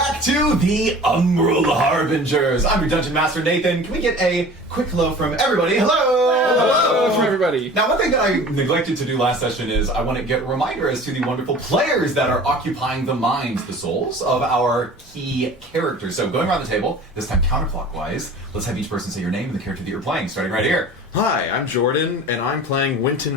back to the Umbral Harbingers. I'm your Dungeon Master, Nathan. Can we get a quick hello from everybody? Hello! Hello from everybody. Now, one thing that I neglected to do last session is I want to get a reminder as to the wonderful players that are occupying the minds, the souls, of our key characters. So, going around the table, this time counterclockwise, let's have each person say your name and the character that you're playing, starting right here. Hi, I'm Jordan, and I'm playing Winton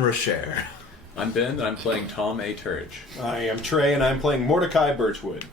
Rocher. I'm Ben, and I'm playing Tom A. Turridge. I am Trey, and I'm playing Mordecai Birchwood.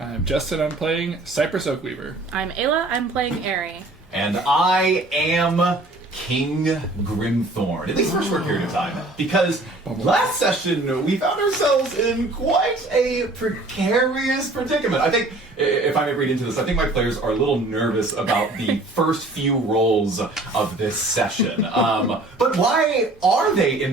I'm Justin, I'm playing Cypress Oakweaver. I'm Ayla, I'm playing Eri. And I am King Grimthorn, at least for a short period of time, because last session we found ourselves in quite a precarious predicament. I think, if I may read into this, I think my players are a little nervous about the first few rolls of this session. But why are they in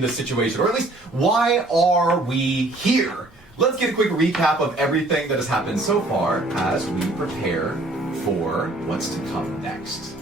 this situation, or at least why are we here? Let's get a quick recap of everything that has happened so far as we prepare for what's to come next.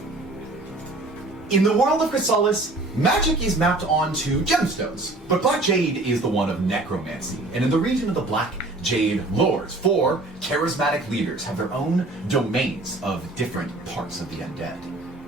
In the world of Chrysalis, magic is mapped onto gemstones, but Black Jade is the one of necromancy, and in the region of the Black Jade Lords, 4 charismatic leaders have their own domains of different parts of the undead.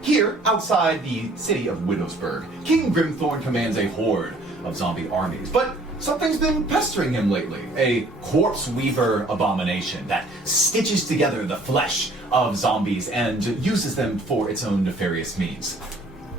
Here, outside the city of Widowsburg, King Grimthorn commands a horde of zombie armies, but something's been pestering him lately. A Corpseweaver abomination that stitches together the flesh of zombies and uses them for its own nefarious means.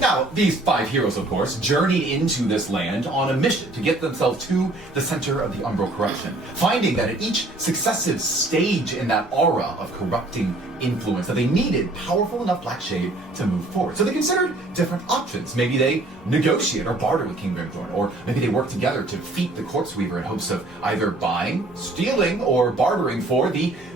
Now, these 5 heroes, of course, journeyed into this land on a mission to get themselves to the center of the Umbral corruption, finding that at each successive stage in that aura of corrupting influence that they needed powerful enough Black Shade to move forward. So they considered different options. Maybe they negotiate or barter with King Grimthorn, or maybe they work together to defeat the Corpseweaver in hopes of either buying, stealing, or bartering for the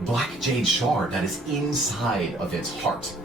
Black Jade Shard that is inside of its heart.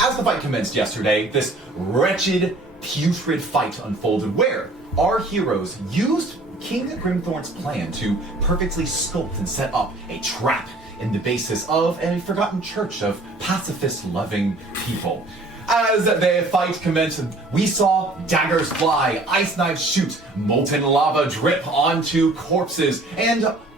As the fight commenced yesterday, this wretched, putrid fight unfolded where our heroes used King Grimthorn's plan to perfectly sculpt and set up a trap in the basis of a forgotten church of pacifist-loving people. As the fight commenced, we saw daggers fly, ice knives shoot, molten lava drip onto corpses, and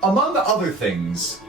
among other things,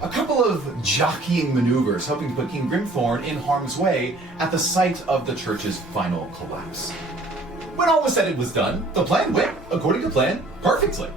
a couple of jockeying maneuvers hoping to put King Grimthorn in harm's way at the site of the church's final collapse. When all was said and was done, the plan went, according to plan, perfectly.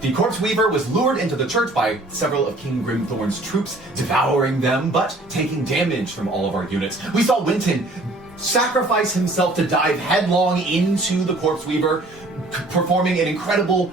The Corpseweaver was lured into the church by several of King Grimthorn's troops, devouring them, but taking damage from all of our units. We saw Winton sacrifice himself to dive headlong into the Corpseweaver, performing an incredible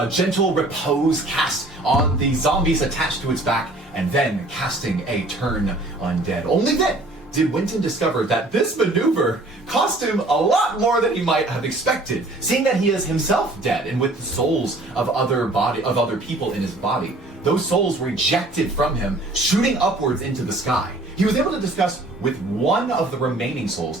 gentle repose cast on the zombies attached to its back, and then casting a turn undead. Only then did Winton discover that this maneuver cost him a lot more than he might have expected, seeing that he is himself dead and with the souls of other people in his body. Those souls were ejected from him, shooting upwards into the sky. He was able to discuss with one of the remaining souls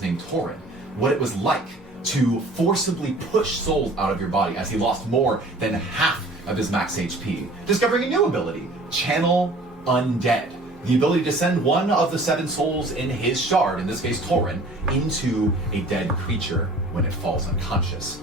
named Torin what it was like to forcibly push souls out of your body as he lost more than half of his max HP, discovering a new ability, Channel Undead. The ability to send one of the 7 souls in his shard, in this case Torin, into a dead creature when it falls unconscious.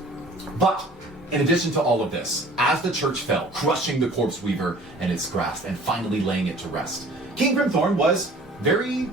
But in addition to all of this, as the church fell, crushing the Corpseweaver in its grasp and finally laying it to rest, King Grimthorn was very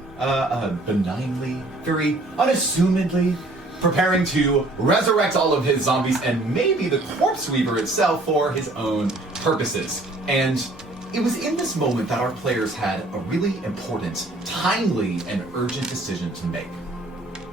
benignly, very unassumedly preparing to resurrect all of his zombies and maybe the Corpseweaver itself for his own purposes. And it was in this moment that our players had a really important, timely, and urgent decision to make.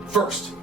First,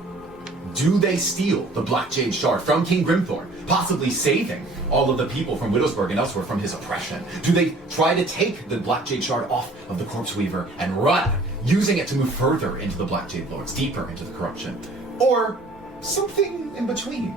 do they steal the Black Jade Shard from King Grimthorn, possibly saving all of the people from Widowsburg and elsewhere from his oppression? Do they try to take the Black Jade Shard off of the Corpseweaver and run, using it to move further into the Black Jade Lords, deeper into the corruption? Or something in between?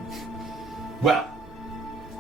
Well,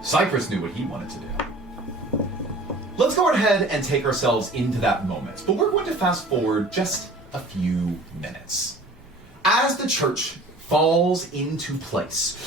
Cypress knew what he wanted to do. Let's go ahead and take ourselves into that moment, but we're going to fast forward just a few minutes. As the church falls into place,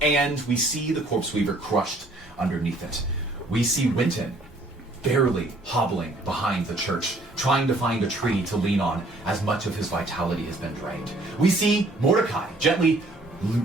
and we see the Corpseweaver crushed underneath it, we see Winton barely hobbling behind the church, trying to find a tree to lean on as much of his vitality has been drained. We see Mordecai gently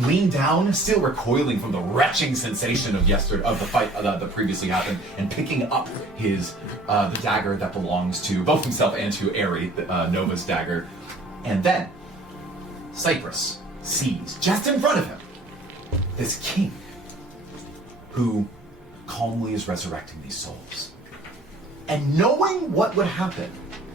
lean down, still recoiling from the retching sensation of the fight that previously happened, and picking up his the dagger that belongs to both himself and to Eri, Nova's dagger. And then Cypress sees just in front of him this king who calmly is resurrecting these souls. And knowing what would happen,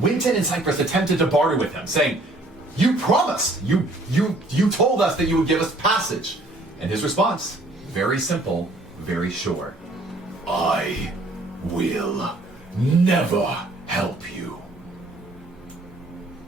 Winton and Cypress attempted to barter with him, saying, "You promised! You told us that you would give us passage." And his response, very simple, very sure. "I will never help you."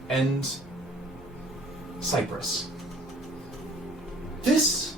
And Cypress, this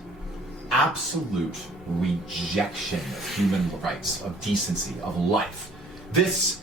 absolute rejection of human rights, of decency, of life, this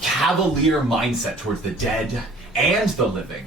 cavalier mindset towards the dead and the living,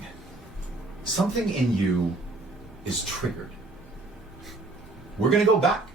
something in you is triggered. We're going to go back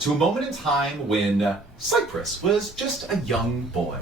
to a moment in time when Cypress was just a young boy.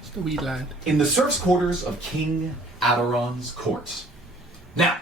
Just a wee lad. In the serfs' quarters of King Aderon's court. Now,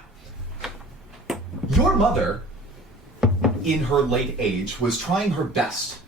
your mother, in her late age, was trying her best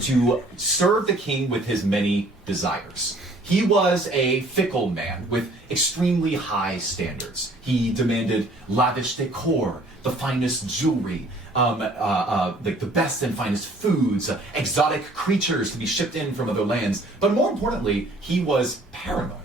to serve the king with his many desires. He was a fickle man with extremely high standards. He demanded lavish decor, the finest jewelry, the best and finest foods, exotic creatures to be shipped in from other lands. But more importantly, he was paranoid.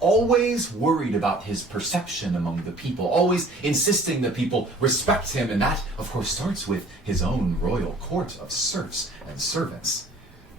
Always worried about his perception among the people, always insisting that people respect him, and that, of course, starts with his own royal court of serfs and servants.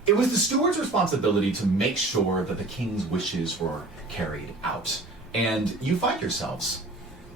It was the steward's responsibility to make sure that the king's wishes were carried out. And you find yourselves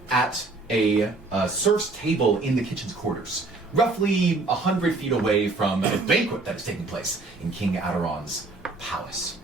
at a serf's table in the kitchen's quarters, roughly 100 feet away from a banquet that is taking place in King Aderon's palace.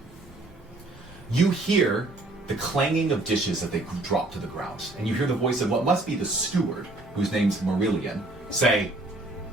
You hear the clanging of dishes that they drop to the ground, and you hear the voice of what must be the steward, whose name's Marillion, say,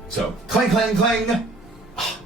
so, clang, clang, clang! "Ah,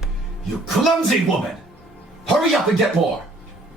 you clumsy woman! Hurry up and get more!"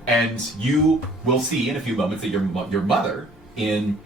And you will see in a few moments that your mother, in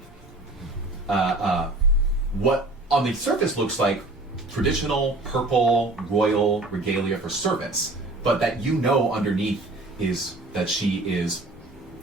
what on the surface looks like traditional purple royal regalia for servants, but that you know underneath is that she is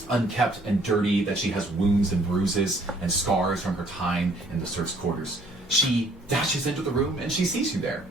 unkept and dirty, that she has wounds and bruises and scars from her time in the serfs' quarters. She dashes into the room and she sees you there.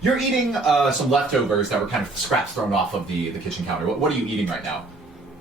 You're eating some leftovers that were kind of scraps thrown off of the kitchen counter. What are you eating right now?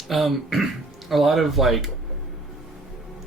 A lot of like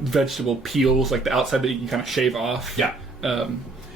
vegetable peels, like the outside that you can kind of shave off. Yeah.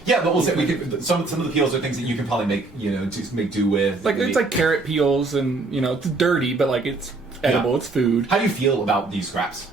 Yeah, but we'll say we could. Some of the peels are things that you can probably make, to make do with. Like it's like carrot peels, and it's dirty, but like it's edible. Yeah. It's food. How do you feel about these scraps?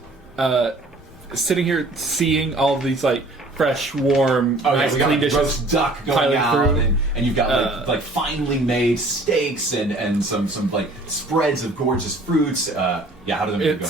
Sitting here seeing all of these like fresh, warm, nice, we got clean like dishes, roast duck going piling out, through. and you've got like finely made steaks and some like spreads of gorgeous fruits. How does it make you go?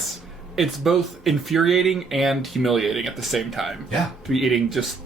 It's both infuriating and humiliating at the same time. Yeah. To be eating just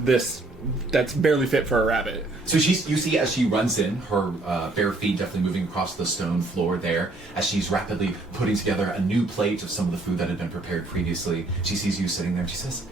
this that's barely fit for a rabbit. So you see as she runs in, her bare feet definitely moving across the stone floor there, as she's rapidly putting together a new plate of some of the food that had been prepared previously. She sees you sitting there and she says,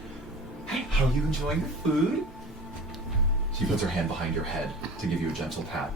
"Hey, how are you enjoying your food?" She puts her hand behind your head to give you a gentle pat.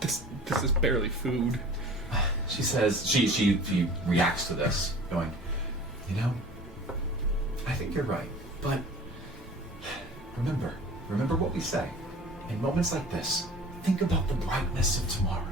This is barely food. She says, she reacts to this, going, I think you're right, but remember what we say. In moments like this, think about the brightness of tomorrow.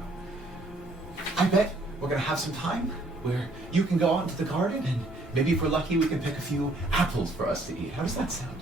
I bet we're going to have some time where you can go out into the garden and maybe if we're lucky we can pick a few apples for us to eat. How does that sound?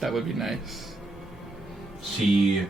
That would be nice. She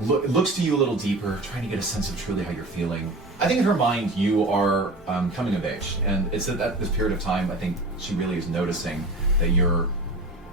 looks to you a little deeper, trying to get a sense of truly how you're feeling. I think in her mind you are coming of age, and it's at this period of time I think she really is noticing that you're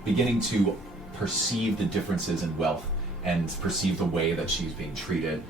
beginning to perceive the differences in wealth and perceive the way that she's being treated.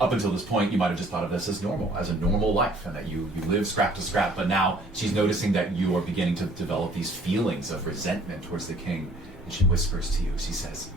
Up until this point, you might have just thought of this as normal, as a normal life, and that you live scrap to scrap, but now she's noticing that you are beginning to develop these feelings of resentment towards the king, and she whispers to you, she says,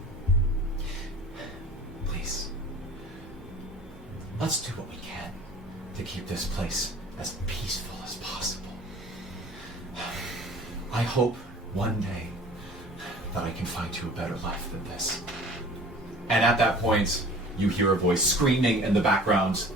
"Please, let's do what we can to keep this place as peaceful as possible. I hope one day that I can find you a better life than this. And at that point, you hear a voice screaming in the background.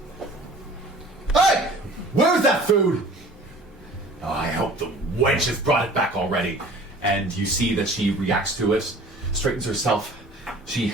Hey! Where's that food? Oh, I hope the wench has brought it back already. And you see that she reacts to it, straightens herself. She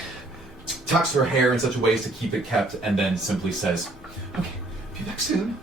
tucks her hair in such a way as to keep it kept, and then simply says, okay, be back soon.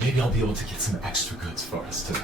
Maybe I'll be able to get some extra goods for us today.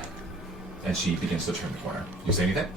And she begins to turn the corner. You say anything?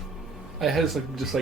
I had this just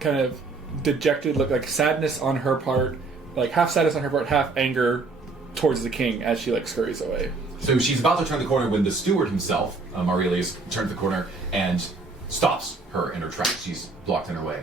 kind of dejected look, like sadness on her part, like half sadness on her part, half anger towards the king as she scurries away. So she's about to turn the corner when the steward himself, Aurelius, turns the corner and stops her in her tracks. She's blocked in her way.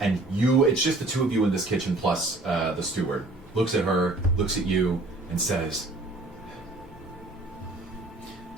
And it's just the two of you in this kitchen plus the steward. Looks at her, looks at you, and says,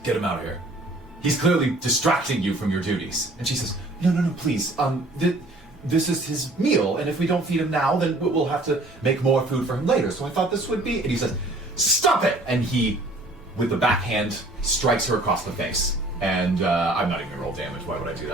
get him out of here. He's clearly distracting you from your duties. And she says, no, please. This is his meal, and if we don't feed him now, then we'll have to make more food for him later. So I thought this would be... And he says, stop it! And he, with the backhand, strikes her across the face. And I'm not even going to roll damage. Why would I do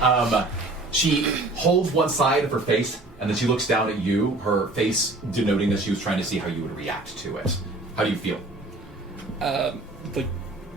that? She holds one side of her face, and then she looks down at you, her face denoting that she was trying to see how you would react to it. How do you feel?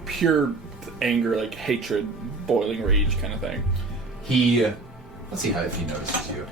Pure anger, hatred, boiling rage kind of thing. Let's see if he notices you.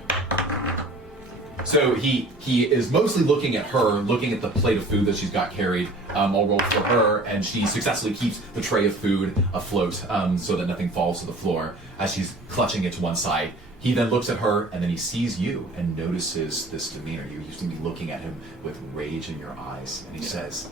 So he is mostly looking at her, looking at the plate of food that she's got carried. I'll roll for her, and she successfully keeps the tray of food afloat so that nothing falls to the floor as she's clutching it to one side. He then looks at her, and then he sees you and notices this demeanor. You used to be looking at him with rage in your eyes, and he says,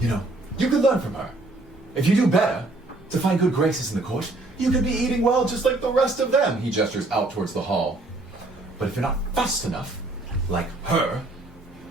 you could learn from her. If you do better to find good graces in the court, you could be eating well just like the rest of them. He gestures out towards the hall. But if you're not fast enough, like her,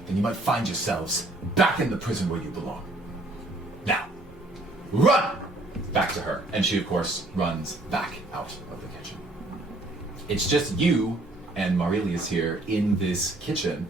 then you might find yourselves back in the prison where you belong. Now, run! Back to her. And she, of course, runs back out of the kitchen. It's just you and Aurelius here in this kitchen.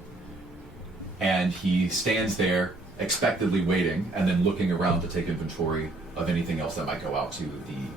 And he stands there, expectantly waiting, and then looking around to take inventory of anything else that might go out to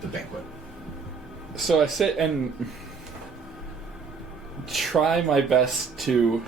the banquet. So I sit and try my best to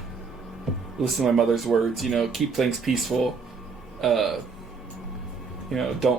listen to my mother's words, keep things peaceful, don't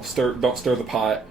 stir the pot,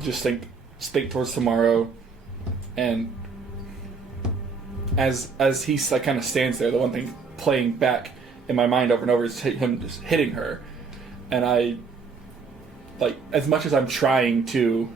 just think towards tomorrow. And as he kind of stands there, the one thing playing back in my mind over and over is him just hitting her. And I, as much as I'm trying to,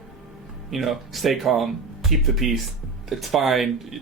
stay calm, keep the peace, it's fine.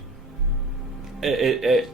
The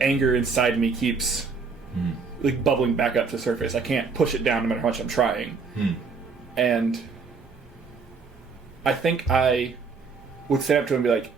anger inside me keeps bubbling back up to the surface. I can't push it down no matter how much I'm trying. And I think I would stand up to him and be like,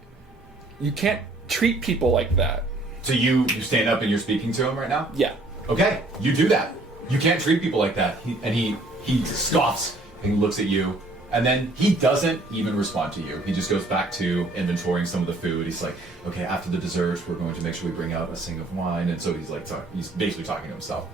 you can't treat people like that. So you stand up and you're speaking to him right now? Yeah. Okay, you do that. You can't treat people like that. He scoffs and looks at you, and then he doesn't even respond to you. He just goes back to inventorying some of the food. He's like, okay, after the dessert, we're going to make sure we bring out a sing of wine. And so he's he's basically talking to himself.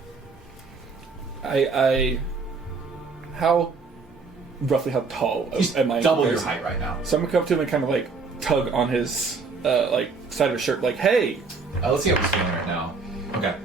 Roughly how tall am I? Double your height right now. So I'm gonna come up to him and kind of tug on his side of his shirt, hey. Let's see how he's feeling right now. Okay.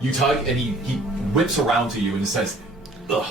You tug, and he whips around to you and says, ugh,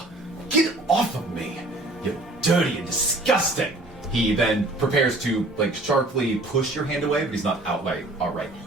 get off of me, you dirty and disgusting. He then prepares to sharply push your hand away, but he's not outright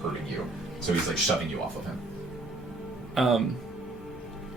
hurting you. So he's shoving you off of him.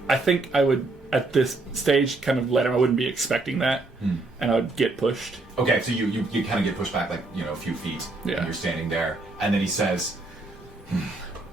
I think I would, at this stage, kind of let him. I wouldn't be expecting that, and I would get pushed. Okay, so you kind of get pushed back a few feet, yeah. And you're standing there, and then he says,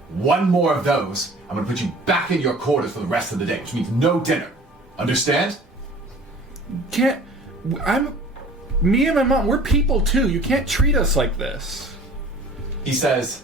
one more of those, I'm going to put you back in your quarters for the rest of the day, which means no dinner. Understand? Me and my mom, we're people too. You can't treat us like this. He says,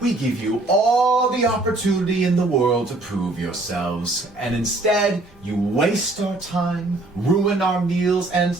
we give you all the opportunity in the world to prove yourselves, and instead you waste our time, ruin our meals, and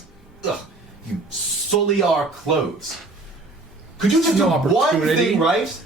you sully our clothes. Could you just do one thing right?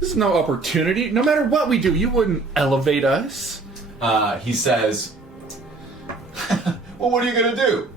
This is no opportunity. No matter what we do, you wouldn't elevate us. He says, well, what are you going to do?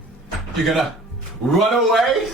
You're gonna run away?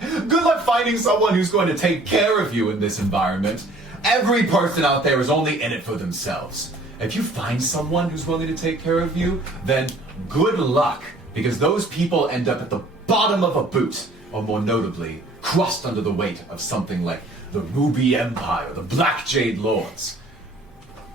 Good luck finding someone who's going to take care of you in this environment. Every person out there is only in it for themselves. If you find someone who's willing to take care of you, then good luck, because those people end up at the bottom of a boot, or more notably, crushed under the weight of something like the Ruby Empire, the Black Jade Lords.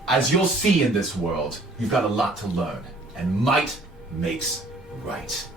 As you'll see in this world, you've got a lot to learn, and might makes right.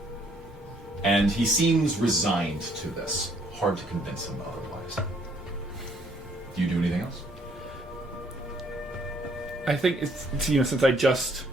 And he seems resigned to this. Hard to convince him otherwise. Do you do anything else? I think it's since I just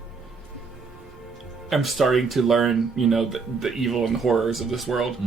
am starting to learn, the evil and the horrors of this world,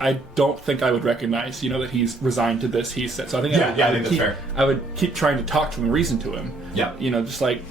I don't think I would recognize, that he's resigned to this. He said so. I think I think that's fair. I would keep trying to talk to him and reason to him. Yeah. Just like,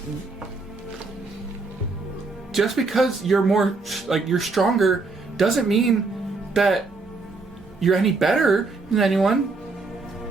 just because you're you're stronger doesn't mean that you're any better than anyone.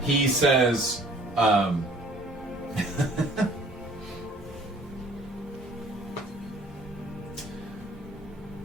He says,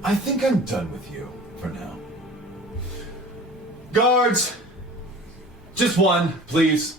I think I'm done with you for now. Guards! Just one, please.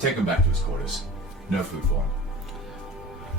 Take him back to his quarters. No food for him.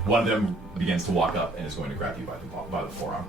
One of them begins to walk up and is going to grab you by the forearm.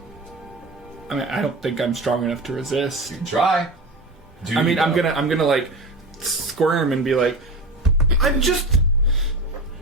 I mean, I don't think I'm strong enough to resist. You can try. I'm gonna like squirm and be like, I'm just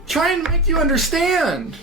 trying to make you understand.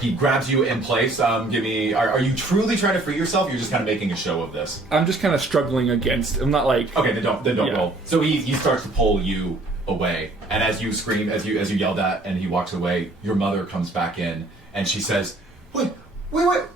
He grabs you in place. Are you truly trying to free yourself? Or you're just kind of making a show of this. I'm just kind of struggling against. I'm not like. Okay, then don't Yeah. roll. So he starts to pull you away, and as you scream, as you yelled at, and he walks away, your mother comes back in, and she says, Wait! What are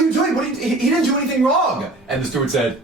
you doing? He didn't do anything wrong. And the steward said,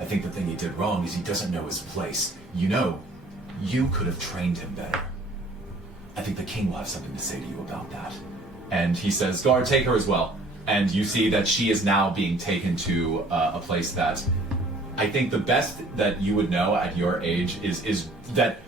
I think the thing he did wrong is he doesn't know his place. You could have trained him better. I think the king will have something to say to you about that. And he says, guard, take her as well. And you see that she is now being taken to a place that I think the best that you would know at your age is that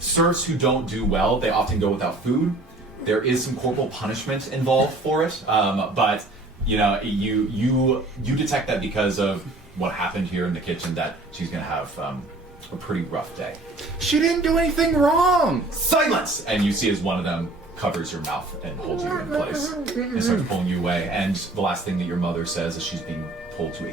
serfs who don't do well, they often go without food. There is some corporal punishment involved for it, but you detect that because of what happened here in the kitchen, that she's going to have a pretty rough day. She didn't do anything wrong. Silence! And you see as one of them covers your mouth and holds you in place and starts pulling you away. And the last thing that your mother says as she's being pulled to a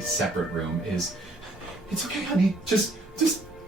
separate room is, "It's okay, honey. Just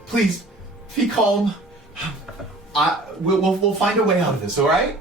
please be calm. We'll find a way out of this, all right?"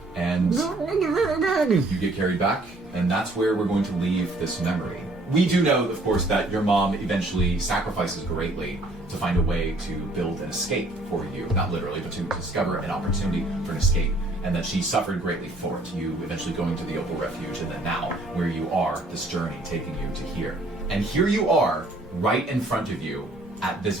And you get carried back, and that's where we're going to leave this memory. We do know, of course, that your mom eventually sacrifices greatly to find a way to build an escape for you. Not literally, but to discover an opportunity for an escape. And that she suffered greatly for it. You eventually going to the Opal Refuge, and then now, where you are, this journey taking you to here. And here you are, right in front of you, at this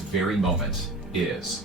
very moment, is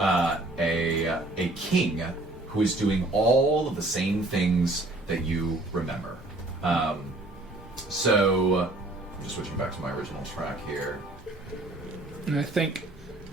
a king who is doing all of the same things that you remember. So, I'm just switching back to my original track here. And I think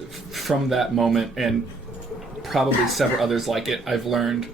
from that moment, and probably several others like it, I've learned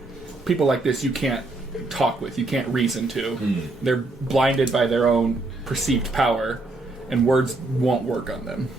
people like this you can't talk with, you can't reason to. They're blinded by their own perceived power, and words won't work on them.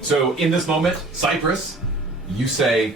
So in this moment, Cypress, you say,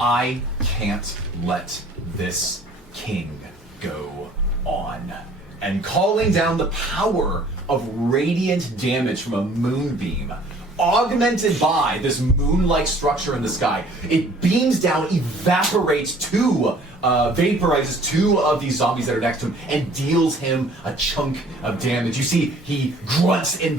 I can't let this king go on. And calling down the power of radiant damage from a moonbeam, augmented by this moon-like structure in the sky, it beams down, evaporates vaporizes two of these zombies that are next to him, and deals him a chunk of damage. You see, he grunts in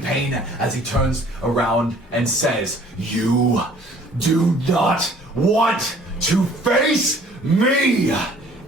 pain as he turns around and says, "You do not want to face me!"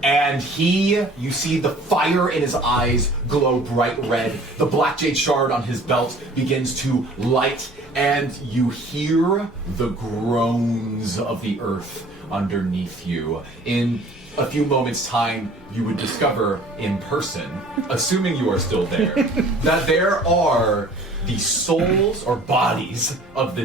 And you see the fire in his eyes glow bright red. The black jade shard on his belt begins to light, and you hear the groans of the earth underneath you. In a few moments' time, you would discover in person, assuming you are still there, that there are the souls or bodies of the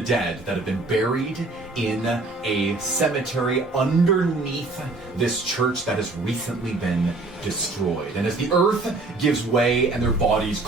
dead that have been buried in a cemetery underneath this church that has recently been destroyed. And as the earth gives way and their bodies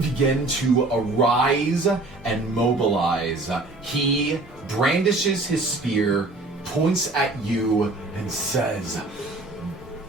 begin to arise and mobilize, he brandishes his spear, points at you, and says,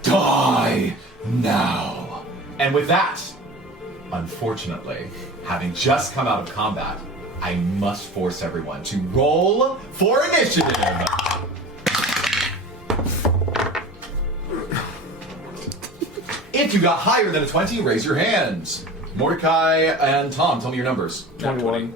"Die now." And with that, unfortunately, having just come out of combat, I must force everyone to roll for initiative. If you got higher than a 20, raise your hands. Mordecai and Tom, tell me your numbers. 21.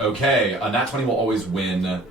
Okay, a nat 20 will always win.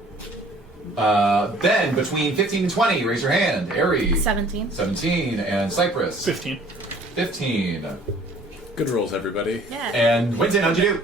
Then, between 15 and 20, raise your hand. Eri. 17. 17. And Cypress. 15. 15. Good rolls, everybody. Yeah. And Winston, how'd you do?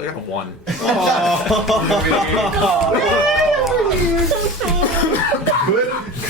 I got a 1.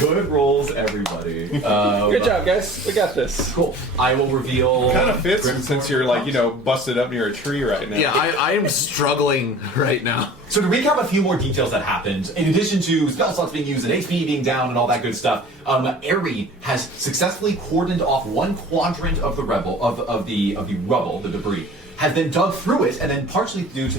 Good rolls, everybody. Good job, guys. We got this. Cool. I will reveal. Kind of fits since you're like, busted up near a tree right now. Yeah, I am struggling right now. So to recap a few more details that happened, in addition to spell slots being used and HP being down and all that good stuff, Eri has successfully cordoned off one quadrant of the rubble, the debris, has then dug through it, and then partially due to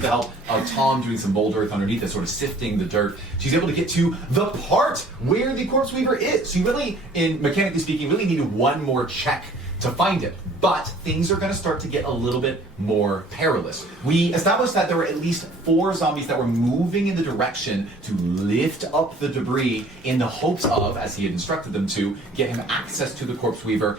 the help of Tom doing some boulder earth underneath it, sort of sifting the dirt, she's able to get to the part where the Corpseweaver is. So you really, mechanically speaking, really needed one more check to find it. But things are going to start to get a little bit more perilous. We established that there were at least 4 zombies that were moving in the direction to lift up the debris in the hopes of, as he had instructed them to, get him access to the Corpseweaver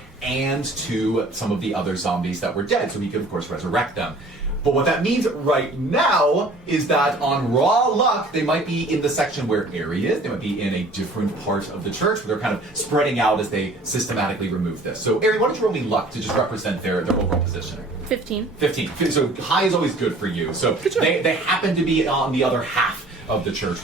and to some of the other zombies that were dead, so he could, of course, resurrect them. But what that means right now is that on raw luck, they might be in the section where Eri is. They might be in a different part of the church where they're kind of spreading out as they systematically remove this. So, Eri, why don't you roll me luck to just represent their overall positioning? 15. 15. So high is always good for you. So they happen to be on the other half of the church,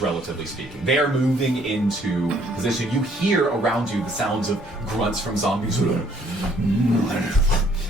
relatively speaking. They are moving into position. You hear around you the sounds of grunts from zombies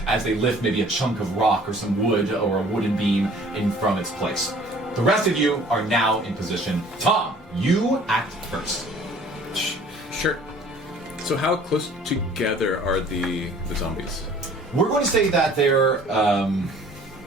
as they lift maybe a chunk of rock or some wood or a wooden beam in from its place. The rest of you are now in position. Tom, you act first. Sure. So how close together are the zombies? We're going to say that they're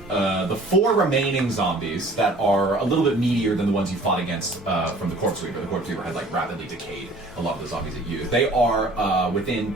the 4 remaining zombies that are a little bit meatier than the ones you fought against from the Corpseweaver. The Corpseweaver had rapidly decayed a lot of the zombies it used. They are within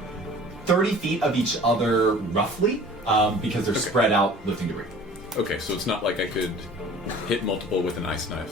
30 feet of each other, roughly, because they're spread out lifting debris. Okay, so it's not like I could hit multiple with an ice knife.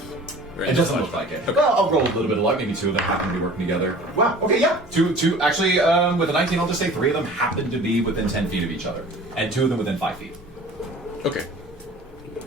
Or It doesn't look like it. Okay. Well, I'll roll a little bit of luck. Maybe 2 of them happen to be working together. Wow. Okay, yeah. Two. Actually, with a 19, I'll just say 3 of them happen to be within 10 feet of each other, and 2 of them within 5 feet. Okay.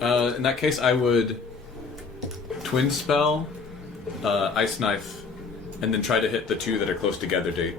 In that case, I would twin spell, ice knife, and then try to hit the 2 that are close together to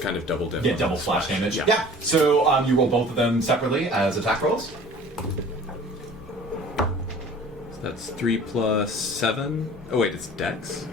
kind of double damage. Yeah, double slash damage. Yeah. Yeah. So you roll both of them separately as attack rolls. That's 3 plus 7. Oh wait, it's Dex.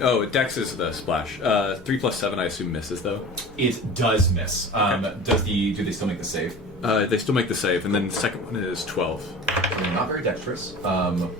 Oh, Dex is the splash. 3 plus 7, I assume misses though. It does miss. Do they still make the save? They still make the save, and then the second one is 12. They're not very dexterous. Cool.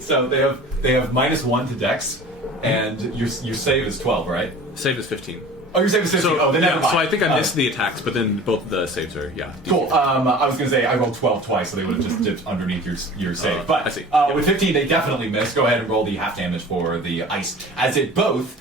So they have -1 to Dex, and your save is 12, right? Save is 15. Oh, your save is 15. So, then never mind. so I think I missed the attacks, but then both the saves are, yeah. Cool. I was gonna say I rolled 12 twice, so they would have just dipped underneath your save. But I see. With 15, they definitely missed. Go ahead and roll the half damage for the ice, as it both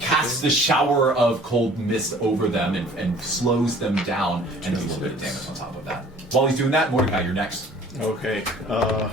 casts the shower of cold mist over them and slows them down, and does a little bit of damage on top of that. While he's doing that, Mordecai, you're next. Okay. So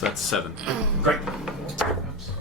that's 7. Great.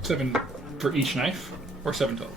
7 for each knife, or 7 total?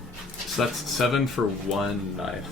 So that's 7 for 1 knife.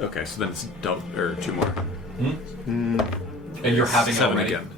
Okay, so then it's double, or 2 more. And you're having 7 already. again.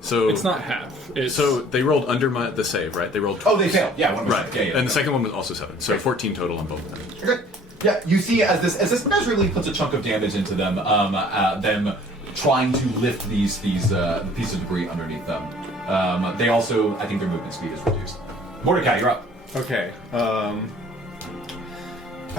So It's not half. It's So they rolled under the save, right? They rolled. Oh, they failed. Yeah, one was Right. Yeah, And the second one was also 7. So 14 total on both of them. Great. Yeah, you see as this measurably puts a chunk of damage into them, them trying to lift these pieces of debris underneath them. They also, I think their movement speed is reduced. Mordecai, you're up. Okay. I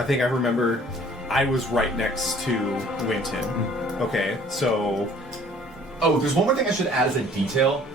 think I remember I was right next to Winton. Okay, so... Oh, there's one more thing I should add as a detail.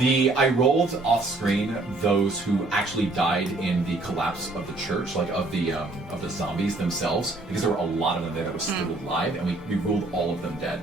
I rolled off screen those who actually died in the collapse of the church, like of the zombies themselves, because there were a lot of them there that were still alive, and we ruled all of them dead.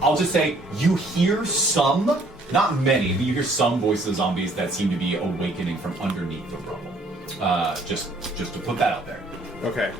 I'll just say you hear some, not many, but you hear some voices of zombies that seem to be awakening from underneath the rubble. Just to put that out there. Okay.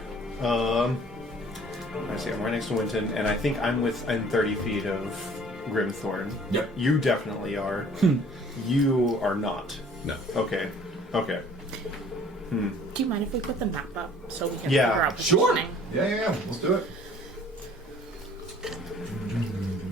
I see, I'm right next to Winton, and I think I'm 30 feet of Grimthorn. Yep. You definitely are. You are not. No. Okay. Okay. Do you mind if we put the map up so we can Yeah, figure out Sure. positioning? Yeah. Let's do it.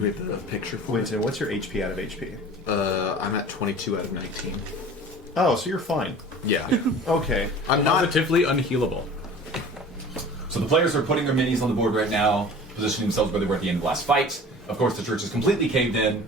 We have a picture for Winton, what's your HP out of HP? I'm at 22 out of 19. Oh, so you're fine. Yeah. Okay. I'm not... Positively unhealable. So the players are putting their minis on the board right now, positioning themselves where they were at the end of the last fight. Of course, the church is completely caved in.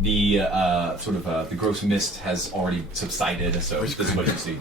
The the gross mist has already subsided, so this is what you see.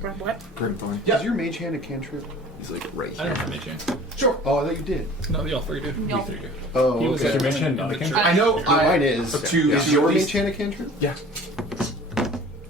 Grab what? Grimthorn. Yeah. Is your mage hand a cantrip? He's like right I here. don't have any chance. Sure. Oh, I thought you did. No, y'all three do. No. We three do. Oh, He was okay. like your mage hand, not a cantrip. I know. No, mine is. Is your mage hand a cantrip? Yeah.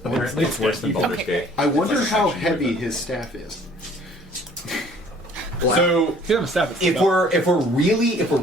Apparently it's worse than Baldur's Okay, Gate. I wonder how heavy his staff is. So He doesn't have a staff. It's if we're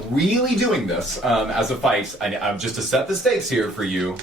really doing this as a fight, I'm just to set the stakes here for you.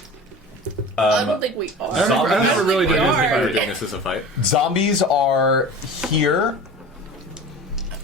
I don't think we are. I never really did we anything are. about doing this as a fight. Zombies are here,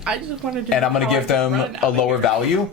I just wanted to. and I'm going to give them a lower value.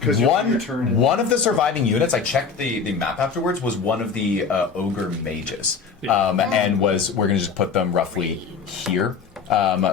Because your turn. One of the surviving units, I checked the map afterwards, was one of the ogre mages, and we're going to just put them roughly here,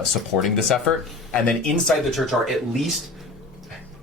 supporting this effort. And then inside the church are at least,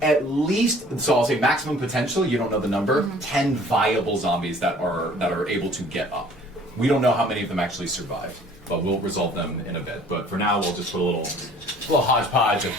so I'll say maximum potential. You don't know the number. 10 viable zombies that are able to get up. We don't know how many of them actually survived, but we'll resolve them in a bit. But for now, we'll just put a little hodgepodge of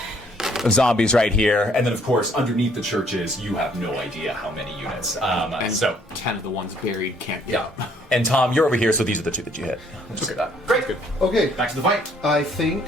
zombies right here, and then of course underneath the churches you have no idea how many units. And So 10 of the ones buried can't get yeah, up. and Tom, you're over here, so these are the two that you hit. Okay, great. Good. Okay, Back to the fight. I think.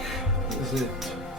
Is it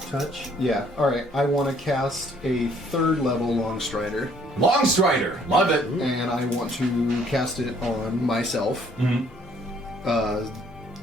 touch? Yeah. Alright, I want to cast a 3rd level Longstrider, Long Strider, love it. and I want to cast it on myself,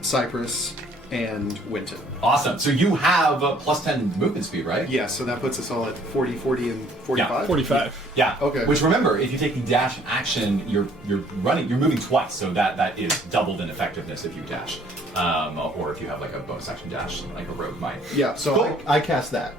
Cypress, and Winton. Awesome. So you have plus 10 movement speed, right? Yeah, so that puts us all at 40, 40, and 45? 45. Yeah. Okay. Which remember, if you take the dash action, you're moving twice, so that is doubled in effectiveness if you dash, or if you have like a bonus action dash, like a rogue might. Yeah, so Cool. I cast that.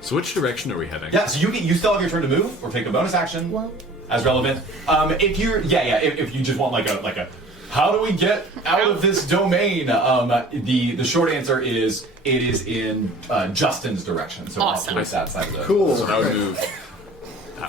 So which direction are we heading? Yeah. So you still have your turn to move or take a bonus action. Well, As relevant. If you just want like a how do we get out of this domain? The short answer is it is in Justin's direction. So off Awesome. towards that side of the Cool. So I would move.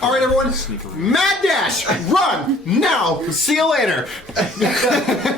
All right, everyone. Mad dash! Run now! See you later.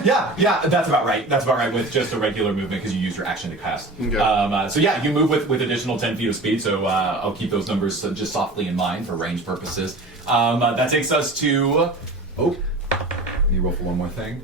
Yeah, that's about right. That's about right with just a regular movement because you use your action to cast. Okay. So yeah, you move with additional 10 feet of speed. So I'll keep those numbers just softly in mind for range purposes. That takes us to. Oh, let me roll for one more thing.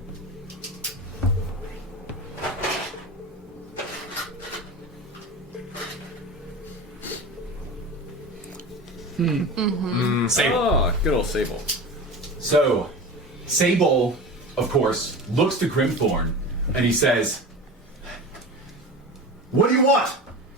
Sable. Oh, good old Sable. So, Sable, of course, looks to Grimthorn and he says, "What do you want?"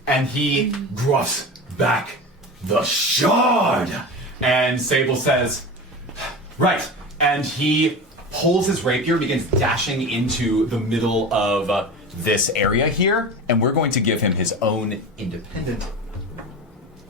And he gruffs back, "The shard!" And Sable says, "Right." And he pulls his rapier, begins dashing into the middle of this area here, and we're going to give him his own independent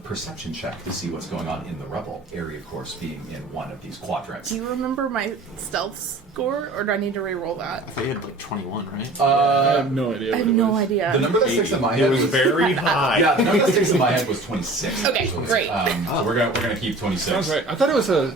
perception check to see what's going on in the rubble area, of course, being in one of these quadrants. do you remember my stealth score, or do I need to re-roll that? They had like 21, right? I have no idea. I have what it no was. idea. The number that sticks in my It head was very high. yeah, the number that sticks in my head was 26. Okay, great. So we're gonna keep 26. Sounds right. I thought it was a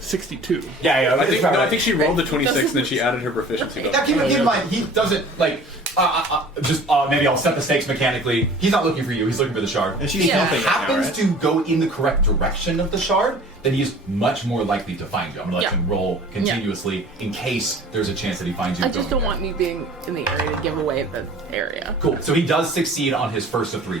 62. Yeah, I think she rolled the 26 and then she added her proficiency. Now, keep in mind, he doesn't, like, maybe I'll set the stakes mechanically. He's not looking for you, he's looking for the shard. And she's if helping he right now, happens right? to go in the correct direction of the shard, then he's much more likely to find you. I'm going to let him roll continuously in case there's a chance that he finds you. I just going don't there. want me being in the area to give away the area. Cool. So he does succeed on his first of 3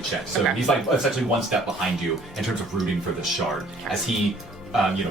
checks. So he's like essentially one step behind you in terms of rooting for the shard as he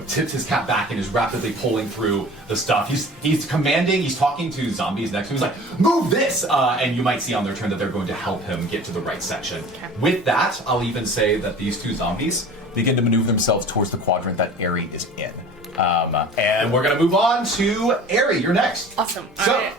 tips his cap back and is rapidly pulling through the stuff. He's commanding, he's talking to zombies next to him. He's like, move this! And you might see on their turn that they're going to help him get to the right section. Okay. With that, I'll even say that these 2 zombies begin to maneuver themselves towards the quadrant that Eri is in. And we're going to move on to Eri. You're next. Awesome. So,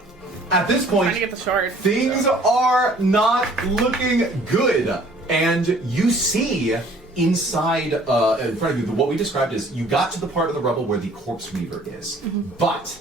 at this point, Trying to get the shard. things are not looking good. And you see inside, in front of you, what we described as you got to the part of the rubble where the Corpseweaver is. But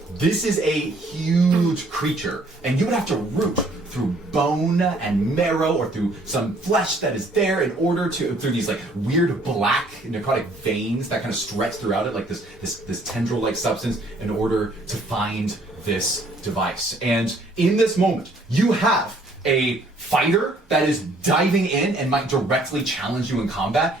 this is a huge creature, and you would have to root through bone and marrow or through some flesh that is there in order to, through these like weird black necrotic veins that kind of stretch throughout it like this tendril-like substance in order to find this device. And in this moment, you have a fighter that is diving in and might directly challenge you in combat.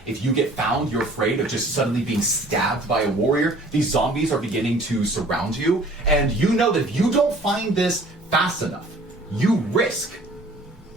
If you get found, you're afraid of just suddenly being stabbed by a warrior. These zombies are beginning to surround you, and you know that if you don't find this fast enough, you risk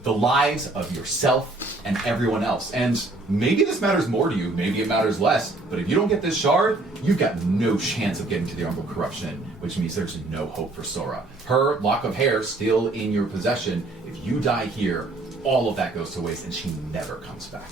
the lives of yourself and everyone else. And maybe this matters more to you, maybe it matters less, but if you don't get this shard, you've got no chance of getting to the Umbral corruption, which means there's no hope for Sora. Her lock of hair still in your possession. If you die here, all of that goes to waste and she never comes back.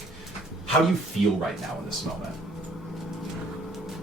How do you feel right now in this moment?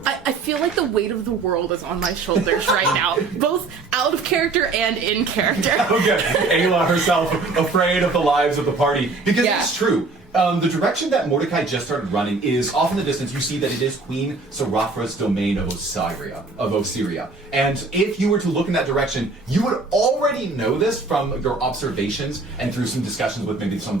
I feel like the weight of the world is on my shoulders right now, both out of character and in character. Okay, Ayla herself afraid of the lives of the party. Because it's true. The direction that Mordecai just started running is off in the distance. You see that it is Queen Seraphra's domain of Osiria. And if you were to look in that direction, you would already know this from your observations and through some discussions with maybe some of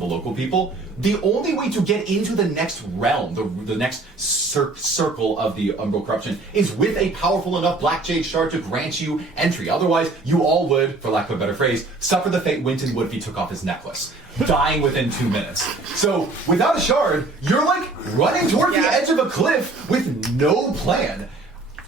the local people. The only way to get into the next realm, the next circle of the Umbral corruption, is with a powerful enough Black Jade shard to grant you entry. Otherwise, you all would, for lack of a better phrase, suffer the fate Winton would if he took off his necklace, dying within 2 minutes. So, without a shard, you're like running toward the edge of a cliff with no plan.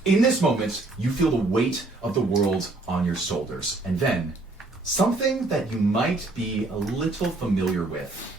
In this moment, you feel the weight of the world on your shoulders. And then, something that you might be a little familiar with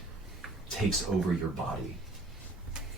takes over your body.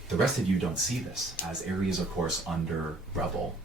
The rest of you don't see this, as Eri is, of course, under rubble.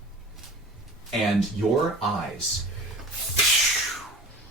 And your eyes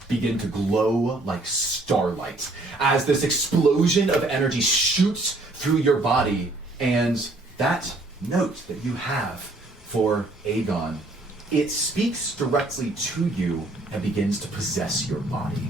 begin to glow like starlight as this explosion of energy shoots through your body. And that note that you have for Aegon, it speaks directly to you and begins to possess your body.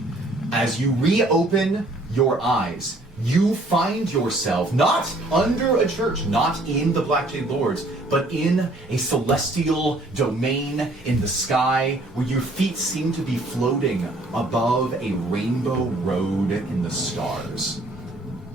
As you reopen your eyes, you find yourself not under a church, not in the Black Jade Lords, but in a celestial domain in the sky where your feet seem to be floating above a rainbow road in the stars.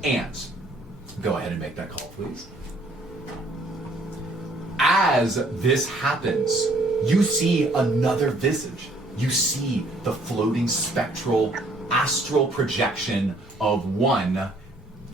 And go ahead and make that call, please. As this happens, you see another visage. You see the floating spectral astral projection of one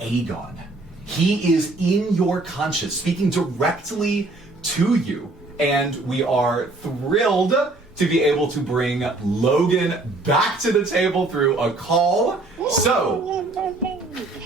Aegon. He is in your conscience, speaking directly to you, and we are thrilled to be able to bring Logan back to the table through a call. So,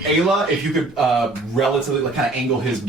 Ayla, if you could relatively kind of angle his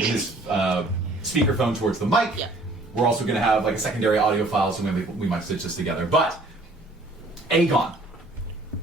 speakerphone towards the mic. Yeah. We're also going to have like a secondary audio file, so maybe we might stitch this together. But Aegon,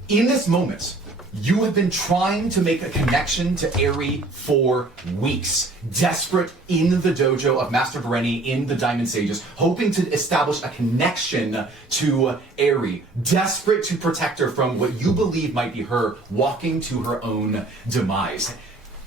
in this moment, you have been trying to make a connection to Eri for weeks. Desperate in the dojo of Master Bereni in the Diamond Sages, hoping to establish a connection to Eri. Desperate to protect her from what you believe might be her walking to her own demise.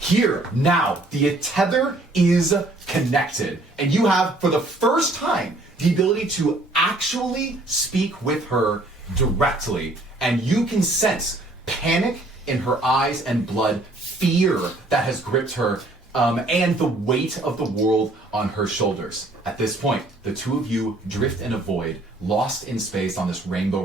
Here, now, the tether is connected. And you have, for the first time, the ability to actually speak with her directly. And you can sense panic in her eyes and blood, fear that has gripped her and the weight of the world on her shoulders. At this point, the two of you drift in a void, lost in space on this rainbow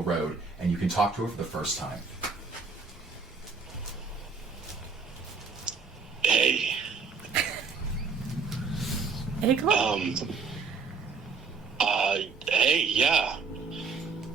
road, and you can talk to her for the first time. Hey. Aegon? Hey, yeah.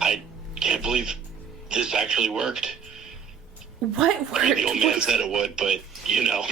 I can't believe this actually worked. What I mean, the old man worked? said it would, but, you know,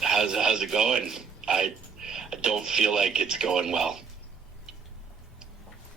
how's it going? I don't feel like it's going well.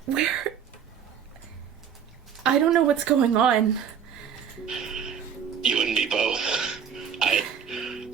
Where? I don't know what's going on. You and me both. I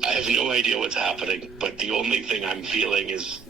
have no idea what's happening, but the only thing I'm feeling is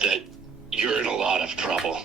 that you're in a lot of trouble.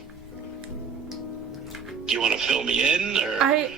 You want to fill me in, or? I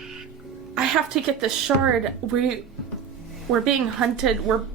have to get this shard. We're being hunted. We're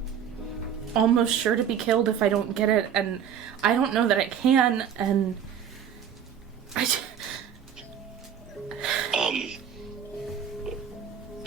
almost sure to be killed if I don't get it, and I don't know that I can, and I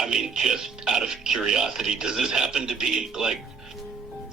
mean, just out of curiosity, does this happen to be like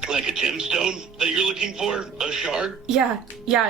a gemstone that you're looking for? A shard? Yeah,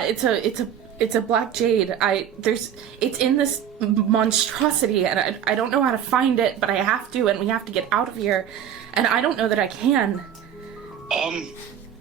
it's a black jade. It's in this monstrosity, and I don't know how to find it, but I have to, and we have to get out of here, and I don't know that I can.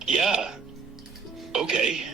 Yeah. Okay.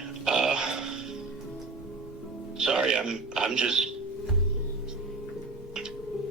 Sorry, I'm just...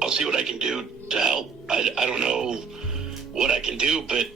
I'll see what I can do to help. I don't know what I can do, but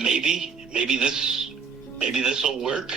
maybe this'll work.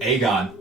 Aegon,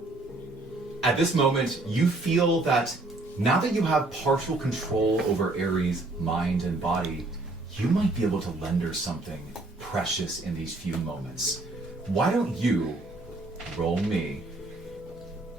at this moment, you feel that now that you have partial control over Eri's mind and body, you might be able to lend her something precious in these few moments. Why don't you roll me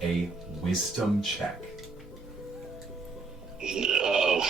a wisdom check? No.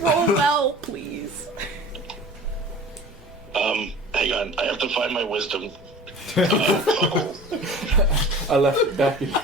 Roll well, please. Hang on. I have to find my wisdom. I left it back in my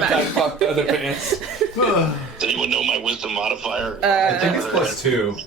back pocket, the other pants. Does anyone know my wisdom modifier? I think it's +2.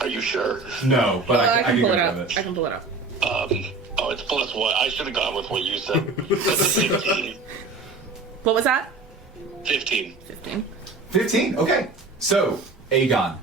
Are you sure? No, but I can pull go it up. with I it. can pull it up. Oh, it's +1. I should have gone with what you said. That's a 15. What was that? 15. 15. 15, okay. So, Aegon,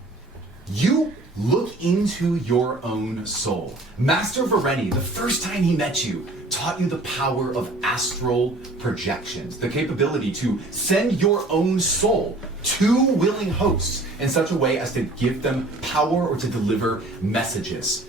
you look into your own soul. Master Vareni, the first time he met you, taught you the power of astral projections, the capability to send your own soul to willing hosts in such a way as to give them power or to deliver messages.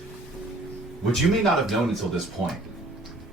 What you may not have known until this point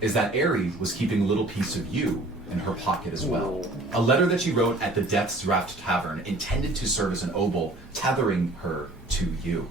is that Eri was keeping a little piece of you in her pocket as well. A letter that she wrote at the Death's Draft Tavern intended to serve as an obol, tethering her to you.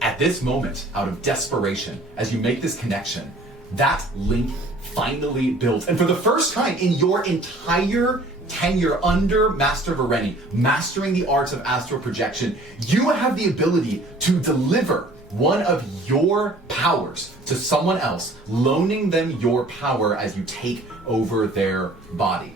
At this moment, out of desperation, as you make this connection, that link finally builds. And for the first time in your entire tenure under Master Vareni, mastering the arts of astral projection, you have the ability to deliver one of your powers to someone else, loaning them your power as you take over their body.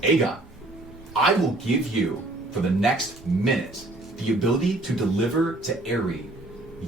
Aegon, I will give you, for the next minute, the ability to deliver to Eri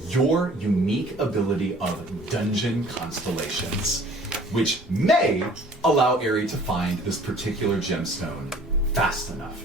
your unique ability of dungeon constellations, which may allow Eri to find this particular gemstone fast enough.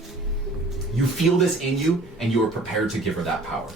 You feel this in you, and you are prepared to give her that power.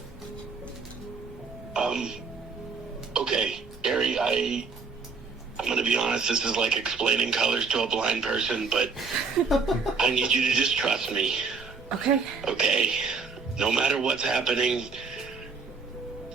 Okay, Eri, I'm gonna be honest, this is like explaining colors to a blind person, but I need you to just trust me. Okay. Okay? No matter what's happening,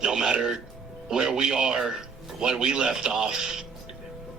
no matter where we are, what we left off,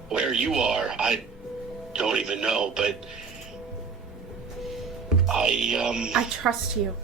where you are, I don't even know, but I trust you.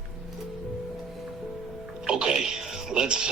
Okay, let's,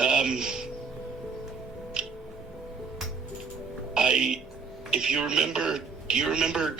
if you remember, do you remember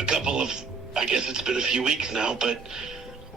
a couple of, I guess it's been a few weeks now, but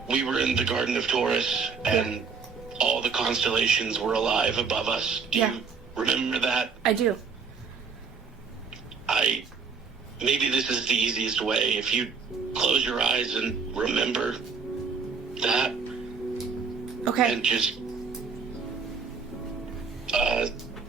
we were in the Garden of Taurus, and all the constellations were alive above us. Do you remember that? I do. Maybe this is the easiest way. If you close your eyes and remember that, Okay. and just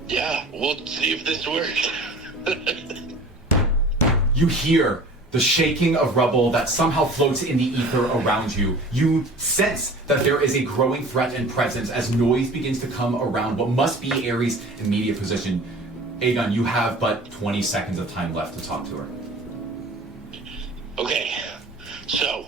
Yeah, we'll see if this works. You hear the shaking of rubble that somehow floats in the ether around you. You sense that there is a growing threat and presence as noise begins to come around what must be Eri's immediate position. Aegon, you have but 20 seconds of time left to talk to her. Okay, so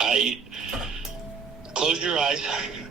I close your eyes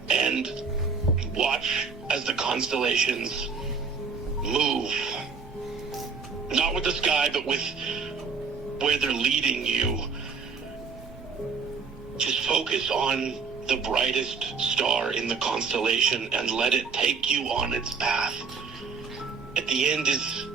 and watch as the constellations move. Not with the sky, but with where they're leading you. Just focus on the brightest star in the constellation and let it take you on its path. At the end is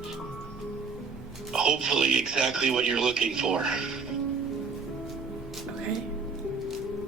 hopefully exactly what you're looking for. Okay.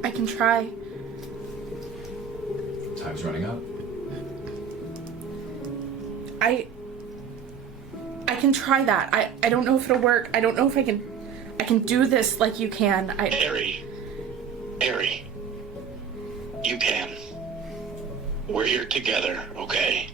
I can try. Time's running out. I can try that. I don't know if it'll work. I don't know if I can do this like you can. Eri, you can. We're here together, okay?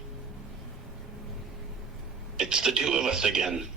It's the two of us again.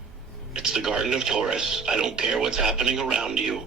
It's the Garden of Taurus. I don't care what's happening around you.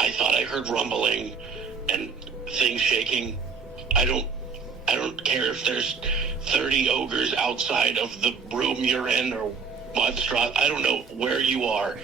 I thought I heard rumbling and things shaking. I don't care if there's 30 ogres outside of the room you're in or monstrous. I don't know where you are.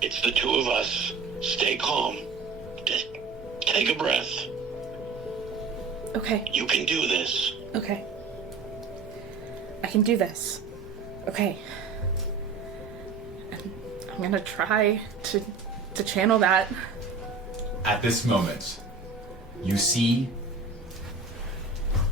It's the two of us. Stay calm. Just take a breath. Okay. You can do this. Okay. I can do this. Okay. And I'm gonna try to channel that. At this moment, you see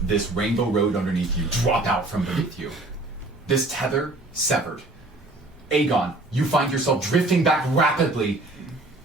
this rainbow road underneath you drop out from beneath you. This tether severed. Aegon, you find yourself drifting back rapidly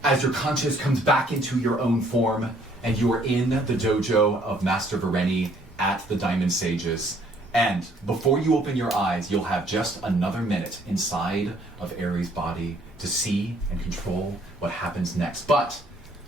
as your conscience comes back into your own form, and you are in the dojo of Master Vareni at the Diamond Sages. And before you open your eyes, you'll have just another minute inside of Eri's body to see and control what happens next. But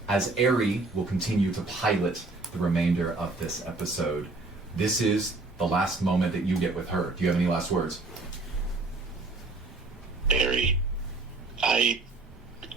as Eri will continue to pilot the remainder of this episode, this is the last moment that you get with her. Do you have any last words? Eri,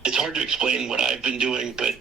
it's hard to explain what I've been doing, but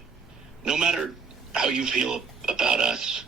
no matter how you feel about us,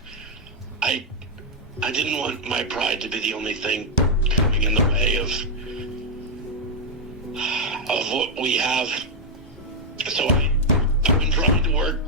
I didn't want my pride to be the only thing coming in the way of what we have. So I've been trying to work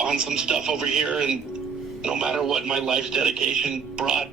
on some stuff over here, and no matter what my life's dedication brought,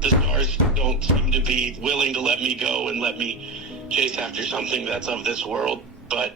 the stars don't seem to be willing to let me go and let me chase after something that's of this world, but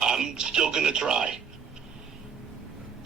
I'm still gonna try.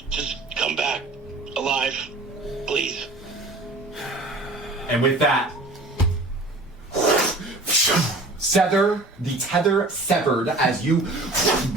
Just come back alive, please. And with that, the tether severed as you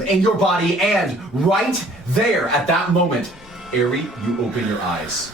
in your body, and right there at that moment, Eri, you open your eyes.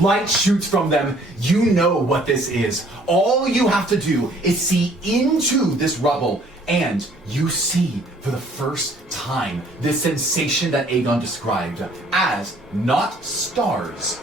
Light shoots from them. You know what this is. All you have to do is see into this rubble, and you see for the first time this sensation that Aegon described as not stars,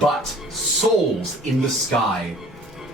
but souls in the sky.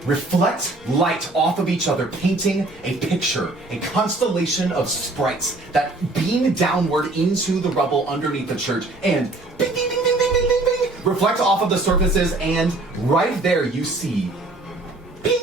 Reflect light off of each other, painting a picture, a constellation of sprites that beam downward into the rubble underneath the church, and bing, bing, bing, bing, bing, bing, bing, bing, reflect off of the surfaces, and right there you see, bing,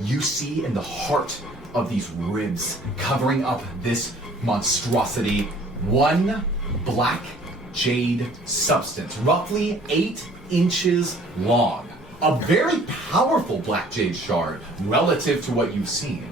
you see in the heart of these ribs covering up this monstrosity, one black jade substance, roughly 8 inches long. A very powerful black jade shard relative to what you've seen.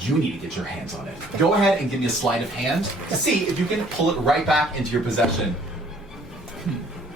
You need to get your hands on it. Go ahead and give me a sleight of hand to see if you can pull it right back into your possession.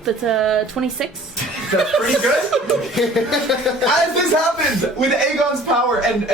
That's a 26. That's pretty good. As this happens with Aegon's power, and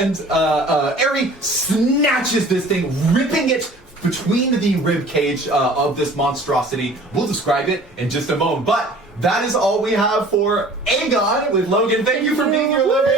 Eri snatches this thing, ripping it between the rib cage of this monstrosity. We'll describe it in just a moment, but that is all we have for Aegon with Logan. Thank you for being here, Logan.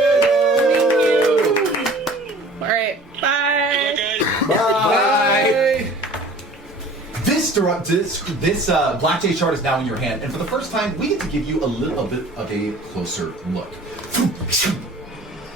Thank you. All right. Bye. Good luck, guys. Bye. This this Black Jade shard is now in your hand, and for the first time, we get to give you a little bit of a closer look.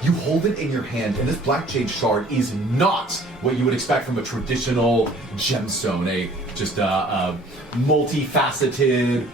You hold it in your hand, and this Black Jade shard is not what you would expect from a traditional gemstone, just a multifaceted,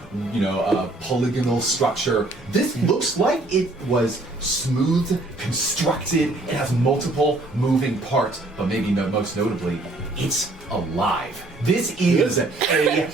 polygonal structure. This looks like it was smooth, constructed. It has multiple moving parts, but maybe most notably, it's alive. This is a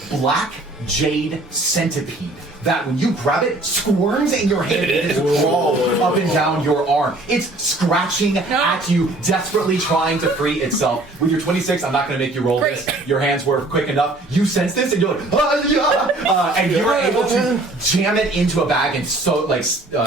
Black Jade centipede that when you grab it, squirms in your hand and is crawling up and down your arm. It's scratching at you, desperately trying to free itself. With your 26, I'm not going to make you roll this. Your hands were quick enough. You sense this and you're like, and you're able to jam it into a bag and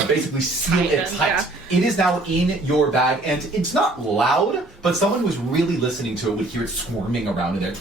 basically seal it tight. Yeah. It is now in your bag, and it's not loud, but someone who was really listening to it would hear it squirming around in there,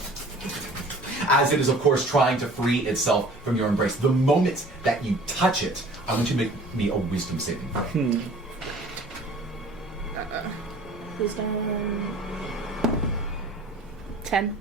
as it is, of course, trying to free itself from your embrace. The moment that you touch it, I want you to make me a wisdom saving throw. Wisdom 10.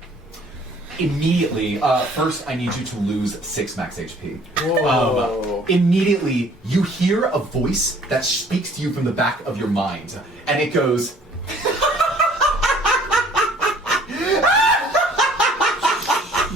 Immediately, first I need you to lose 6 max HP. Whoa. Immediately, you hear a voice that speaks to you from the back of your mind, and it goes,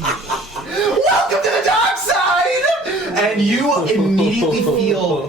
"Welcome to the dark side!" And you immediately feel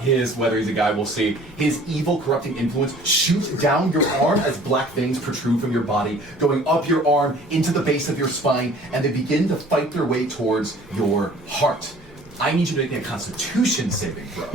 his, whether he's a guy, we'll see, his evil, corrupting influence shoot down your arm as black veins protrude from your body, going up your arm into the base of your spine, and they begin to fight their way towards your heart. I need you to make me a Constitution saving throw.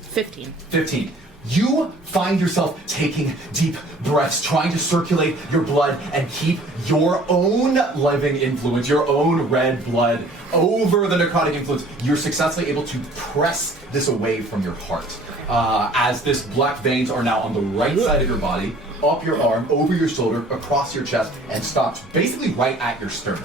15. You find yourself taking deep breaths, trying to circulate your blood and keep your own living influence, your own red blood over the necrotic influence. You're successfully able to press this away from your heart. As this black veins are now on the right side of your body, up your arm, over your shoulder, across your chest, and stopped basically right at your sternum.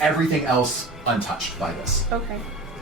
Everything else untouched by this. Okay.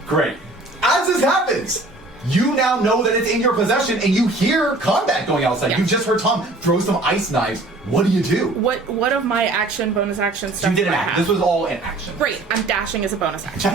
Great. As this happens, you now know that it's in your possession, and you hear combat going outside. Yeah. You just heard Tom throw some ice knives. What do you do? What of my bonus action stuff You did do an I act. have? This was all in action. Great, I'm dashing as a bonus action.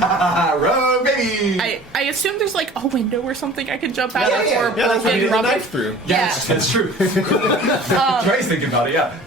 Rogue, baby! I assume there's like a window or something I can jump out Yeah, of, yeah, or yeah, that's what you broken get the rubber. knife through. Yes, Yeah. that's true. Trey's thinking about it, yeah.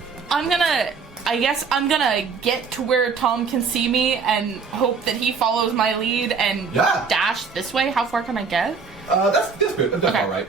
I guess I'm gonna get to where Tom can see me and hope that he follows my lead and dash this way. How far can I get? That's good. That's Okay. all right.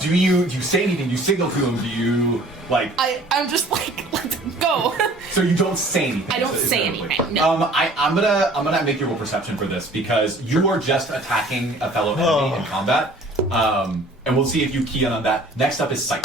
Do you say anything? You signal to him? Do you I'm just like, let's go. So you don't say anything. I don't is say that anything, no. I'm gonna make you roll perception for this because you are just attacking a fellow enemy in combat. And we'll see if you key in on that. Next up is sight.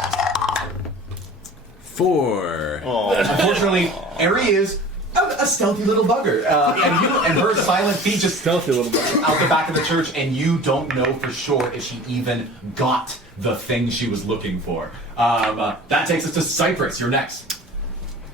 4. Unfortunately, Eri is a stealthy little bugger, and her silent feet just Stealthy little bugger. out the back of the church, and you don't know for sure if she even got the thing she was looking for. That takes us to Cypress. You're next.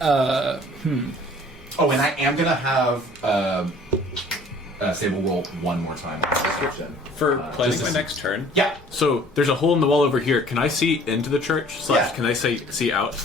Oh, and I am gonna have Sable roll one more time on the description. For planning just my to- next turn. Yeah. So there's a hole in the wall over here. Can I see into the church? Yeah. Can I see out?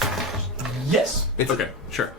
Yes. Okay, sure.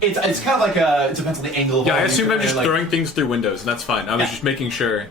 It's kind of like it depends on the angle. Yeah, I all assume I'm different, just like- throwing things through windows, and that's fine. I was Yeah. just making sure.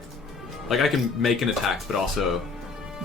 Like, I can make an attack, but also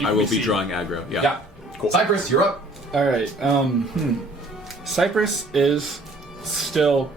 I will be drawing aggro. Yeah. Yeah. Cool. Cypress, you're up. All right. Cypress is still.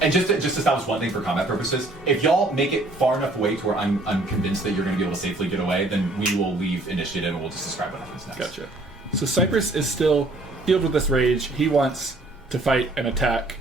And just to establish one thing for combat purposes, if y'all make it far enough away to where I'm convinced that you're going to be able to safely get away, then we will leave initiative and we'll just describe what happens next. Gotcha. So Cypress is still filled with this rage. He wants to fight and attack.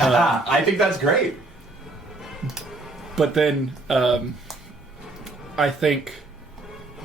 I think that's great. But then, I think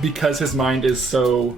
because his mind is so,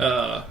it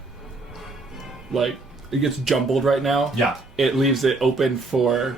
gets jumbled right now. Yeah. It leaves it open for,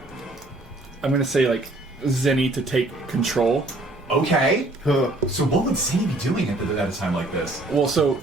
I'm gonna say Zenny to take control. Okay. So what would Sadie be doing at a time like this? Well, so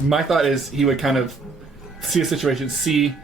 my thought is he would kind of see a situation, see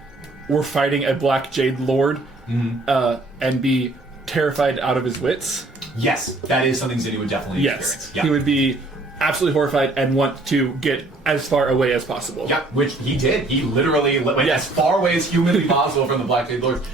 we're fighting a Black Jade Lord, and be terrified out of his wits. Yes, that is something Zinni would definitely Yes, experience. Yeah. he would be absolutely horrified and want to get as far away as possible. Yeah, which he did. He literally went as far away as humanly possible from the Black Jade Lords.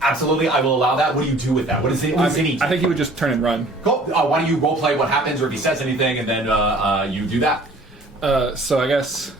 Absolutely, I will allow that. What do you do with that? What is it? What does it need? I think he would just turn and run. Cool. Why don't you roleplay what happens, or if he says anything, and then you do that. So I guess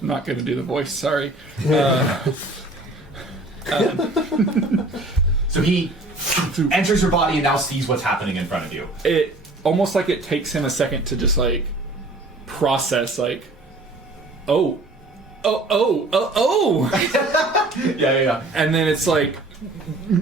I'm not going to do the voice. Sorry. So he enters your body and now sees what's happening in front of you. It almost like it takes him a second to just like process, like, oh. Yeah. And then it's like,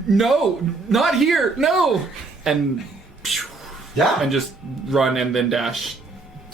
no, not here, no, and just run and then dash.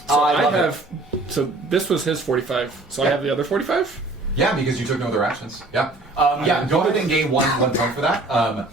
So I have. So this was his 45. So I have the other 45. Yeah, because you took no other actions. Yeah. Go ahead and gain one point for that.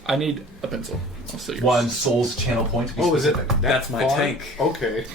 I need a pencil. I'll see yours. One soul's channel point. To be specific. That's my tank. Okay.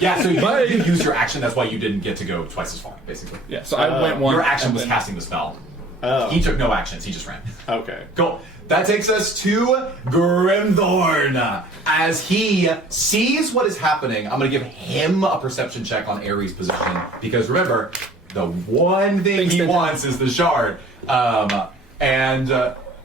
Yeah, so you didn't use your action. That's why you didn't get to go twice as far, basically. Yeah. So I went one. Your action and was then- casting the spell. Oh. He took no actions. He just ran. Okay. Cool. That takes us to Grimthorn. As he sees what is happening, I'm going to give him a perception check on Eri's position. Because remember, the one thing he wants is the shard. You know what?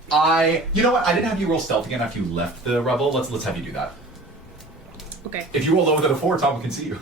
I didn't have you roll stealth again after you left the revel. Let's have you do that. Okay. If you roll lower than a 4, Tom can see you.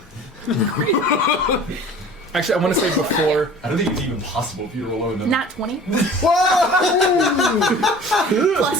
Actually, I want to say before. I don't think it's even possible for you to roll lower than Not 20. Plus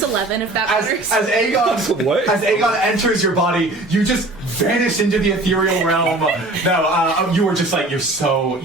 11, if that matters. As Aegon, What? as Aegon enters your body, you just vanish into the ethereal realm. No, you were just like you're so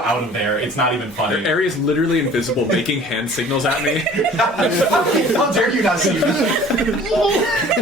out of there. It's not even funny. Eri is literally invisible, making hand signals at me. How dare you not see me?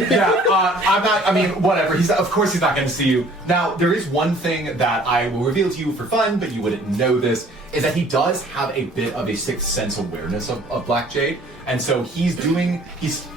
Yeah, I'm not. I mean, whatever. Of course he's not going to see you. Now, there is one thing that I will reveal to you for fun, but you wouldn't know this, is that he does have a bit of a sixth sense awareness of Black Jade, and so he's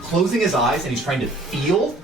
closing his eyes and he's trying to feel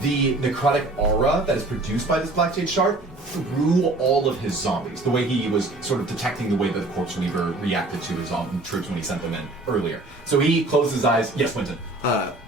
the necrotic aura that is produced by this Black Jade shard through all of his zombies, the way he was sort of detecting the way that the Corpseweaver reacted to his troops when he sent them in earlier. So he closed his eyes. Yes, Winton.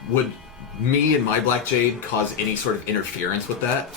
Would me and my Black Jade cause any sort of interference with that?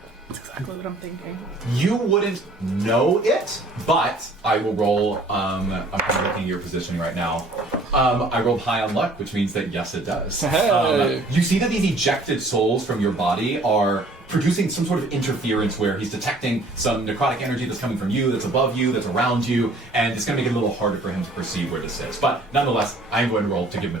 That's exactly what I'm thinking. You wouldn't know it, but I will roll. I'm kind of looking at your positioning right now. I rolled high on luck, which means that yes, it does. Hey. You see that these ejected souls from your body are producing some sort of interference where he's detecting some necrotic energy that's coming from you, that's above you, that's around you, and it's going to make it a little harder for him to perceive where this is. But nonetheless, I'm going to roll to give him a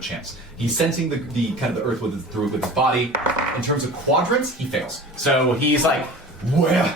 chance. He's sensing the kind of the earth through with his body. In terms of quadrants, he fails. So he's like, where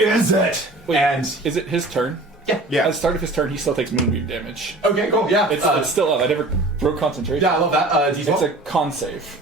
is it? Wait, and is it his turn? yeah. At the start of his turn, he still takes moonbeam damage. Okay, cool. Yeah. It's still up. I never broke concentration. Yeah, I love that. D12? It's a con save.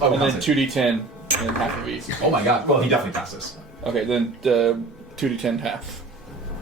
Oh, And con then save. 2d10 and half of each. Oh my god. Well, he definitely passes. Okay, then 2d10 half.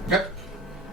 Okay.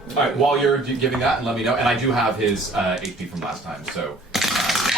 All right. While you're giving that, and let me know. And I do have his HP from last time, so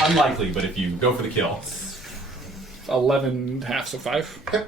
unlikely. But if you go for the kill, 11 half, so 5. okay.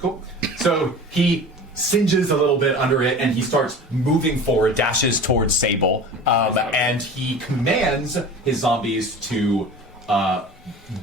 Cool. So he singes a little bit under it, and he starts moving forward, dashes towards Sable, and he commands his zombies to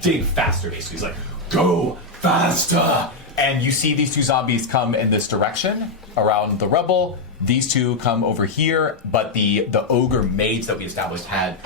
dig faster. Basically, he's like, "Go faster!" And you see these two zombies come in this direction around the rebel. These two come over here, but the ogre mage that we established had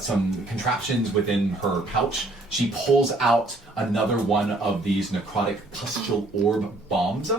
some contraptions within her pouch. She pulls out another one of these necrotic pustule orb bombs,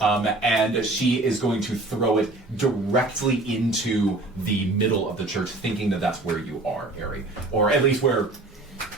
and she is going to throw it directly into the middle of the church, thinking that that's where you are, Eri. Or at least where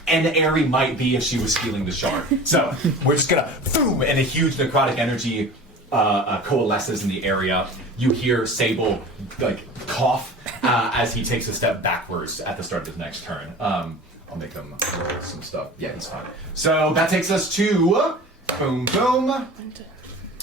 Eri might be if she was stealing the shard. So we're just gonna boom, and a huge necrotic energy coalesces in the area. You hear Sable cough as he takes a step backwards at the start of his next turn. I'll make him roll some stuff. Yeah, he's fine. So that takes us to boom, boom.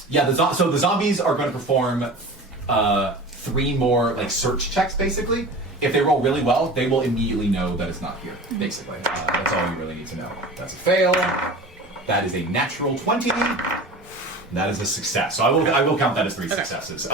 Yeah, so the zombies are going to perform 3 more search checks. Basically, if they roll really well, they will immediately know that it's not here. Basically, that's all you really need to know. That's a fail. That is a natural 20. That is a success. So I will count that as 3 successes.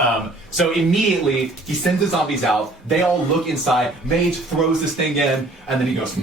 So immediately he sends the zombies out. They all look inside. Mage throws this thing in, and then he goes,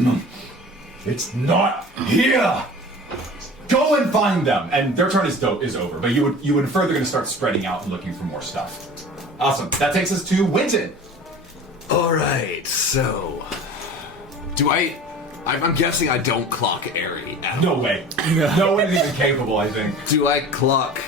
"It's not here." Go and find them. And their turn is over. But you would further going to start spreading out and looking for more stuff. Awesome. That takes us to Winton. Alright, so... I'm guessing I don't clock Eri at No all. way. No one's even capable, I think. Do I clock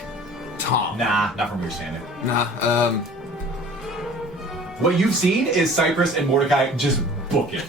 Tom? Nah, not from where you're standing. Nah, What you've seen is Cypress and Mordecai just book it.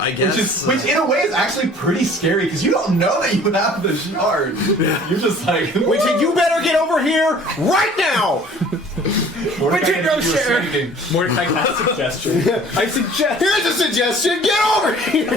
I guess... Which in a way is actually pretty scary because you don't know that you have the shard. You're just like, Winton, you better get over here right now! Mordecai, no you were share. sleeping. Mordecai has a suggestion. I suggest. Here's a suggestion, get over here!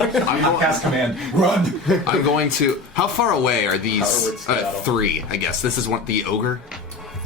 Okay. Cast command, run. I'm going to... How far away are these? Power word skedaddle. 3, I guess. This is the ogre?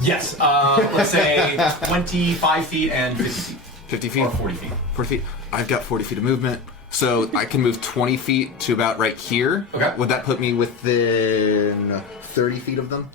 Yes, let's say 25 feet and 50 feet. 50 feet? Or 40 feet. 40 feet. I've got 40 feet of movement. So I can move 20 feet to about right here. Okay. Would that put me within 30 feet of them?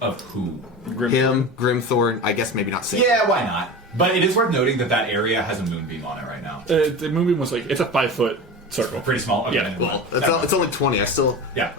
Of who? Him, Grimthorn, I guess maybe not safe. Yeah, why not? But it is worth noting that area has a moonbeam on it right now. The movie was like, it's a 5-foot circle. Pretty small. Okay, Yeah, then Well, that- it's only 20. I still Yeah.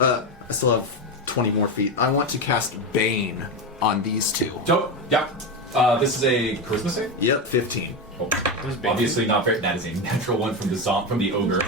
I still have 20 more feet. I want to cast Bane on these two. Dope. Yep. This is a charisma save. Yep, 15. Oh, obviously not very. That is a natural one from the ogre,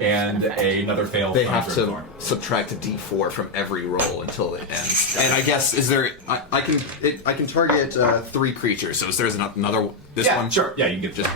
and another fail. They from have to Grimthorn. subtract a D4 from every roll until it ends. And I guess I can target 3 creatures. So is there another this Yeah, one? sure. Yeah, you can get just.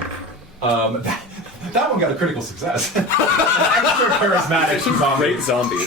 That one got a critical success. An extra charismatic zombie. Great zombies.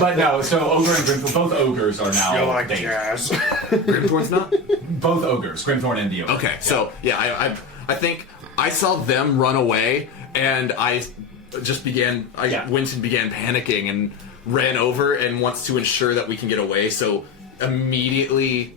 But no, so ogre and Grimthorn, both ogres are now. jazz. Grimthorn's not. Both ogres, Grimthorn and the ogre. Okay, so yeah, I think I saw them run away, and I just began. Winston began panicking and ran over and wants to ensure that we can get away. So immediately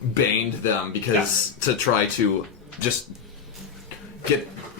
baned them because to try to just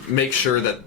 make sure that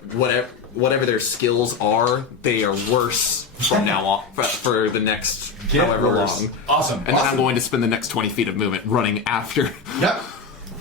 whatever their skills are, they are worse from now on for the next however worse. long. Awesome. And then I'm going to spend the next 20 feet of movement running after. Yep.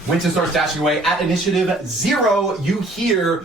Winston starts dashing away. At initiative 0, you hear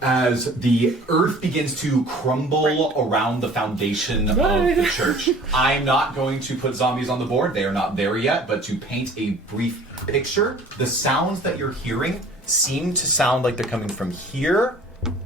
as the earth begins to crumble around the foundation of the church. I'm not going to put zombies on the board. They are not there yet, but to paint a brief picture, the sounds that you're hearing seem to sound like they're coming from here,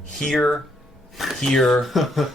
here, here,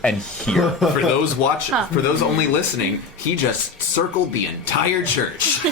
and here. For those for those only listening, he just circled the entire church.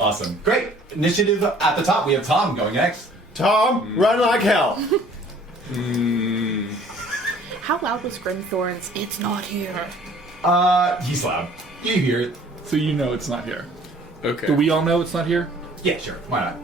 Awesome. Great. Initiative at the top. We have Tom going next. Tom, run like hell. How loud was Grimthorn's? It's not here. He's loud. You hear it. So you know it's not here. Okay. Do we all know it's not here? Yeah, sure. Why not?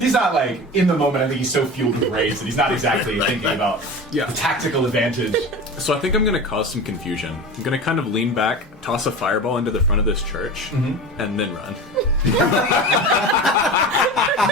He's not like in the moment. I think he's so fueled with rage that he's not exactly thinking about the tactical advantage. So I think I'm going to cause some confusion. I'm going to kind of lean back, toss a fireball into the front of this church, and then run.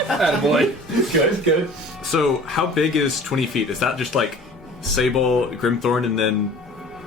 Attaboy. Good, good. So how big is 20 feet? Is that just like Sable, Grimthorn, and then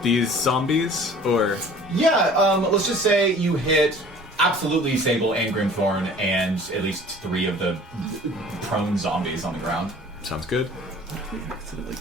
these zombies? Or... Yeah, let's just say you hit absolutely Sable and Grimthorn and at least 3 of the prone zombies on the ground. Sounds good.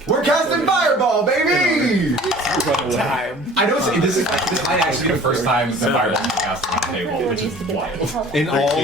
We're casting Fireball, baby! Time. I know this might actually be the first time the Fireball is cast on the table, which is wild. In all of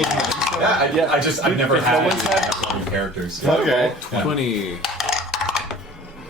Yeah, I've never had it characters. Okay. 20.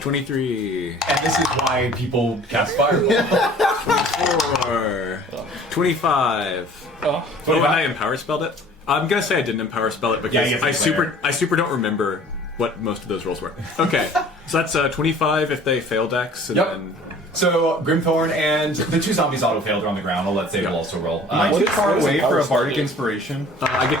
23. And this is why people cast Fireball. 24. 25. Oh. Oh, and I empower spelled it? I'm gonna say I didn't empower spell it because you have I to declare. I super don't remember what most of those rolls were. Okay, so that's 25 if they fail dex, and Yep. then So Grimthorn and the 2 zombies auto-failed are on the ground. I'll let Sable also roll. Am I too far what is away a power for a spell bardic do? inspiration? I get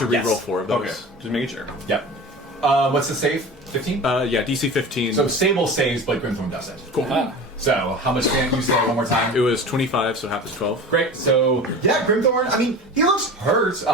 to reroll Yes. 4 of those. Okay, just making sure. Yep. What's the save? 15? Yeah, DC 15. So Sable saves, but Grimthorn doesn't. cool. So how much can you say one more time? It was 25, so half is 12. Great. So yeah, Grimthorn. I mean, he looks hurt.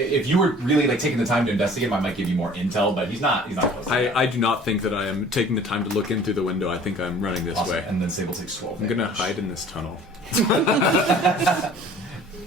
If you were really like taking the time to investigate him, I might give you more intel, but he's not. He's not close. I do not think that I am taking the time to look in through the window. I think I'm running this Awesome. way. And then Sable takes 12. I'm gonna hide in this tunnel.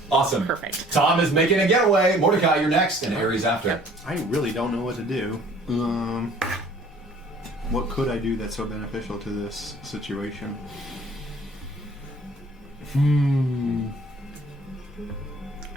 Awesome. Perfect. Tom is making a getaway. Mordecai, you're next, and Ares after. I really don't know what to do. What could I do that's so beneficial to this situation?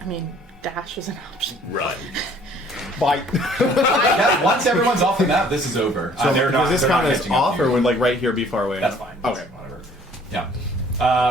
I mean, dash is an option. Run. Bite. Yeah, once everyone's off the map, this is over. So They're does this they're not count as catching up off, to or you. would like right here be far away? That's fine. Okay. Whatever. Yeah.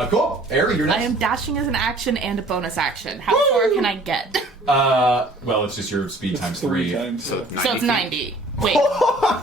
Cool. Eri, you're next. I am dashing as an action and a bonus action. How far can I get? Well, it's just your speed times 3. times. So So it's 90. Wait,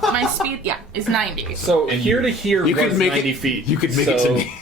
my speed, is 90. So And here you- to here You was could make 90 it. feet. You could make it to So- me.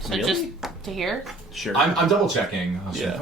So just to here. Sure. I'm double checking. Yeah.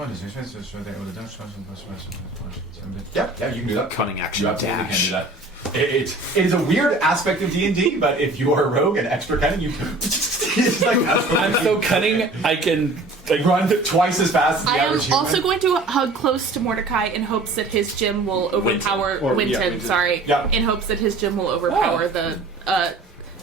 Yeah, you can do that. Cunning action You absolutely dash. can do that. It is a weird aspect of D&D, but if you are a rogue and extra cunning, you it's like I'm so cunning, I can like run twice as fast as the I am average human. also going to hug close to Mordecai in hopes that his gym will overpower Winton. Sorry, Yeah. in hopes that his gym will overpower the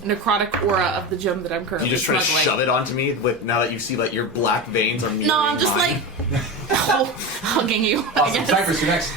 necrotic aura of the gem that I'm currently You just try to smuggling. shove it onto me with, now that you see like your black veins are mirroring No, I'm just mine. like hugging you. I Awesome. guess. Cypress, you're next.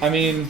I mean,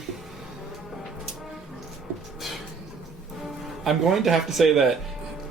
I'm going to have to say that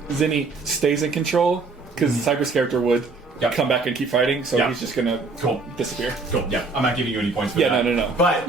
Zinni stays in control because Cypress' character would Yep. come back and keep fighting, so Yep. he's just gonna Cool. disappear. Cool. Yeah, I'm not giving you any points for Yeah, that. no. But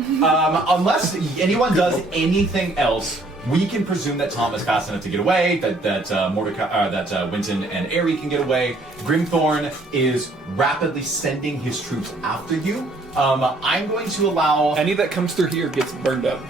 unless anyone does anything else, we can presume that Tom is fast enough to get away. That Mordecai, that Winton and Eri can get away. Grimthorn is rapidly sending his troops after you. I'm going to allow. Any that comes through here gets burned up.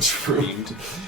True.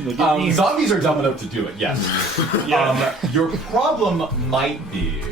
Like, Zombies are dumb enough to do it. Yes. Your problem might be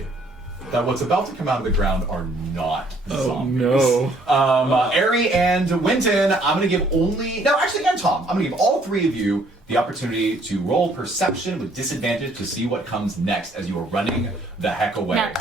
that what's about to come out of the ground are not zombies. no. Eri and Winton, I'm going to give and Tom, I'm going to give all three of you the opportunity to roll perception with disadvantage to see what comes next as you are running the heck away. Not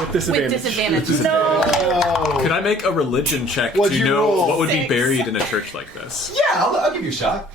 With disadvantage. with disadvantage. No. Could I make a religion check What'd to you know roll? what would be 6. buried in a church like this? Yeah, I'll give you a shot.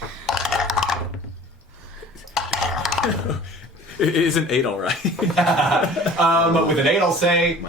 Is an 8 alright? With an 8, I'll say,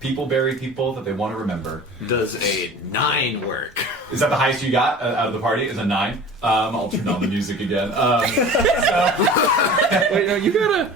people bury people that they want to remember. Does a 9 work? Is that the highest you got out of the party? Is a 9? I'll turn on the music again. Wait, no, you got a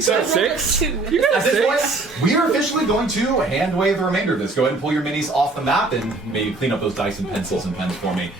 6? You got At a this 6? point, we are officially going to hand wave the remainder of this. Go ahead and pull your minis off the map and maybe clean up those dice and pencils and pens for me.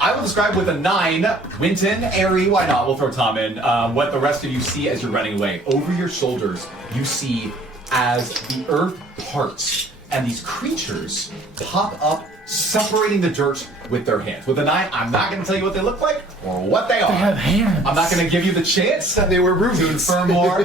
I will describe with a 9, Winton, Eri, why not? We'll throw Tom in. What the rest of you see as you're running away. Over your shoulders, you see as the earth parts and these creatures pop up, separating the dirt with their hands. With a 9, I'm not going to tell you what they look like or what they are. They have hands. I'm not going to give you the chance They were to roomies. infer more.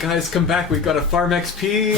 Guys, come back. We've got a farm XP.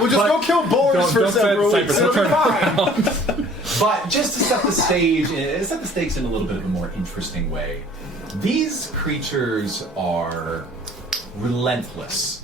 We'll just go kill boars for don't say several it, weeks. Cypress. It'll be fine. But just to set the stakes in a little bit of a more interesting way, these creatures are relentless.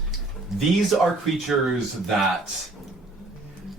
These are creatures that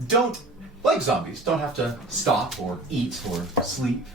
don't, like zombies, don't have to stop or eat or sleep,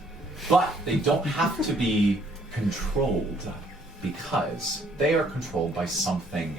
but they don't have to be controlled because they are controlled by something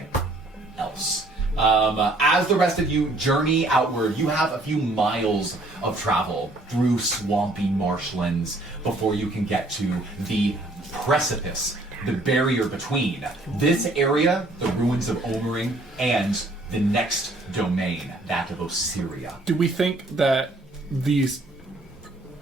else. As the rest of you journey outward, you have a few miles of travel through swampy marshlands before you can get to the precipice, the barrier between this area, the ruins of Omering, and the next domain, that of Osiria. Do we think that these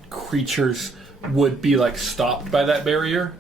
creatures would be like stopped by that barrier?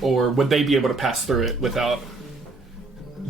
Or would they be able to pass through it without...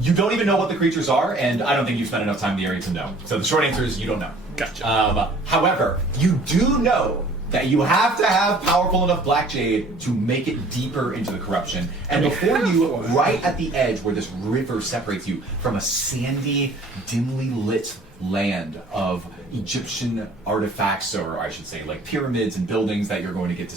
You don't even know what the creatures are, and I don't think you've spent enough time in the area to know. So the short answer is you don't know. Gotcha. However, you do know that you have to have powerful enough black jade to make it deeper into the corruption. And before you, right at the edge where this river separates you from a sandy, dimly lit land of Egyptian artifacts, or I should say like pyramids and buildings that you're going to get to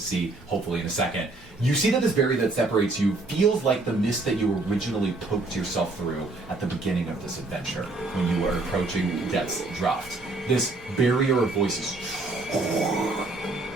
see hopefully in a second. You see that this barrier that separates you feels like the mist that you originally poked yourself through at the beginning of this adventure when you were approaching Death's Draft. This barrier of voices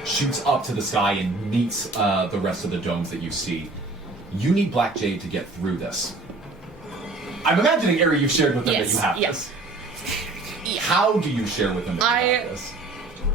shoots up to the sky and meets the rest of the domes that you see. You need Black Jade to get through this. I'm imagining, Eri, you've shared with them that you have this. Yeah. How do you share with them that you have this?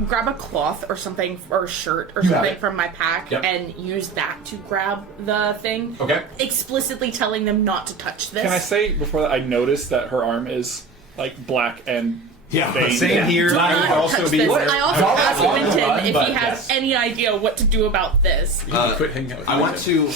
grab a cloth or something, or a shirt or You have something it. from my pack Yep. and use that to grab the thing. Okay. Explicitly telling them not to touch this. Can I say before that I noticed that her arm is like black and Yeah, veined? Same here. Do I not would also touch be. this. I also Y'all asked have on the Winton run, if but he has yes. any idea what to do about this. You can quit hanging out with I want Winton.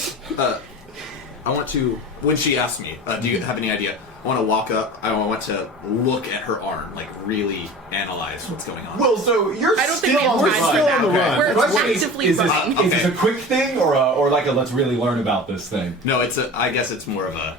to. When she asked me, do you have any idea? I want to walk up. I want to look at her arm, like really analyze what's going on. Well, so you're I don't think still we have on the time run. for that. on the run. We're The question actively is running. Is this a quick thing or like a let's really learn about this thing? No, it's a. I guess it's more of a.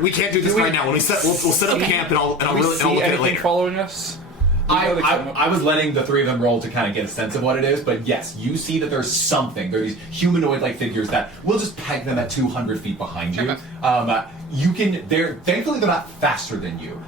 We can't do this right now. When we set, we'll set up camp and I'll Do we really. see I'll look at it anything later. following us? We know they come up- I was letting the three of them roll to kind of get a sense of what it is, but yes, you see that there's something. There are these humanoid-like figures that we'll just peg them at 200 feet behind you. Okay. You can. Thankfully they're not faster than you.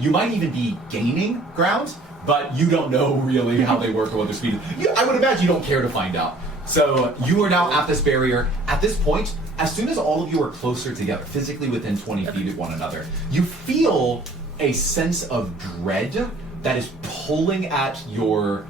You might even be gaining ground, but you don't know really how they work or what their speed is. I would imagine you don't care to find out. So you are now at this barrier. At this point, as soon as all of you are closer together, physically within 20 feet of one another, you feel a sense of dread that is pulling at your.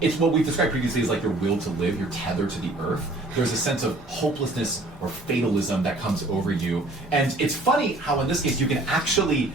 It's what we've described previously as like your will to live, your tether to the earth. There's a sense of hopelessness or fatalism that comes over you. And it's funny how in this case you can actually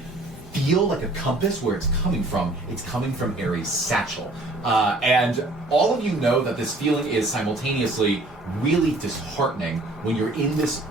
feel like a compass where it's coming from. It's coming from Eri's satchel. And all of you know that this feeling is simultaneously really disheartening when you're in this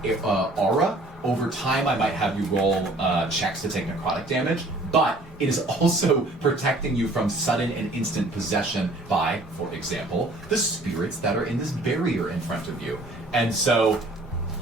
aura. Over time, I might have you roll checks to take necrotic damage, but it is also protecting you from sudden and instant possession by, for example, the spirits that are in this barrier in front of you. And so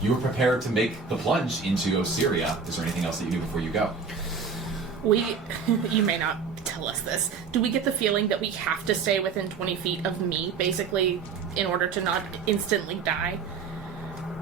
you are prepared to make the plunge into Osiria. Is there anything else that you do before you go? You may not tell us this. Do we get the feeling that we have to stay within 20 feet of me, basically, in order to not instantly die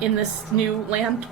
in this new land?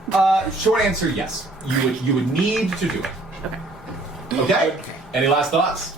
Short answer, yes. You would need to do it. Okay. Okay? Any last thoughts?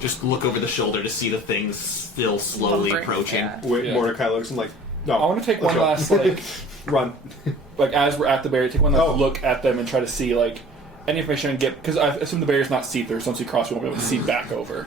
Just look over the shoulder to see the things still slowly Lumbering, approaching. yeah. Yeah. Mordecai looks and like, no. I want to take let's one go. last like Run. like as we're at the barrier, take one last Oh. look at them and try to see like any information I can get, because I assume the barrier's not see through, so once you cross, you won't be able to see back over.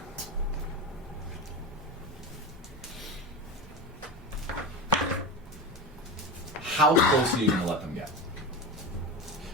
How close are you going to let them get?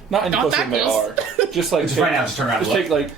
Not any Not closer that than they close. are. Just like Just take, right now, just turn around and Just look. take like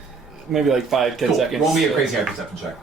maybe like 5-10 Cool. seconds. Roll me a crazy high perception check.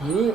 Boom,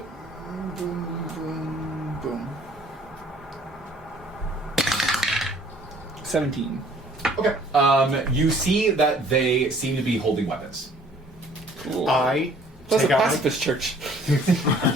boom, boom. 17. Okay. You see that they seem to be holding weapons. Cool. I That's a take out my pacifist church.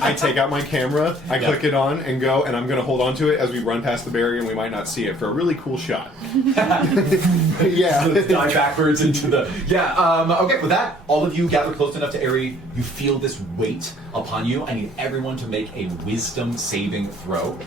I take out my camera, I click it on, and go, and I'm going to hold on to it as we run past the barrier, and we might not see it for a really cool shot. Yeah. Dive backwards into the... Yeah, okay, with that, all of you gather close enough to Eri. You feel this weight upon you. I need everyone to make a wisdom saving throw.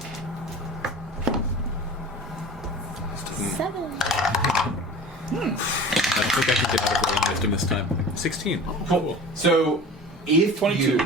7. I don't think I can get out of rolling wisdom this time. 16. Cool. So, if 22.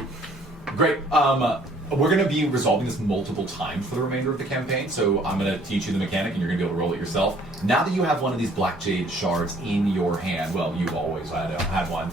Great. We're going to be resolving this multiple times for the remainder of the campaign, so I'm going to teach you the mechanic, and you're going to be able to roll it yourself. Now that you have one of these black jade shards in your hand, well, you've always had one.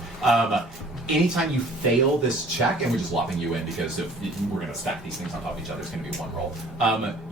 Anytime you fail this check, and we're just lopping you in because if we're going to stack these things on top of each other, it's going to be one roll.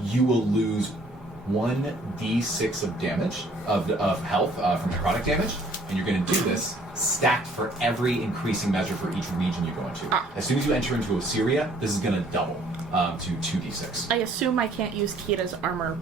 You will lose 1d6 of damage of health from necrotic damage, and you're going to do this stacked for every increasing measure for each region you go into. As soon as you enter into Osiria, this is going to double to 2d6. I assume I can't use Kira's armor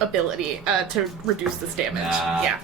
ability to reduce this damage. Nah. Yeah.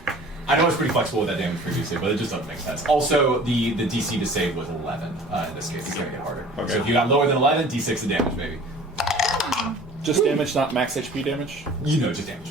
I know it's pretty flexible with that damage previously, but it just doesn't make sense. Also, the DC to save was 11 in this case. It's going to get harder. Okay. So if you got lower than 11, d6 of damage, baby. Just damage, not max HP damage. You know, just damage.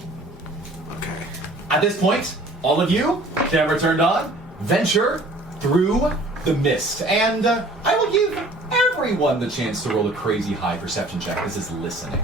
Okay. At this point, all of you, camera turned on, venture through the mist. And I will give everyone the chance to roll a crazy high perception check. This is listening.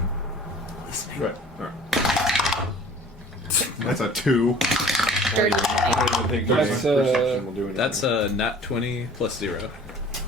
Right. All right. That's a 2. Dirty. I don't even think That's, perception will do anything. That's a nat 20 plus 0.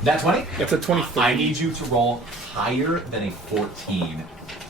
That 20? That's a 23. I need you to roll higher than a 14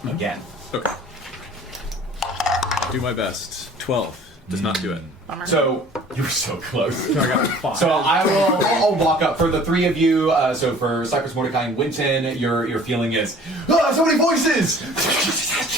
again. Okay. Do my best. 12. does not do it. Bummer. So you were so close. I got 5. So I'll walk up for the three of you. So for Cypress, Mordecai, and Winton, your feeling is so many voices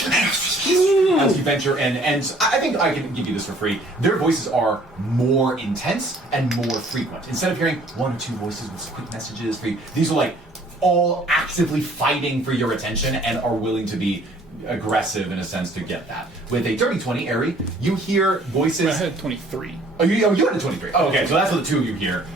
as you venture in, and I think I can give you this for free. Their voices are more intense and more frequent. Instead of hearing 1 or 2 voices with quick messages for you, these are like all actively fighting for your attention and are willing to be aggressive in a sense to get that. With a dirty 20, Eri, you hear voices. I had 23. Oh, you had a 23. Oh, okay, so that's what the two of you hear.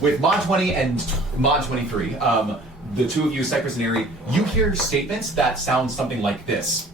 With Mod 20 and Mod 23, the two of you, Cypress and Eri, you hear statements that sound something like this.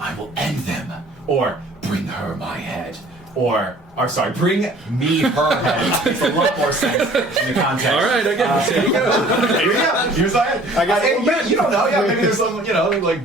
I will end them, or bring her my head, or sorry, bring me her head. Makes a lot more sense in the context. All right, I guess. There you go. Here's that. I guess you don't know. Yeah, maybe there's some, like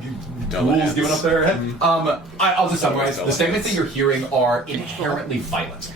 ghouls giving up their head. I'll just summarize. The statements that you're hearing are inherently violent.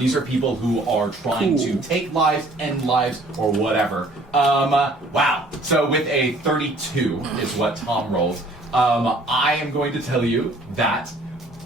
These are people who are trying to take lives, end lives, or whatever. Wow. So with a 32 is what Tom rolled. I am going to tell you that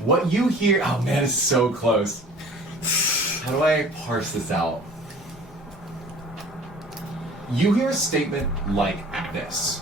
what you hear. Oh man, it's so close. How do I parse this out? You hear a statement like this.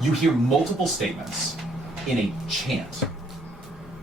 You hear multiple statements in a chant.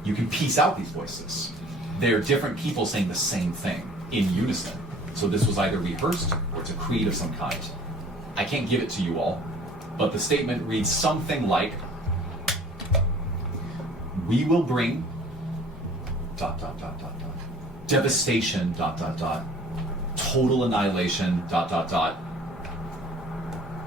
You can piece out these voices. They're different people saying the same thing in unison. So this was either rehearsed or it's a creed of some kind. I can't give it to you all, but the statement reads something like, we will bring ... devastation ... total annihilation ...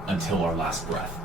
until our last breath.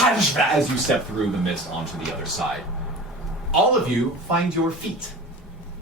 As you step through the mist onto the other side, all of you find your feet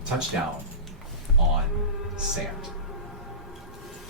touch down on sand.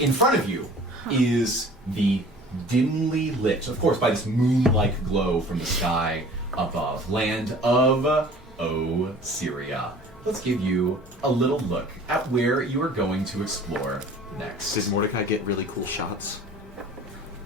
In front of you is the dimly lit, of course, by this moon-like glow from the sky above, land of Osiria. Let's give you a little look at where you are going to explore next. Did Mordecai get really cool shots?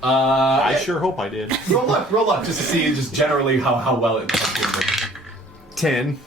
I sure hope I did. Roll up, just to see just generally how well it comes. 10.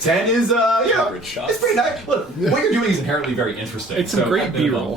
10 is, Average shots. it's pretty nice. Look, what you're doing is inherently very interesting. It's some great B-roll.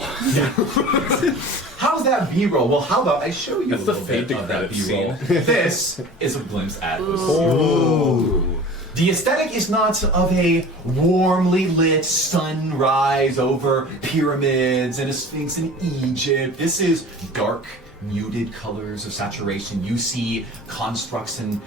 How's that B-roll? Well, how about I show you That's a the little bit fade of that credit B-roll. scene. This is a glimpse at Osiria. The aesthetic is not of a warmly lit sunrise over pyramids and a sphinx in Egypt. This is dark, muted colors of saturation. You see constructs and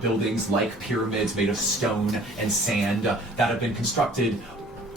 buildings like pyramids made of stone and sand that have been constructed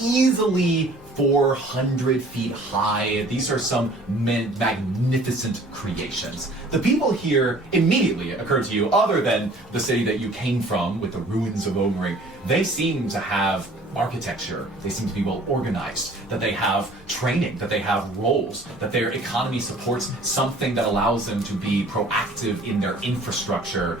easily 400 feet high. These are some magnificent creations. The people here immediately occur to you, other than the city that you came from with the ruins of Omering. They seem to have architecture, they seem to be well organized, that they have training, that they have roles, that their economy supports something that allows them to be proactive in their infrastructure.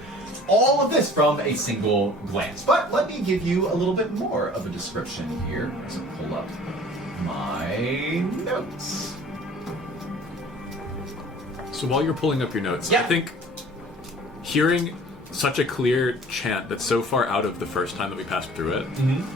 All of this from a single glance. But let me give you a little bit more of a description here as I pull up my notes. So while you're pulling up your notes, Yeah. I think hearing such a clear chant that's so far out of the first time that we passed through it,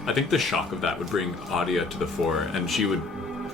I think the shock of that would bring Adia to the fore, and she would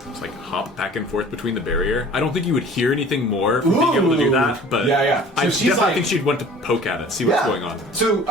just like hop back and forth between the barrier. I don't think you would hear anything more from being able to do that, but Yeah. So I she's definitely like- think she'd want to poke at it, see what's going on. So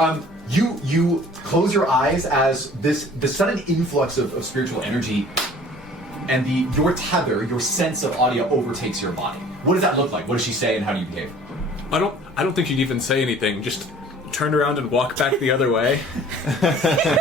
you close your eyes as the sudden influx of spiritual energy and your tether, your sense of audio overtakes your body. What does that look like? What does she say and how do you behave? I don't think she'd even say anything. Just turn around and walk back the other way.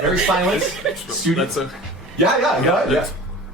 Very silent. That's a Yeah.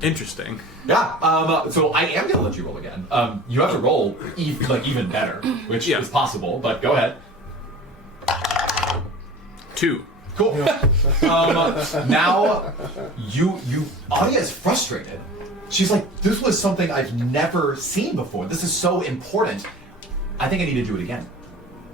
interesting. Yeah. So I am gonna let you roll again. You have to roll even better, which is possible. But go ahead. 2. Cool. Now Adia is frustrated. She's like, this was something I've never seen before. This is so important. I think I need to do it again.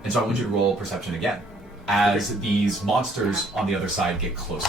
And so I want you to roll perception again as these monsters on the other side get closer.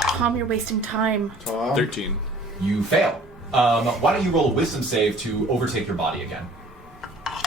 Tom, you're wasting time. 13. You fail. Why don't you roll a wisdom save to overtake your body again?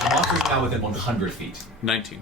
The monster's now within 100 feet. 19.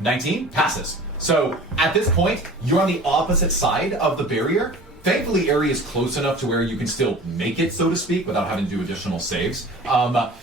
19 passes. So at this point, you're on the opposite side of the barrier. Thankfully, Eri is close enough to where you can still make it, so to speak, without having to do additional saves.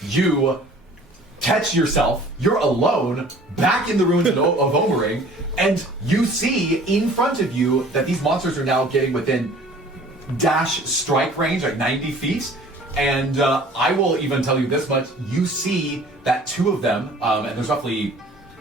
You catch yourself, you're alone, back in the ruins of Omering, and you see in front of you that these monsters are now getting within dash strike range, like 90 feet. And I will even tell you this much, you see that 2 of them, and there's roughly,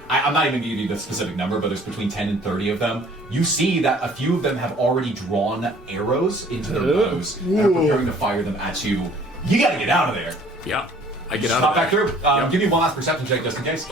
I'm not even going to give you the specific number, but there's between 10 and 30 of them. You see that a few of them have already drawn arrows into their bows and are preparing to fire them at you. You got to get out of there. Yeah, I get Just out pop of back there. through. Yep. Give me one last perception check just in case.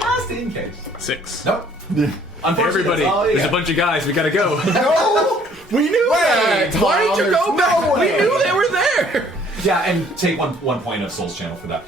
Just in case. 6. Nope. Hey, everybody, there's a bunch of guys. We gotta go. No! We knew that! Why did you go back? no We way. knew they were there! Yeah, and take one point of Soul's Channel for that.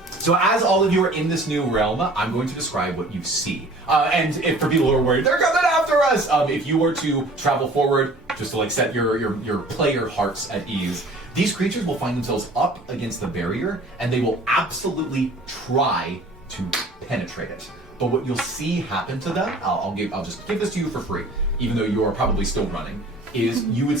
So as all of you are in this new realm, I'm going to describe what you see. And if for people who are worried, they're coming after us! If you were to travel forward, just to like set your player hearts at ease, these creatures will find themselves up against the barrier, and they will absolutely try to penetrate it. But what you'll see happen to them, I'll just give this to you for free, even though you are probably still running, is you would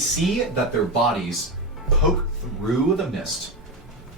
see that their bodies poke through the mist,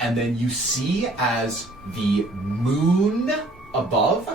and then you see as the moon above.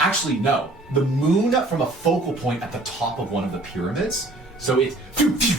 Actually, no. The moon from a focal point at the top of one of the pyramids, so it's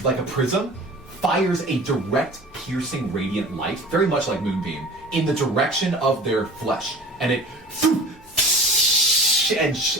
like a prism, fires a direct, piercing, radiant light, very much like Moonbeam, in the direction of their flesh. And it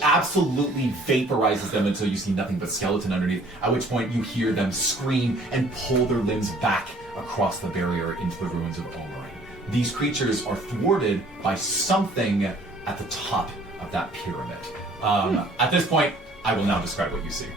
absolutely vaporizes them until you see nothing but skeleton underneath, at which point you hear them scream and pull their limbs back across the barrier into the ruins of Omori. These creatures are thwarted by something at the top of that pyramid. At this point, I will now describe what you see.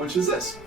Which is this.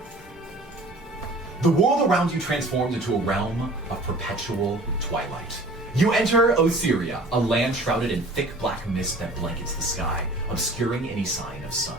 The world around you transforms into a realm of perpetual twilight. You enter Osiria, a land shrouded in thick black mist that blankets the sky, obscuring any sign of sun.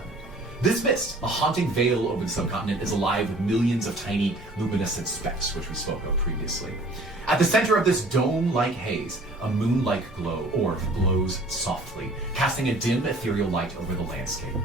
This mist, a haunting veil over the subcontinent, is alive with millions of tiny luminescent specks, which we spoke of previously. At the center of this dome-like haze, a moon-like orb glows softly, casting a dim, ethereal light over the landscape.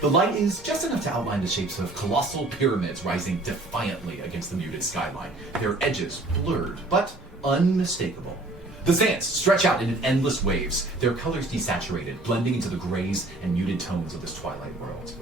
The light is just enough to outline the shapes of colossal pyramids rising defiantly against the muted skyline, their edges blurred but unmistakable. The sands stretch out in endless waves, their colors desaturated, blending into the grays and muted tones of this twilight world.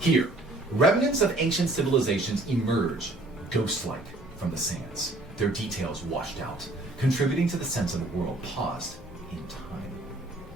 Here, remnants of ancient civilizations emerge, ghost-like, from the sands, their details washed out, contributing to the sense of a world paused in time.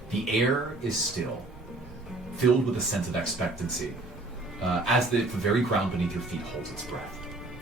The air is still, filled with a sense of expectancy, as the very ground beneath your feet holds its breath.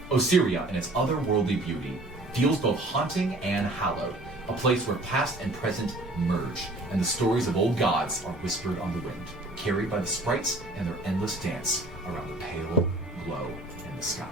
Osiria, in its otherworldly beauty, feels both haunting and hallowed, a place where past and present merge, and the stories of old gods are whispered on the wind, carried by the sprites and their endless dance around the pale glow in the sky.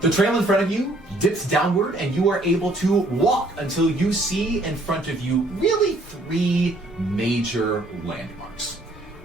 The trail in front of you dips downward, and you are able to walk until you see in front of you really 3 major landmarks.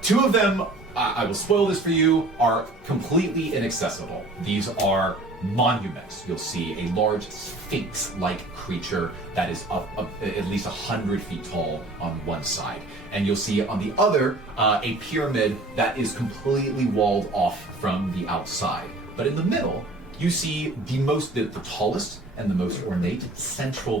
2 of them, I will spoil this for you, are completely inaccessible. These are monuments. You'll see a large sphinx-like creature that is up at least 100 feet tall on one side. And you'll see on the other a pyramid that is completely walled off from the outside. But in the middle, you see the tallest and the most ornate central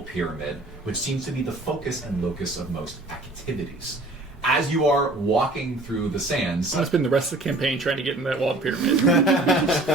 pyramid, which seems to be the focus and locus of most activities. As you are walking through the sands, I spend the rest of the campaign trying to get in that walled pyramid. just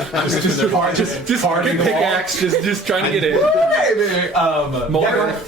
Fucking pickaxe, just trying to get in. Baby!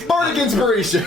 Bardic inspiration.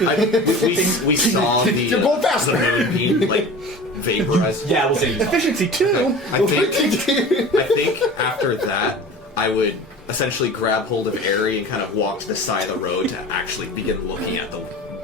We saw You're going faster. the moon being like vaporized. Yeah, we'll say you Efficiency 2. I think after that, I would essentially grab hold of Eri and kind of walk to the side of the road to actually begin looking at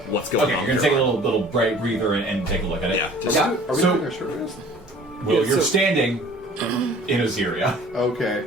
what's going Okay, on. you're gonna take a little breather and take a look at it. Yeah. Are we So- doing our short rest? Well, you're standing in Osiria. Okay.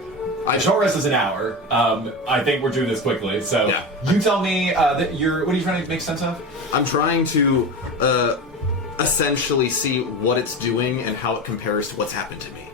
Short rest is an hour. I think we're doing this quickly. So Yeah. you tell me that what are you trying to make sense of? I'm trying to essentially see what it's doing and how it compares to what's happened to me.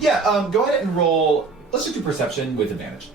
Yeah. Go ahead and roll. Let's just do perception with advantage.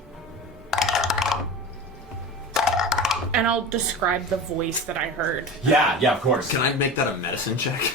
And I'll describe the voice that I heard. Yeah, of course. Can I make that a medicine check?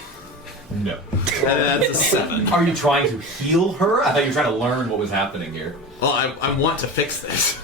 No. That's a 7. Are you trying to heal her? I thought you were trying to learn what was happening here. Well, I want to fix this.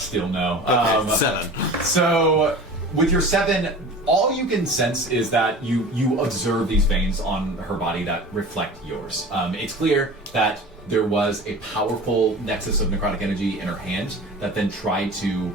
Still no. Okay, 7. So, with your 7, all you can sense is that you observe these veins on her body that reflect yours. It's clear that there was a powerful nexus of necrotic energy in her hand that then tried to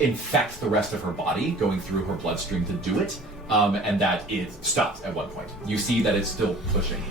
infect the rest of her body, going through her bloodstream to do it, and that it stopped at one point. You see that it's still pushing.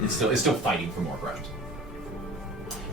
It's still fighting for more ground.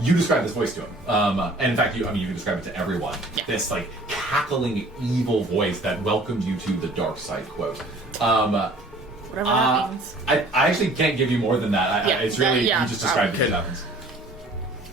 You describe this voice to him, and in fact, you can describe it to everyone. Yeah. This like cackling, evil voice that welcomed you to the dark side. Quote. Whatever that means. I actually can't give you more than that. Yeah, It's really yeah, you just described it. okay. What happens.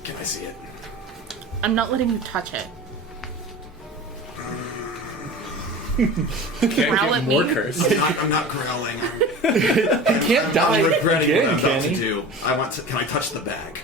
Can I see it? I'm not letting you touch it. Can't Growl get at more me? curse. I'm not growling. He can't die I'm regretting again, what I'm about can to he? do. Can I touch the bag?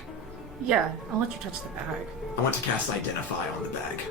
Yeah, I'll let you touch the bag. I want to cast Identify on the bag.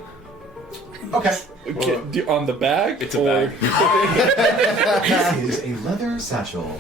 Okay. On the bag? It's a bag. This is a leather satchel.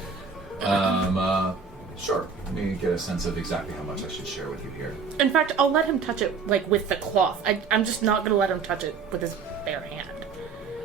Sure. Let me get a sense of exactly how much I should share with you here. In fact, I'll let him touch it like with the cloth. I'm just not gonna let him touch it with his bare hand.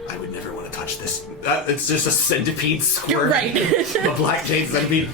I would never want to touch this. It's just a centipede squirt. You're right. A black jade centipede.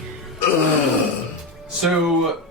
Ugh. So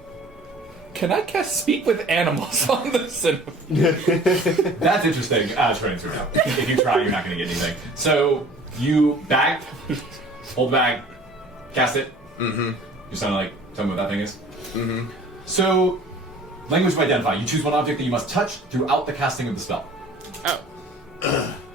Can I cast Speak with Animals on this? that's interesting. Try to now. If you try, you're not going to get anything. So you hold the bag, cast it. Mm-hmm. You sound like tell me what that thing is. Mm-hmm. So language of Identify. You choose one object that you must touch throughout the casting of the spell. Oh.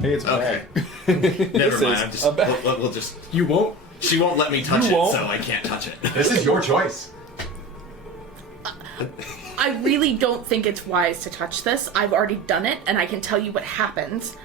Hey, it's Okay. okay. Never This mind. is I'm just. a bag. We'll just. You won't. She won't let me touch You it, won't. so I can't touch it. This is your choice. I really don't think it's wise to touch this. I've already done it, and I can tell you what happens.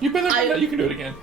You've been there. You can do it again.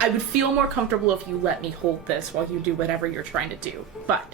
I would feel more comfortable if you let me hold this while you do whatever you're trying to do. But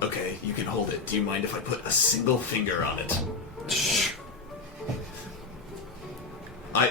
Okay, you can hold it. Do you mind if I put a single finger on it?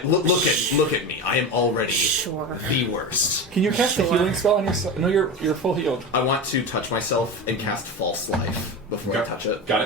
Look at me. I am already Sure. the worst. Can you cast a Sure. healing spell on yourself? No, you're full healed. I want to touch myself and cast False Life before I Okay. touch it. Got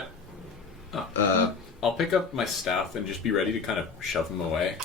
it. I'll pick up my staff and just be ready to kind of shove him away.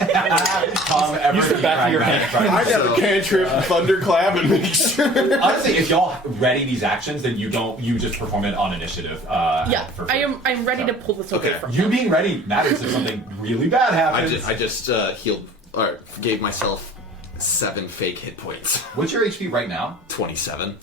Tom, Use the back of your hand. I got a cantrip, thunderclap, and make sure. Honestly, if y'all ready these actions, then you just perform it on initiative. yeah, for free. I'm ready to pull this away Okay. from You being ready matters if something really bad happens. I just healed or gave myself 7 fake hit points. What's your HP right now? 27.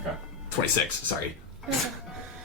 Okay. 26, sorry.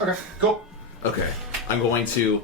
Okay, cool. Okay. I'm going to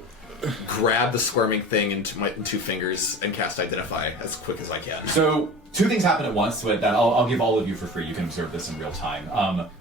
grab the squirming thing into my 2 fingers and cast Identify as quick as I can. So, 2 things happen at once, but that I'll give all of you for free. You can observe this in real time.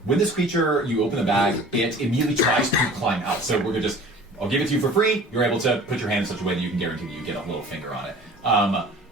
When this creature, you open the bag, it immediately tries to climb out. So we're gonna I'll give it to you for free. You're able to put your hand in such a way that you can guarantee that you get a little finger on it.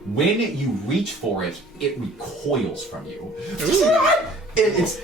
When you reach for it, it recoils from you. It's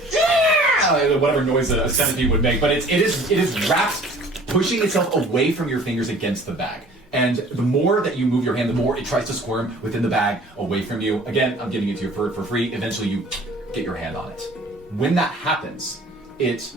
whatever noise a centipede would make, but it is wrapped, pushing itself away from your fingers against the bag. And the more that you move your hand, the more it tries to squirm within the bag away from you. Again, I'm giving it to you for free. Eventually, you get your hand on it. When that happens, it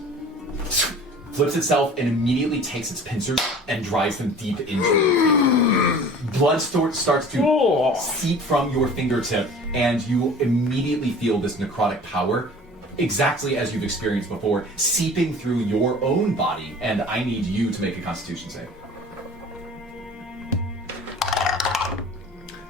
flips itself and immediately takes its pincers and drives them deep into your finger. Blood starts to seep from your fingertip, and you immediately feel this necrotic power, exactly as you've experienced before, seeping through your own body, and I need you to make a Constitution save.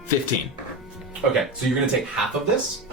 15. Okay, so you're going to take half of this.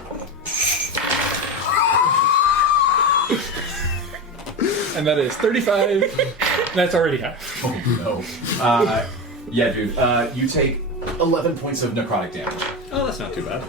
And that is 35. That's already half. Oh no. Yeah, dude. You take 11 points of necrotic damage. Oh, that's not too bad.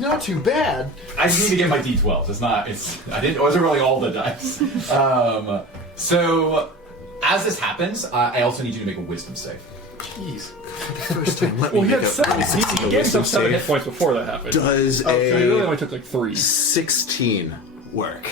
Not too bad. I just need to get my d12s. I wasn't really all the dice. So, as this happens, I also need you to make a wisdom save. Jeez. First time, let Well, me he make had a 7. wisdom He gave himself 7 hit save. points before that happened. Does So he really a only took like 3. 16 work?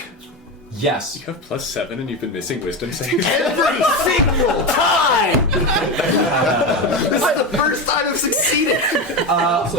Yes. You have +7 and you've been missing wisdom saves. Every single time! This is the first time I've succeeded!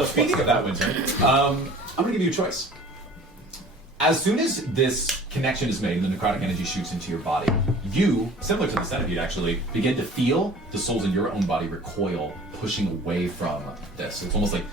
Speaking of that, Winter, I'm going to give you a choice. As soon as this connection is made and the necrotic energy shoots into your body, you, similar to the centipede actually, begin to feel the souls in your own body recoil, pushing away from this. It's almost like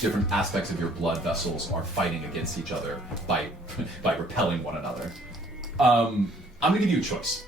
different aspects of your blood vessels are fighting against each other by repelling one another. I'm going to give you a choice.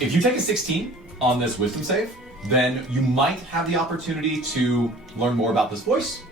If you take a 16 on this wisdom save, then you might have the opportunity to learn more about this voice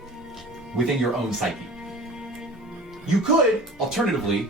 within your own psyche. You could, alternatively,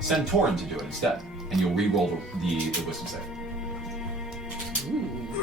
send Torin to do it instead, and you'll re-roll the wisdom save.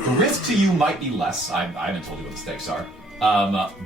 The risk to you might be less. I haven't told you what the stakes are,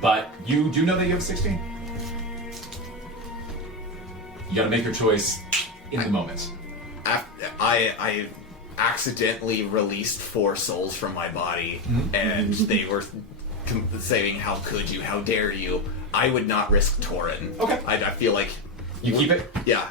but you do know that you have a 16. You got to make your choice in the moment. I accidentally released 4 souls from my body, and they were saying, "How could you? How dare you?" I would not risk Torin. Okay. I feel like You keep it? Yeah,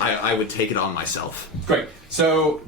I would take it on myself. Great. So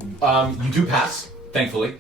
you do pass, thankfully.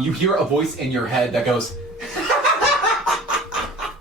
You hear a voice in your head that goes,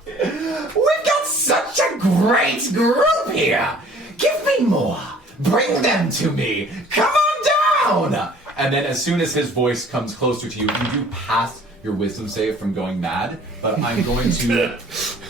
"We've got such a great group here! Give me more! Bring them to me! Come on down!" And then as soon as his voice comes closer to you, you do pass your wisdom save from going mad, but I'm going to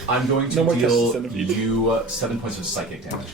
deal you 7 points of psychic damage.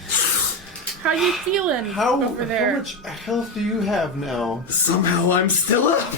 How you feeling over there? How much health do you have now? Somehow I'm still up.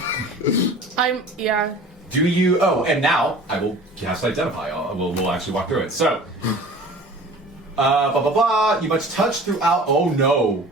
Yeah. Do you... Oh, and now I will cast Identify. We'll actually walk through it. So... You must touch throughout... Oh, no.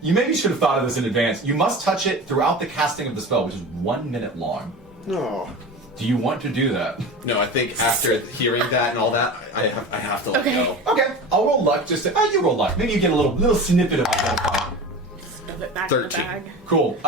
You maybe should have thought of this in advance. You must touch it throughout the casting of the spell, which is 1 minute long. No. Do you want to do that? No, I think after hearing that and all that, I have to let go. Okay, I'll roll luck just to... you roll luck. Maybe you get a little snippet of Identify. Stuff it back 13. in the bag. Cool.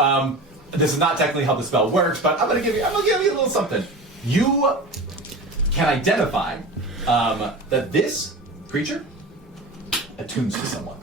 This is not technically how the spell works, but I'm gonna give you a little something. You can identify that this creature attunes to someone.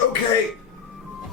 Okay.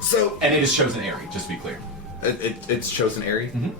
So... And it is chosen Eri, just to be clear. It's chosen Eri? Mm-hmm.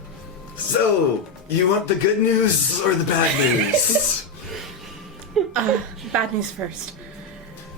So, you want the good news or the bad news? Bad news first.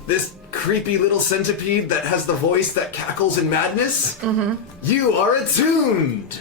This creepy little centipede that has the voice that cackles in madness? Mm-hmm. You are attuned!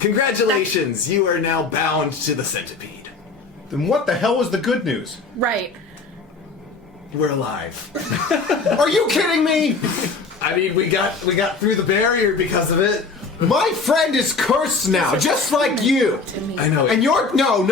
Congratulations, you are now bound to the centipede. Then what the hell was the good news? Right. We're alive. Are you kidding me? I mean, we got through the barrier because of it. My friend is cursed now, just like you. I know. And you're... No.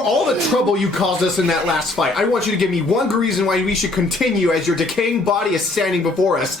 All the trouble you caused us in that last fight. I want you to give me one reason why we should continue as your decaying body is standing before us.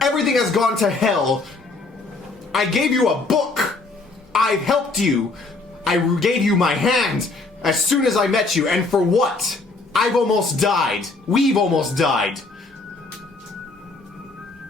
Everything has gone to hell. I gave you a book. I've helped you. I gave you my hand as soon as I met you. And for what? I've almost died. We've almost died.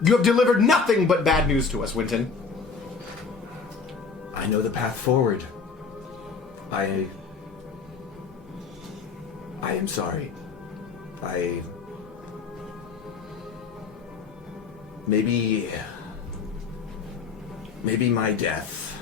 You have delivered nothing but bad news to us, Winton. I know the path forward. I am sorry. Maybe my death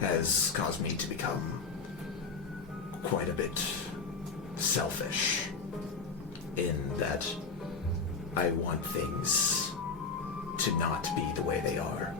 has caused me to become quite a bit selfish in that I want things to not be the way they are.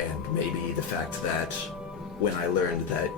And maybe the fact that when I learned that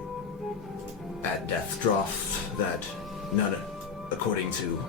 at Deathdroth that according to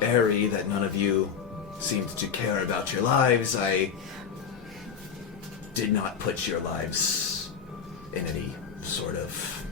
Eri, that none of you seemed to care about your lives, I did not put your lives in any sort of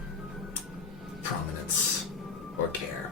prominence or care.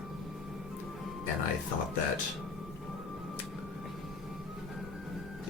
And I thought that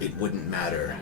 it wouldn't matter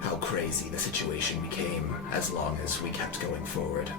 how crazy the situation became as long as we kept going forward.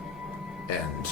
And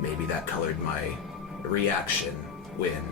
maybe that colored my reaction when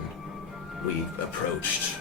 we approached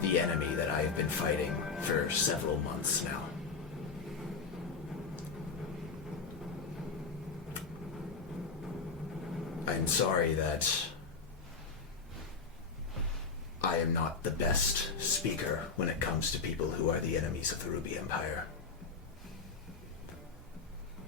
the enemy that I have been fighting for several months now. I'm sorry that I am not the best speaker when it comes to people who are the enemies of the Ruby Empire.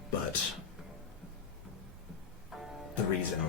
But the reason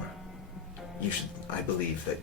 I believe that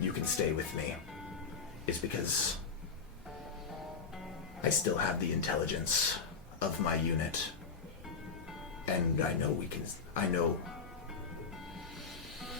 you can stay with me is because I still have the intelligence of my unit. And I know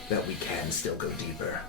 that we can still go deeper.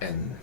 And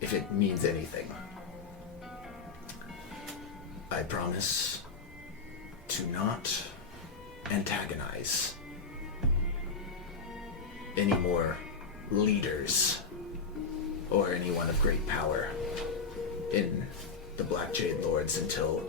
if it means anything, I promise to not antagonize any more leaders or anyone of great power in the Black Jade Lords until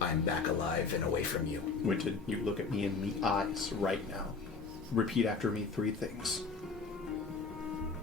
I'm back alive and away from you. Winton, you look at me in the eyes right now. Repeat after me 3 things.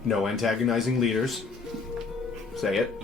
No antagonizing leaders. Say it.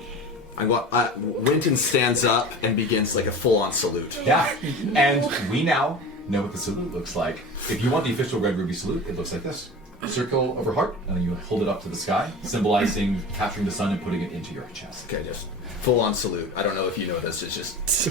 Winton stands up and begins like a full-on salute. Yeah, and we now know what the salute looks like. If you want the official Red Ruby salute, it looks like this. Circle over heart, and then you hold it up to the sky, symbolizing capturing the sun and putting it into your chest. Okay, just full-on salute. I don't know if you know this, it's just...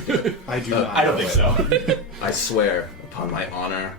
I do not. I don't think so. I swear upon my honor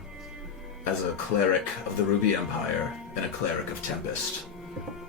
as a cleric of the Ruby Empire and a cleric of Tempest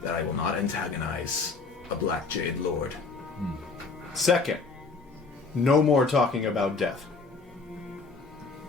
that I will not antagonize a Black Jade Lord. Second, no more talking about death.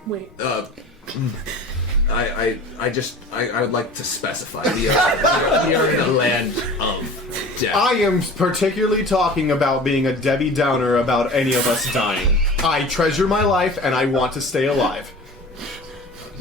Wait. I would like to specify we are in a land of death. I am particularly talking about being a Debbie Downer about any of us dying. I treasure my life and I want to stay alive.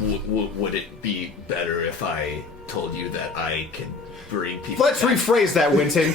Would it be better if I told you that I could bring people Let's back? rephrase that, Winton.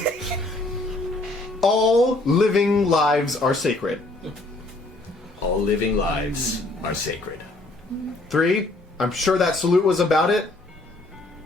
All living lives are sacred. All living lives are sacred. 3, I'm sure that salute was about it.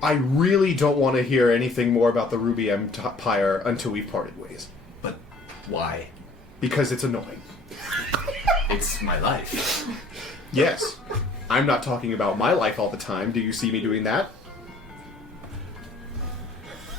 I really don't want to hear anything more about the Ruby Empire until we've parted ways. But why? Because it's annoying. It's my life. Yes. I'm not talking about my life all the time. Do you see me doing that?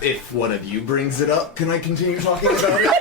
If one of you brings it up, can I continue talking about it?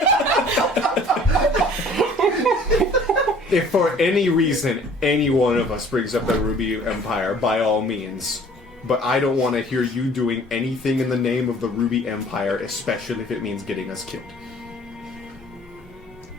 If for any reason any one of us brings up the Ruby Empire, by all means. But I don't want to hear you doing anything in the name of the Ruby Empire, especially if it means getting us killed.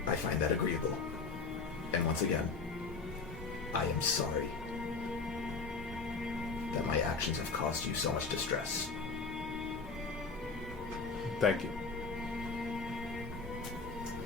I find that agreeable. And once again, I am sorry that my actions have caused you so much distress. Thank you.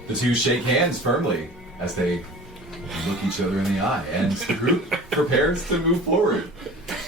The two shake hands firmly as they look each other in the eye, and the group prepares to move forward.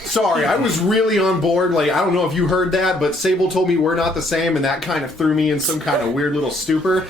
Sorry, I was really on board. Like, I don't know if you heard that, but Sable told me we're not the same, and that kind of threw me in some kind of weird little stupor.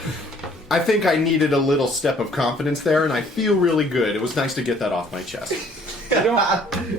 I think I needed a little step of confidence there, and I feel really good. It was nice to get that off my chest.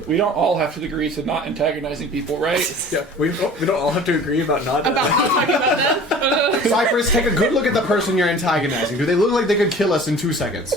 We don't all have to agree to not antagonizing people, right? Yeah, we don't all have to agree about not About not talking about death? Cypress, take a good look at the person you're antagonizing. Do they look like they could kill us in 2 seconds?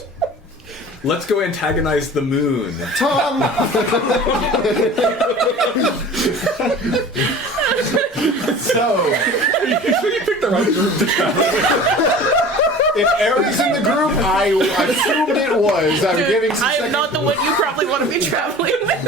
Let's go antagonize the moon. Tom! So, You picked the right group to travel. If Eri's in the group, I assumed it was. I'm Dude, giving some I am second... not the one you probably want to be traveling with.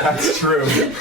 that's true. This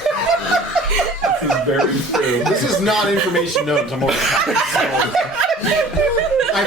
is very true. This is not information known to Mordecai. So I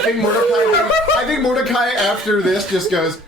think Mordecai after this just goes,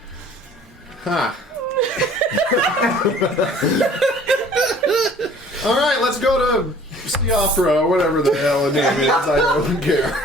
huh. Alright, let's go to Siafra or whatever the hell the name is. I don't care.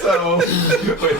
So, wait.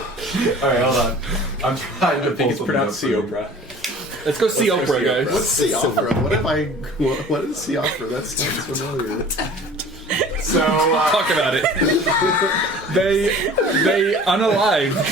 Alright, hold on. I'm trying to I think it's pronounced Siopra. Let's go see Oprah, guys. What's Siafra? What is Siafra? That sounds familiar. So, Talk about it. They unalived.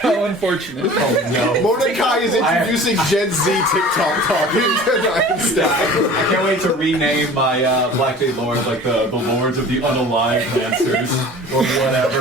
How unfortunate. oh no. Mordecai is introducing Gen Z TikTok talking to Einstein. I can't wait to rename my Black Jade Lords like the Lords of the Unalive Monsters or whatever.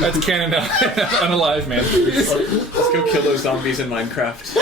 That's canon now. Unalive, man. Let's go kill those zombies in Minecraft.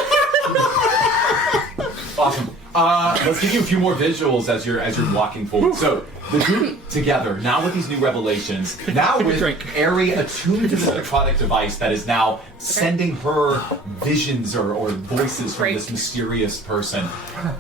Awesome. Let's give you a few more visuals as you're walking forward. So the group together now with these new revelations. Now with Eri attuned to this necrotic device that is now sending her visions or voices from this mysterious person.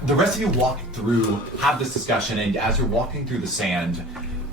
The rest of you walk through, have this discussion, and as you're walking through the sand,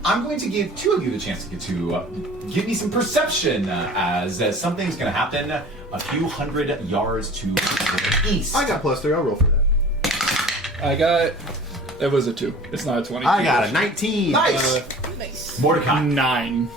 I'm going to give two of you the chance to get to give me some perception as something's going to happen a few hundred yards to the east. I got +3. I'll roll for that. It was a 2. It's not a 20. I got a 19. Nice. Nice. Mordecai. 9.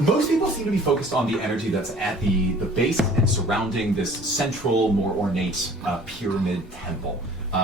Most people seem to be focused on the energy that's at the base and surrounding this central, more ornate pyramid temple.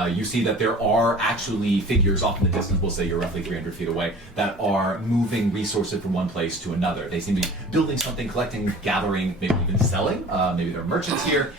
You see that there are actually figures off in the distance, we'll say you're roughly 300 feet away, that are moving resources from one place to another. They seem to be building something, collecting, gathering, maybe even selling. Maybe there are merchants here,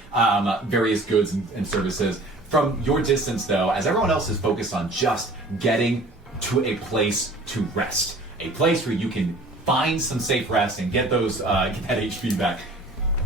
various goods and services. From your distance, though, as everyone else is focused on just getting to a place to rest, a place where you can find some safe rest and get those get that HP back,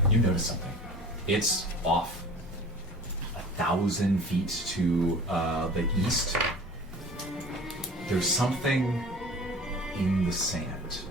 you notice something. It's off 1,000 feet to the east. There's something in the sand.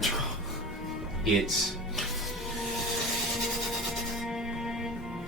It's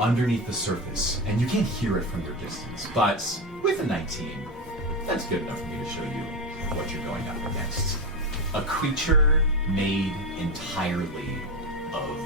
underneath the surface, and you can't hear it from your distance, but with a 19, that's good enough for me to show you what you're going up against. A creature made entirely of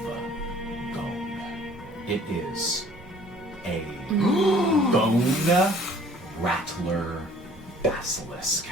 bone. It is a Bone Rattler Basilisk,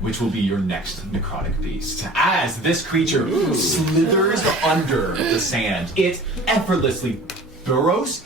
which will be your next necrotic beast. As this creature slithers under the sand, it effortlessly burrows,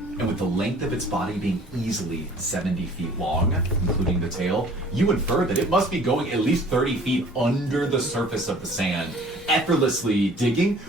and with the length of its body being easily 70 feet long, including the tail, you infer that it must be going at least 30 feet under the surface of the sand, effortlessly digging,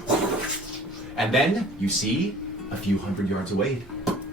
and then you see a few hundred yards away,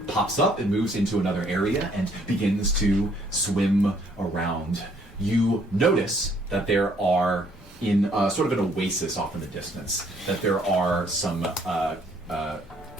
pops up and moves into another area and begins to swim around. You notice that there are, in sort of an oasis off in the distance, that there are some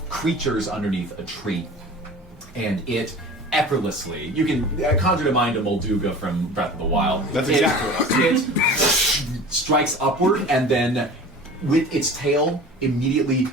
creatures underneath a tree, and it effortlessly, you can conjure to mind a Molduga from Breath of the Wild. That's exactly what I was It strikes upward, and then with its tail immediately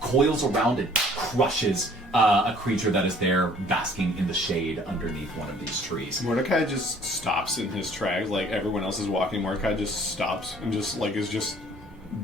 coils around and crushes a creature that is there basking in the shade underneath one of these trees. Mordecai just stops in his tracks, like everyone else is walking. Mordecai just stops and just like is just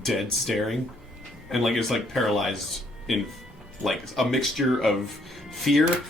dead staring, and like is like paralyzed in like a mixture of fear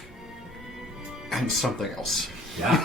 and something else. Yeah,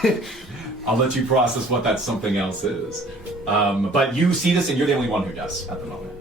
I'll let you process what that something else is. But you see this, and you're the only one who does at the moment.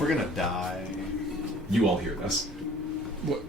We're gonna die. You all hear this. What?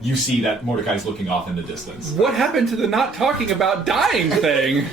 You see that Mordecai's looking off in the distance. What happened to the not talking about dying thing?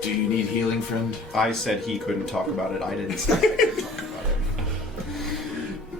Do you need healing, friend? I said he couldn't talk about it. I didn't say I could talk about it.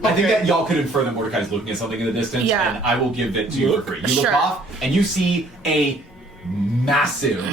I think that y'all could infer that Mordecai's looking at something in the distance, Yeah. and I will give it to you for free. You look Sure. off, and you see a massive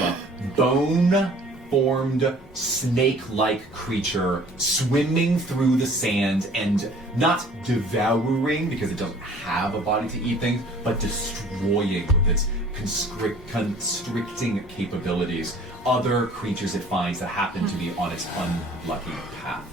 bone-formed, snake-like creature swimming through the sand and not devouring, because it doesn't have a body to eat things, but destroying with its constricting capabilities other creatures it finds that happen to be on its unlucky path.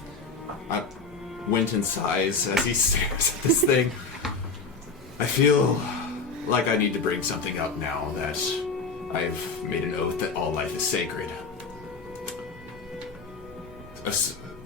Winton sighs as he stares at this thing. I feel like I need to bring something up now that I've made an oath that all life is sacred.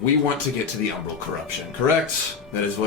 We want to get to the Umbral corruption, correct? That is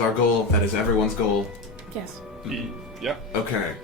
our goal. That is everyone's goal. Yes. Yeah. Okay.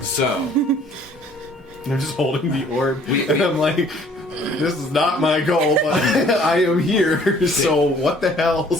So, I'm just holding the orb, and I'm like, this is not my goal, but I am here, so what the hell?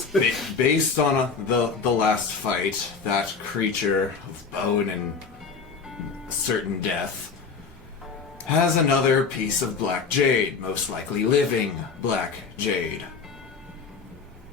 based on the last fight, that creature of bone and certain death has another piece of black jade, most likely living black jade.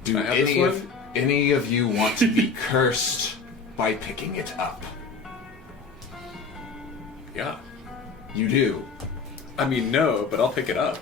Do Can I have this one? any of you want to be cursed by picking it up? Yeah. You do. I mean, no, but I'll pick it up.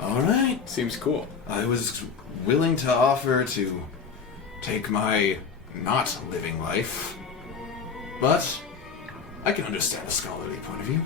All right. Seems cool. I was willing to offer to take my not living life, but I can understand a scholarly point of view.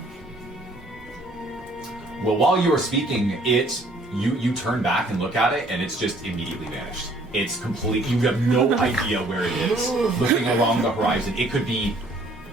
Well, while you are speaking, you turn back and look at it, and it's just immediately vanished. It's complete. You have no idea where it is. Looking along the horizon, it could be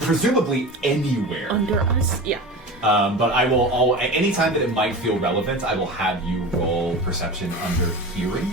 presumably anywhere. Under us? Yeah. But I will, anytime that it might feel relevant, I will have you roll perception under hearing.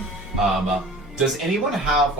Does anyone have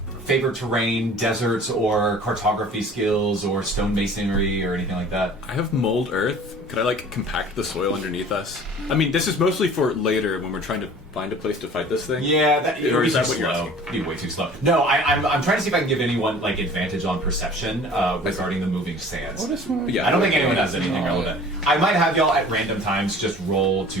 favorite terrain, deserts, or cartography skills, or stonemasonry, or anything like that? I have mold earth. Could I compact the soil underneath us? I mean, this is mostly for later when we're trying to find a place to fight this thing. Yeah, Or is that too what you're slow. asking? It'd be way too slow. No, I'm trying to see if I can give anyone advantage on perception regarding the moving sands. Yeah, I don't think anyone has anything relevant. I might have y'all at random times just roll to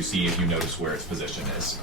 see if you notice where its position is.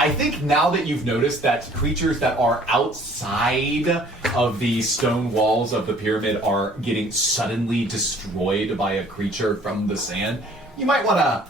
I think now that you've noticed that creatures that are outside of the stone walls of the pyramid are getting suddenly destroyed by a creature from the sand, you might want to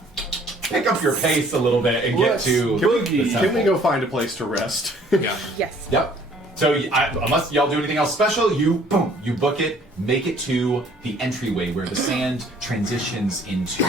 pick up your pace a little bit and get to the Can we go find a place to rest? Yeah. Yes. Yep. So unless y'all do anything else special, you book it, make it to the entryway where the sand transitions into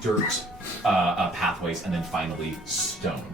dirt pathways, and then finally stone.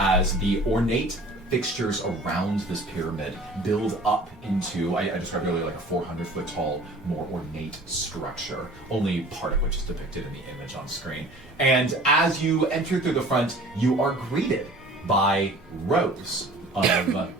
As the ornate fixtures around this pyramid build up into, I described earlier, like a 400-foot tall, more ornate structure, only part of which is depicted in the image on screen. And as you enter through the front, you are greeted by rows of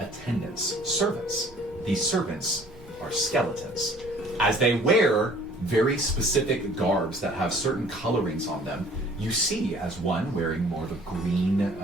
attendants, servants. These servants are skeletons. As they wear very specific garbs that have certain colorings on them, you see as one wearing more of a green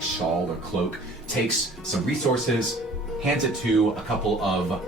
shawl or cloak takes some resources, hands it to a couple of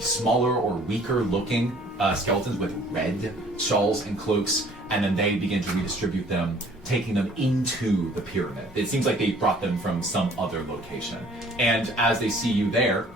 smaller or weaker looking skeletons with red shawls and cloaks, and then they begin to redistribute them, taking them into the pyramid. It seems like they brought them from some other location. And as they see you there,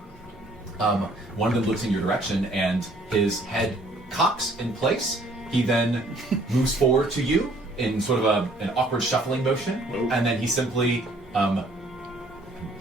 one of them looks in your direction and his head cocks in place. He then moves forward to you in sort of an awkward shuffling motion, and then he simply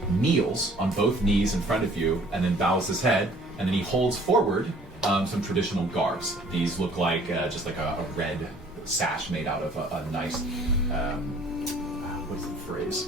kneels on both knees in front of you, and then bows his head, and then he holds forward some traditional garbs. These look like just like a red sash made out of a nice, what is the phrase?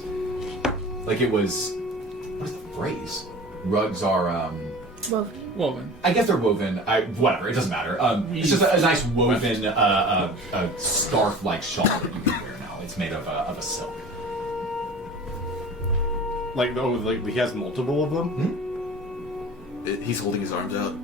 Like it was, what is the phrase? Rugs are, Woven. I guess they're woven. Whatever, it doesn't matter. It's just a nice woven scarf-like shawl that you can wear now. It's made of a silk. He has multiple of them? He's holding his arms out.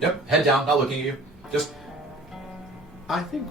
Yep. Head down, not looking at you. Just. I think.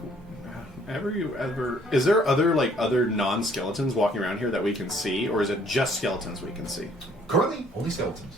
Is there other non-skeletons walking around here that we can see, or is it just skeletons we can see? Currently, only skeletons.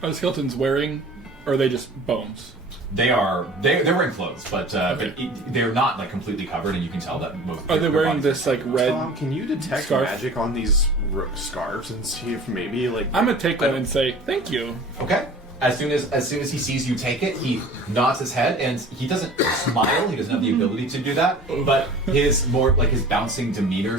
Are the skeletons wearing, or are they just bones? They're wearing clothes, but they're not completely covered, and you can tell that most. Are they wearing this red? Tom, can you detect scarf? magic on these scarves and see if maybe I'm gonna take one and say thank you. Okay. As soon as he sees you take it, he nods his head, and he doesn't smile. He doesn't have the ability to do that, but his his bouncing demeanor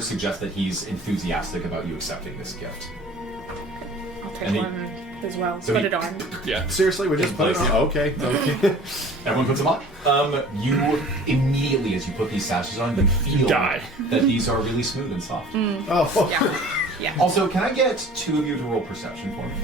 suggests that he's enthusiastic about you accepting this gift. I'll take one as well. So Put he- it on. Yeah. seriously, we just put it on. Yeah. Okay. Everyone puts them on. You immediately, as you put these sashes on, you feel Die. that these are really smooth and soft. Oh, Yeah. Yeah. Also, can I get two of you to roll perception for me?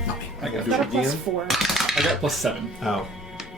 I got I've got a +4. I got +7. Oh,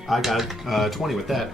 I got 20 with that.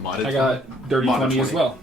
Modded I got dirty Modern 20 as 20. well.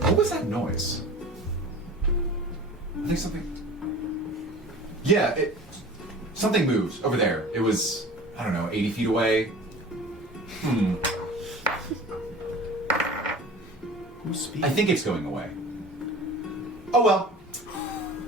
What was that noise? I think something. Yeah, something moved over there. It was, I don't know, 80 feet away. Who's speaking? I think it's going away. Oh well.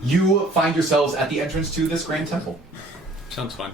You find yourselves at the entrance to this grand temple. Sounds fun.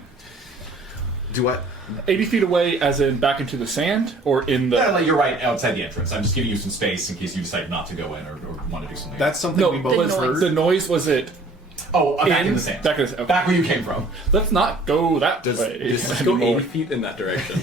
Do what? 80 feet away, as in back into the sand, or in the. Yeah, you're right outside the entrance. I'm just giving you some space in case you decide not to go in or want to do something. That's something No, we both was heard. the noise was it? back in the sand. Back in the sand. Okay. Back where you came from. Let's not go that Does way. Let's go 80 feet in that direction.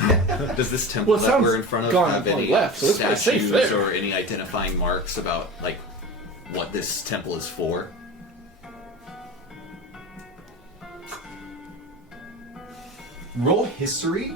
Does this temple Well, it that sounds we're in front of gone have on any left, so it's pretty safe statues there. or any identifying marks about what this temple is for? Roll history.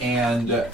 And no,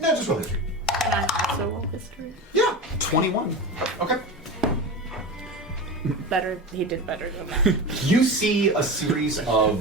just roll history. Can I also roll history? Yeah, 21. Okay. Better. He did better than that. You see a series of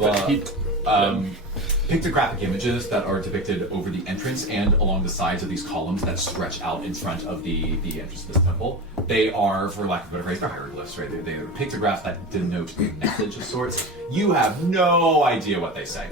pictographic images that are depicted over the entrance and along the sides of these columns that stretch out in front of the entrance of this temple. They are, for lack of a better phrase, they're hieroglyphs, right? They're pictographs that denote a message of sorts. You have no idea what they say.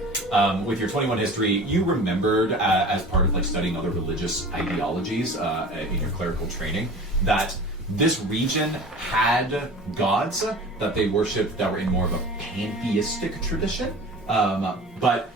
With your 21 history, you remembered as part of like studying other religious ideologies in your clerical training that this region had gods that they worshipped that were in more of a pantheistic tradition, but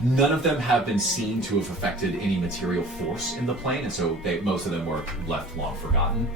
none of them have been seen to have affected any material force in the plane, and so most of them were left long forgotten.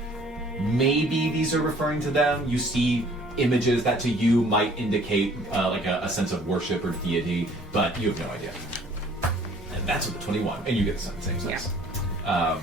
Maybe these are referring to them. You see images that to you might indicate like a sense of worship or deity, but you have no idea. And that's with the 21, and you get the same sense. Yeah.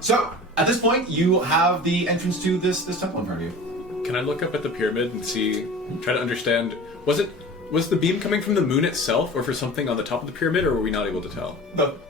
So, at this point, you have the entrance to this temple in front of you. Can I look up at the pyramid and try to understand, was the beam coming from the moon itself or for something on the top of the pyramid, or were we not able to tell? Both.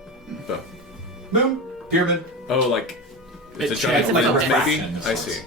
Moon, pyramid. Oh, like it's a changes giant lens, the maybe? I see.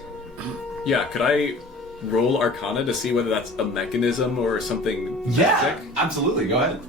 Yeah, could I roll Arcana to see whether that's a mechanism or something magic? Yeah, absolutely. Go ahead.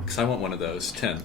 Because I want one of those. 10.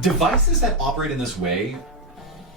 Devices that operate in this way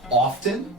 often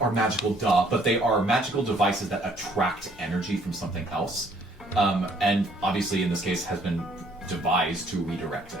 are magical, but they are magical devices that attract energy from something else. And obviously, in this case, has been devised to redirect it.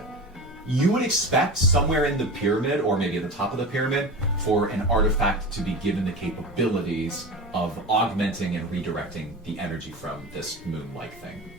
You would expect somewhere in the pyramid, or maybe at the top of the pyramid, for an artifact to be given the capabilities of augmenting and redirecting the energy from this moon-like thing.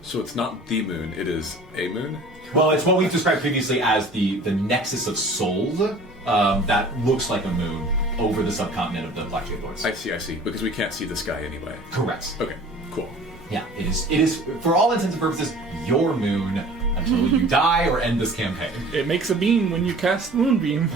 So it's not the moon, it is a moon? Well, it's what we've described previously as the nexus of souls that looks like a moon over the subcontinent of the Black Jade Lords. I see, because we can't see the sky anyway. Correct. Okay, cool. Yeah, it is, for all intents and purposes, your moon until you die or end this campaign. It makes a beam when you cast Moonbeam.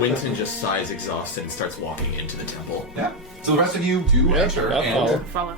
Winton just sighs exhausted and starts walking into the temple. Yeah. So the rest of you do enter. I'll Follow.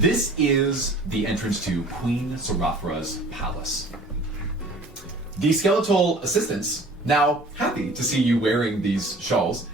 This is the entrance to Queen Seraphra's palace. The skeletal assistants, now happy to see you wearing these shawls,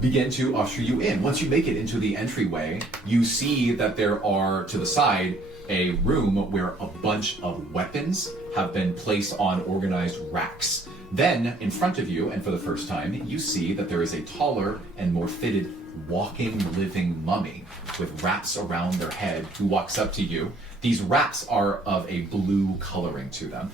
begin to usher you in. Once you make it into the entryway, you see that there are, to the side, a room where a bunch of weapons have been placed on organized racks. Then, in front of you, and for the first time, you see that there is a taller and more fitted walking, living mummy with wraps around their head who walks up to you. These wraps are of a blue coloring to them.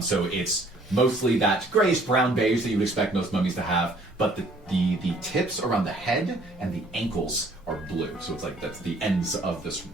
So it's mostly that grayish brown beige that you would expect most mummies to have, but the tips around the head and the ankles are blue. So it's like that's the ends of this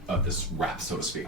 wrap, so to speak.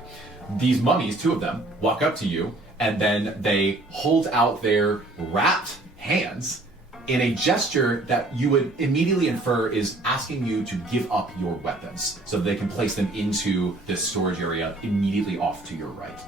These mummies, two of them, walk up to you, and then they hold out their wrapped hands in a gesture that you would immediately infer is asking you to give up your weapons so that they can place them into this storage area immediately off to your right.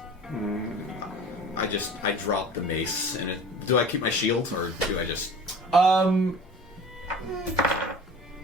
I drop the mace, and do I keep my shield, or do I just...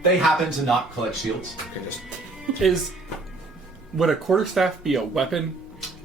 They happen to not collect shields. Okay, Would a quarterstaff be a weapon?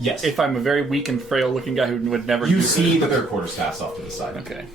Yes. If I'm a very weak and frail looking guy who would never You use see it. that there are quarterstaffs off to the side. Okay.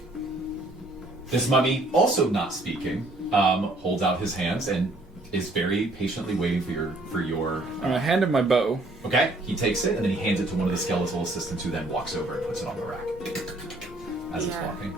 This mummy, also not speaking, holds out his hands and is very patiently waiting for your. I'm gonna hand him my bow. Okay, he takes it and then he hands it to one of the skeletal assistants, who then walks over and puts it on the rack as it's walking.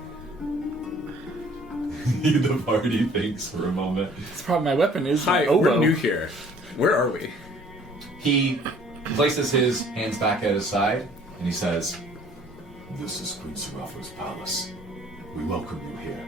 The party thinks for a moment. It's probably my weapon is Hi, my oboe. we're new here. Where are we? He places his hands back at his side and he says, "This is Queen Seraphra's palace. We welcome you here,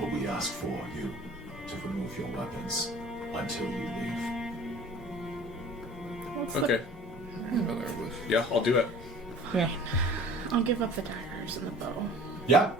but we ask for you to remove your weapons until you leave." Okay. Yeah, I'll do it. Yeah. I'll give up the daggers and the bow. Yeah.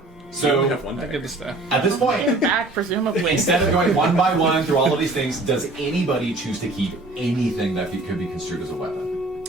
You only So have one I dagger. get the staff. at this point, Back, presumably. instead of going one by one through all of these things, does anybody choose to keep anything that could be construed as a weapon?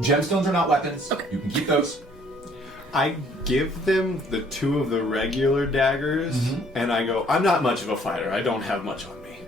Gemstones are not weapons. Okay. You can keep those. I give them the 2 of the regular daggers, and I go, I'm not much of a fighter. I don't have much on me.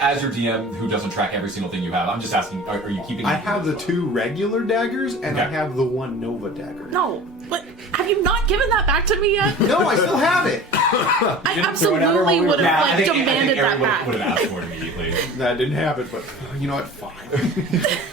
As your DM, who doesn't track every single thing you have, I'm just asking, are you keeping... I have the 2 regular daggers, and I Okay. have the 1 Nova dagger. No, but have you not given that back to me yet? No, I still have it. I throw it at her while absolutely we were- would have Yeah, I like think demanded Eri that back. would have asked for it immediately. That didn't happen, but you know what? Fine.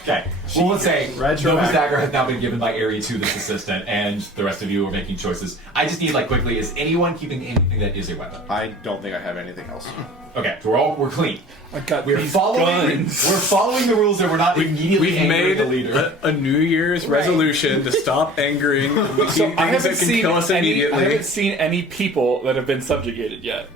Okay. Well, let's say Nova's Retroactive. dagger has now been given by Eri to this assistant, and the rest of you are making choices. I just need, like, quickly, is anyone keeping anything that is a weapon? I don't think I have anything else. Okay, so we're clean. I got We're these following guns. We're following the rules, and we're not immediately We've angering made the leader. a New Year's resolution to stop angering So things I haven't that can seen kill us any. I immediately. haven't seen any people that have been subjugated yet.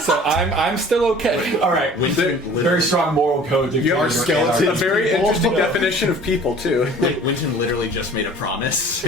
So I'm still okay. All right, very strong moral code. You are skeleton. a very interesting definition of people too. Winton literally just made a promise.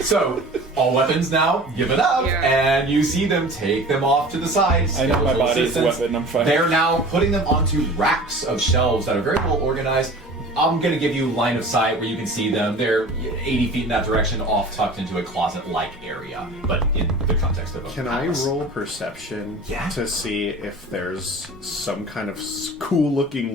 So, all weapons now given up, Yeah. and you see them take them off to the side. I know my Skeletal body is a assistants. weapon. I'm fine. They're now putting them onto racks of shelves that are very well organized. I'm going to give you line of sight where you can see them. They're 80 feet in that direction, off tucked into a closet-like area, but in the context of a Can I palace. roll perception Yeah. to see if there's some kind of cool-looking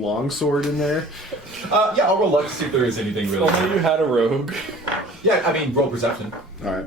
longsword in there? Yeah, I'll roll luck to see if there is anything really. Only you had a rogue. Yeah, I mean, roll perception. All right.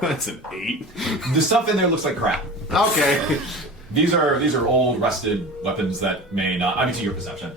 That's an 8. The stuff in there looks like crap. Okay. These are old, rusted weapons that may not. I mean, to your perception,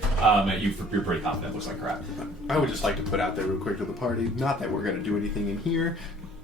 you're pretty confident it looks like crap. I would just like to put out there real quick to the party, not that we're going to do anything in here.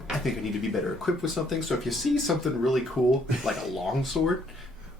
I think I need to be better equipped with something, so if you see something really cool, like a long sword,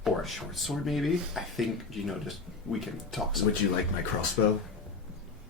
or a short sword maybe, I think, just we can talk some. Would you like my crossbow?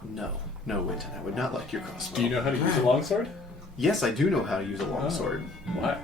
No, Winton, I would not like your crossbow. Do you know how to use a longsword? Yes, I do know how to use a longsword. Why?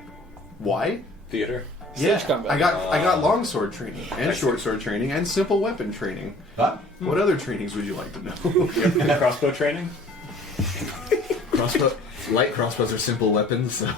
Why? Theater. Yeah, Stage combat. I got longsword training, and short sword training, and simple weapon training. But What other trainings would you like to know? The crossbow training. Crossbow. Light crossbows are simple weapons. So.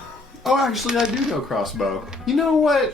Oh, actually, I do know crossbow. You know what,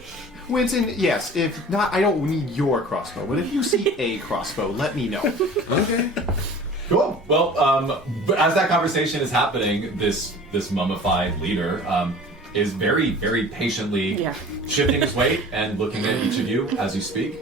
Winston? Yes, if not, I don't need your crossbow, but if you see a crossbow, let me know. Okay. cool. Well, but as that conversation is happening, this mummified leader is very, very patiently Yeah. shifting his weight and looking at each of you as you speak.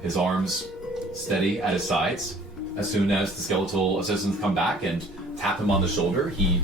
His arms steady at his sides. As soon as the skeletal assistants come back and tap him on the shoulder, he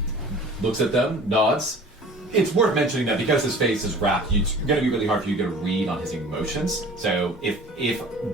looks at them, nods. It's worth mentioning that because his face is wrapped, it's going to be really hard for you to read on his emotions. So if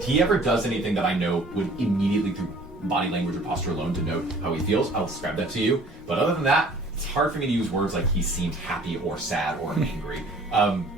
he ever does anything that I know would immediately, through body language or posture alone, to note how he feels, I'll describe that to you. But other than that, it's hard for me to use words like he seemed happy or sad or angry.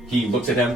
He looks at him,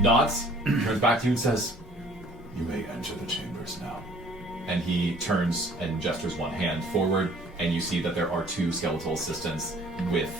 nods, turns back to you and says, "You may enter the chambers now." And he turns and gestures one hand forward, and you see that there are 2 skeletal assistants with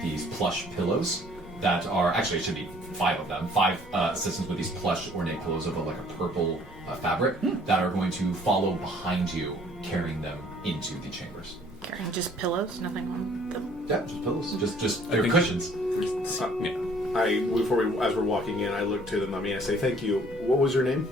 these plush pillows that are, actually it should be 5 of them, 5 assistants with these plush ornate pillows of like a purple fabric that are going to follow behind you, carrying them into the chambers. Carrying just pillows, nothing on them. Yeah, just pillows, just they're cushions. Before as we're walking in, I look to the mummy. I say, "Thank you. What was your name?"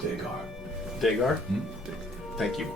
Dagar. Dagar. Thank you.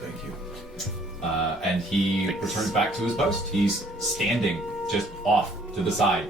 Thank you. And he returns back to his post. He's standing just off to the side,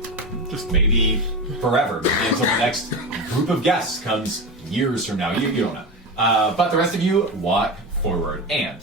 just maybe forever, maybe until the next group of guests comes years from now. You don't know. But the rest of you walk forward, and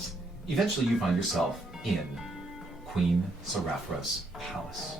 eventually you find yourself in Queen Seraphra's palace.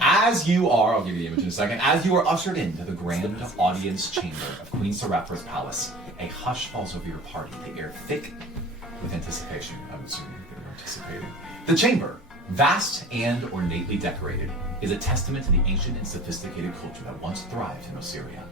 As you are, I'll give you the image in a second, as you are ushered into the grand audience chamber of Queen Seraphra's palace, a hush falls over your party, the air thick with anticipation. I'm assuming you're anticipating. The chamber, vast and ornately decorated, is a testament to the ancient and sophisticated culture that once thrived in Osiria.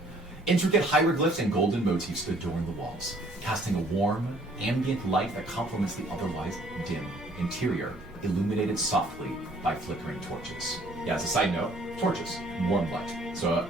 Intricate hieroglyphs and golden motifs adorn the walls, casting a warm, ambient light that complements the otherwise dim interior, illuminated softly by flickering torches. Yeah, as a side note, torches, warm light. So,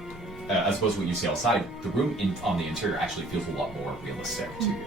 as opposed to what you see outside, the room on the interior actually feels a lot more realistic to you.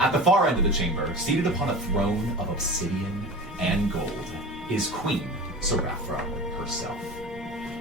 At the far end of the chamber, seated upon a throne of obsidian and gold, is Queen Seraphra herself.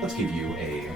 Let's give you a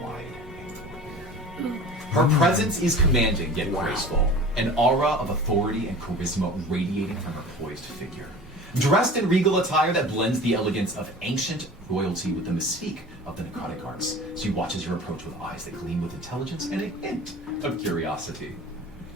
wide angle here. Her presence is commanding yet graceful, an aura of authority and charisma radiating from her poised figure. Dressed in regal attire that blends the elegance of ancient royalty with the mystique of the necrotic arts, she watches your approach with eyes that gleam with intelligence and a hint of curiosity.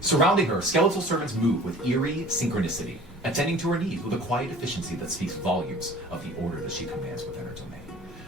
Surrounding her, skeletal servants move with eerie synchronicity, attending to her needs with a quiet efficiency that speaks volumes of the order that she commands within her domain.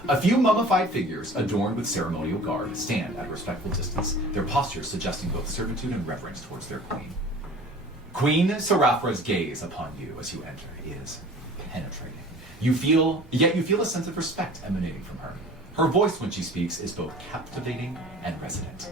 A few mummified figures, adorned with ceremonial garb, stand at a respectful distance, their postures suggesting both servitude and reverence towards their queen. Queen Seraphra's gaze upon you as you enter is penetrating. You feel a sense of respect emanating from her. Her voice when she speaks is both captivating and resonant,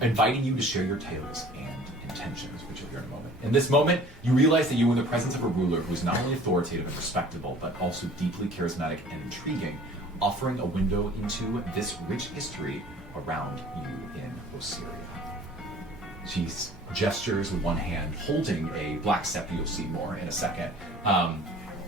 inviting you to share your tales and intentions, which you'll hear in a moment. In this moment, you realize that you are in the presence of a ruler who is not only authoritative and respectable, but also deeply charismatic and intriguing, offering a window into this rich history around you in Osiria. She gestures with one hand, holding a black scepter. You'll see more in a second.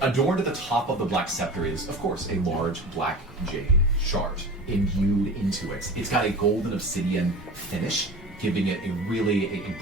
Adorned at the top of the black scepter is, of course, a large black jade shard imbued into it. It's got a golden obsidian finish, giving it a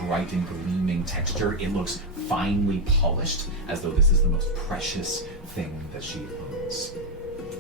bright and gleaming texture. It looks finely polished, as though this is the most precious thing that she owns.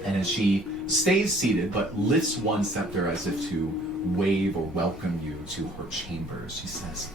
And as she stays seated, but lifts one scepter as if to wave or welcome you to her chambers, she says,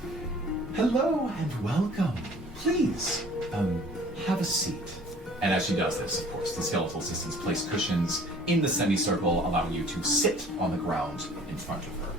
"Hello and welcome. Please, have a seat." And as she does this, of course, the skeletal assistants place cushions in the semicircle, allowing you to sit on the ground in front of her.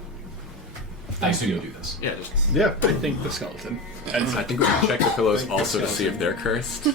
I assume you'll do this. Yeah, just Yeah, I think the skeleton. And I think we can check the pillows also to see if they're cursed.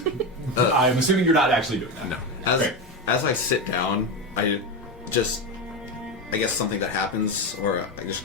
I'm assuming you're not actually doing that. no. Okay. As I sit down, I guess something that happens, or I just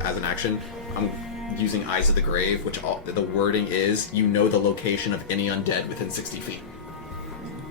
as an action, I'm using Eyes of the Grave, which the wording is, you know the location of any undead within 60 feet.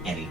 Any.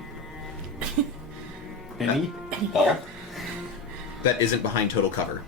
Any? All. That isn't behind total cover.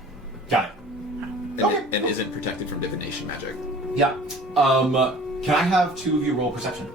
Got it. And, Okay. and isn't protected from divination magic. Yeah. Can I have two of you roll perception?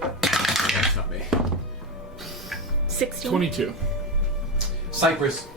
That's not me. 16. 22. Cypress,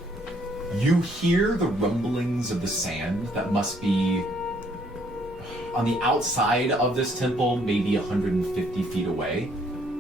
you hear the rumblings of the sand that must be on the outside of this temple, maybe 150 feet away.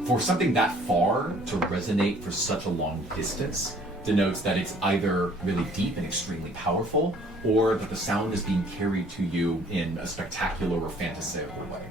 For something that far to resonate for such a long distance denotes that it's either really deep and extremely powerful, or that the sound is being carried to you in a spectacular or fantastical way.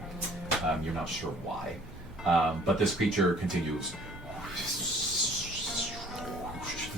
You're not sure why. But this creature continues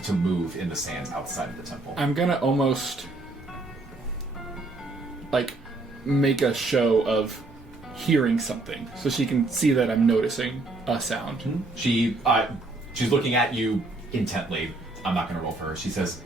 to move in the sands outside of the temple. I'm gonna almost make a show of hearing something so she can see that I'm noticing a sound. She's looking at you intently. I'm not going to roll for her. She says,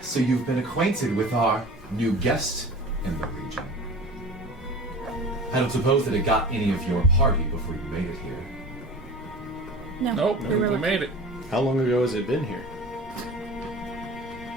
"So you've been acquainted with our new guest in the region. I don't suppose that it got any of your party before you made it here." No. Nope, we were we made it. How long ago has it been here?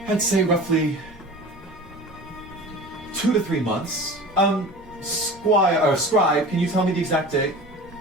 I'd say roughly 2 to 3 months. Scribe, can you tell me the exact date?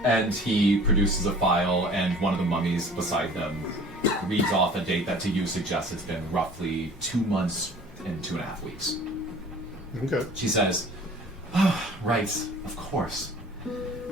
And he produces a file, and one of the mummies beside them reads off a date that to you suggests it's been roughly 2 months and 2.5 weeks. Okay. She says, "Oh, right, of course.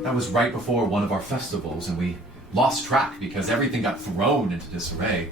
That was right before one of our festivals, and we lost track because everything got thrown into disarray.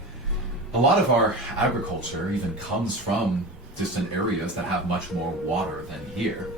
A lot of our agriculture even comes from distant areas that have much more water than here.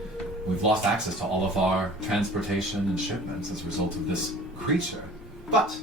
We've lost access to all of our transportation and shipments as a result of this creature. But,"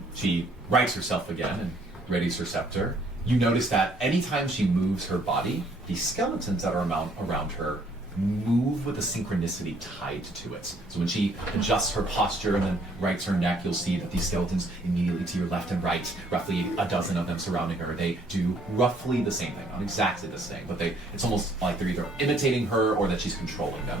she rights herself again and readies her scepter. You notice that anytime she moves her body, the skeletons that are around her move with a synchronicity tied to it. So when she adjusts her posture and then rights her neck, you'll see that these skeletons immediately to your left and right, roughly a dozen of them surrounding her, they do roughly the same thing. Not exactly the same, but it's almost like they're either imitating her or that she's controlling them.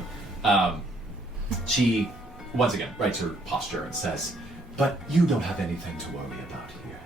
She, once again, rights her posture and says, "But you don't have anything to worry about here.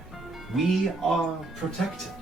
We are protected.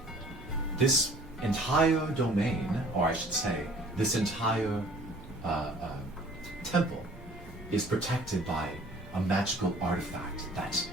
This entire domain, or I should say, this entire temple is protected by a magical artifact that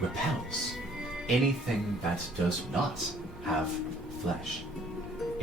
repels anything that does not have flesh."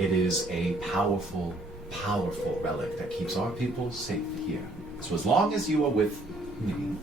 It is a powerful, powerful relic that keeps our people safe here. So as long as you are with me,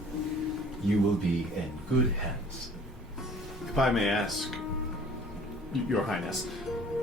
you will be in good hands. If I may ask, Your Highness.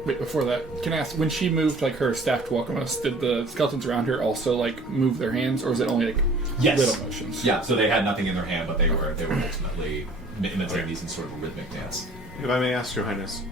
Wait, before that, can I ask, when she moved like her staff to welcome us, did the skeletons around her also like move their hands, or is it only like little motions? Yeah, so they had nothing in their hand, but they were ultimately imitating these in sort of a rhythmic dance. If I may ask, Your Highness,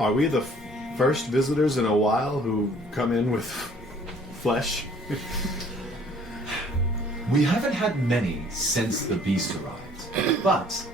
are we the first visitors in a while who come in with flesh? We haven't had many since the beast arrived, but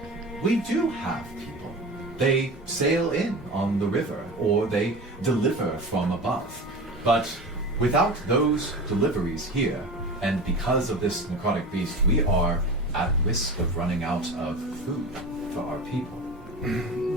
we do have people. They sail in on the river, or they deliver from above. But without those deliveries here, and because of this necrotic beast, we are at risk of running out of food for our people.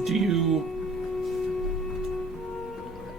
Do you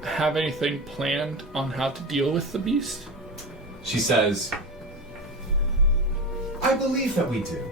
have anything planned on how to deal with the beast? She says, I believe that we do.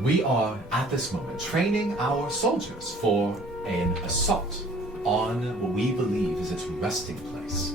We are, at this moment, training our soldiers for an assault on what we believe is its resting place.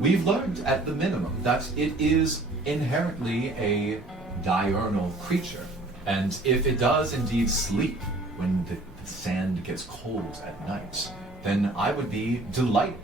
We've learned, at the minimum, that it is inherently a diurnal creature, and if it does indeed sleep when the sand gets cold at night, then I would be delighted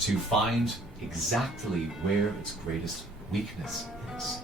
to find exactly where its greatest weakness is.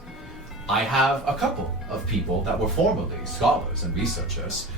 I have a couple of people that were formerly scholars and researchers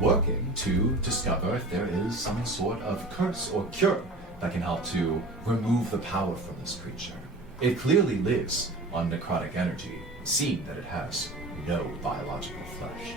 working to discover if there is some sort of curse or cure that can help to remove the power from this creature. It clearly lives on necrotic energy, seeing that it has no biological flesh.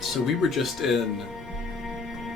So we were just in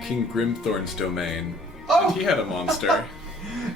King Grimthorn's domain, Oh! and he had a monster.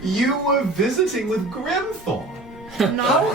You were visiting with Grimthorn. No.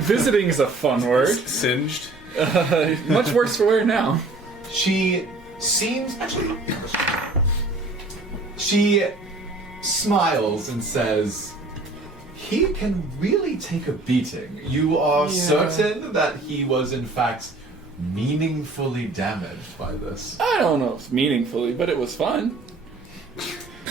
Visiting is a fun word. Singed. Much worse for wear now. She seems actually. She smiles and says, "He can really take a beating. You are certain that he was in fact meaningfully damaged by this?" I don't know if meaningfully, but it was fun.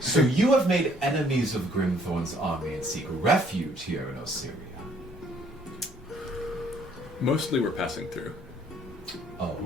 So you have made enemies of Grimthorn's army and seek refuge here in Osiria. Mostly we're passing through. Oh.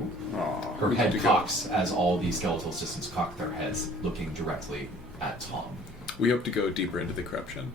Her We head have to cocks as all the skeletal systems cock their heads, looking directly at Tom. We hope to go deeper into the corruption.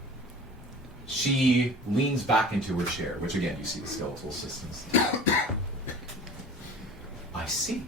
She leans back into her chair, which again you see the skeletal systems. I see.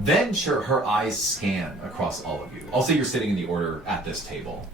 Then her eyes scan across all of you. I'll say you're sitting in the order at this table.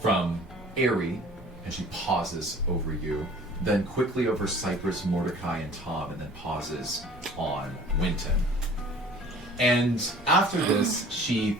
From Eri, and she pauses over you, then quickly over Cypress, Mordecai, and Tom, and then pauses on Winton. And after this, she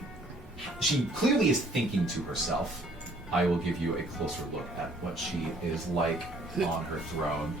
clearly is thinking to herself. I will give you a closer look at what she is like on her throne.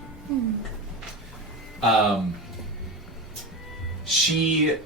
She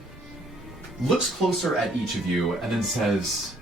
looks closer at each of you and then says,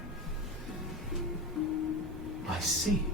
I see.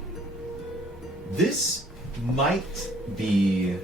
This might be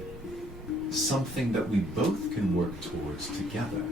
something that we both can work towards together.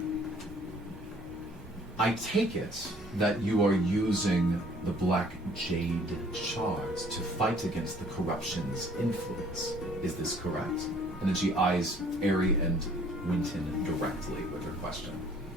I take it that you are using the black jade shards to fight against the corruption's influence. Is this correct? And then she eyes Eri and Winton directly with her question.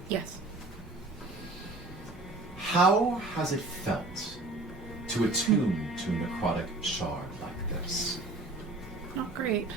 Yes. How has it felt to attune to a necrotic shard like this? Not great.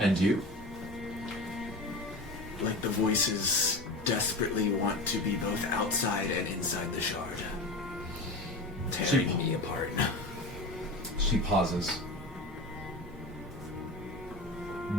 And you? Like the voices desperately want to be both outside and inside the shard, tearing me apart. She pauses.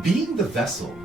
Being the vessel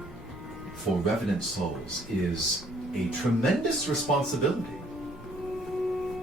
for revenant souls is a tremendous responsibility.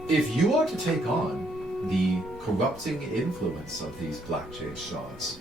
If you are to take on the corrupting influence of these black jade shards,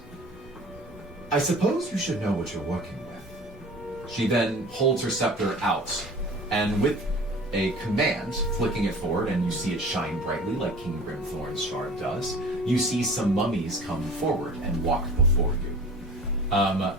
I suppose you should know what you're working with. She then holds her scepter out, and with a command, flicking it forward, and you see it shine brightly like King Grimthorn's shard does, you see some mummies come forward and walk before you.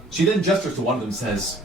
She then gestures to one of them and says,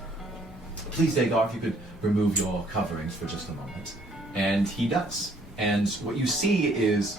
please, Dagar, if you could remove your coverings for just a moment. And he does. And what you see is,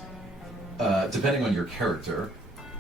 depending on your character,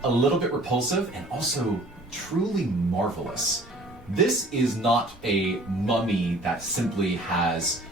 a little bit repulsive and also truly marvelous. This is not a mummy that simply has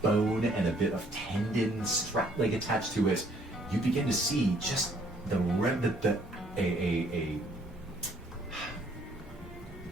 bone and a bit of tendon strap leg attached to it. You begin to see just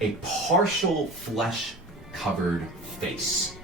a partial flesh-covered face.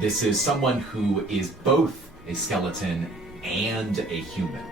This is someone who is both a skeleton and a human.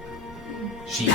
She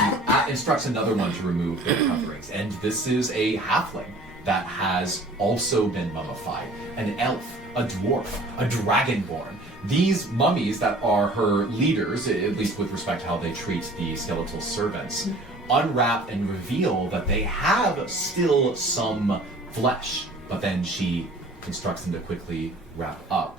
instructs another one to remove their coverings, and this is a halfling that has also been mummified. An elf, a dwarf, a dragonborn. These mummies that are her leaders, at least with respect to how they treat the skeletal servants, unwrap and reveal that they have still some flesh, but then she instructs them to quickly wrap up.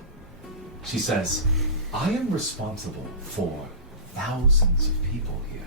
She says, I am responsible for thousands of people here.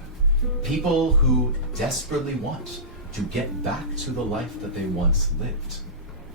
People who desperately want to get back to the life that they once lived.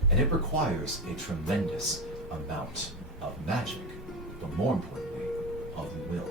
And it requires a tremendous amount of magic, but more importantly, of will.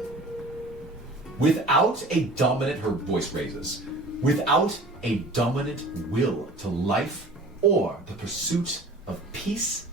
Without a dominant, her voice raises, without a dominant will to life or the pursuit of peace,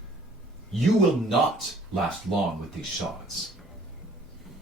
you will not last long with these shards.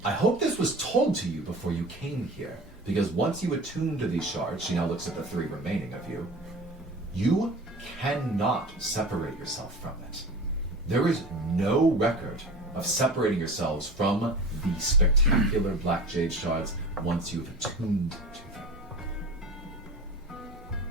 I hope this was told to you before you came here, because once you attune to these shards, she now looks at the 3 remaining of you, you cannot separate yourself from it. There is no record of separating yourselves from the spectacular black jade shards once you've attuned to them.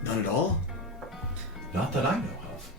None at all? Not that I know of.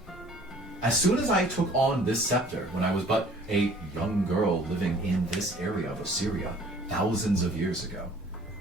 As soon as I took on this scepter, when I was but a young girl living in this area of Osiria, thousands of years ago,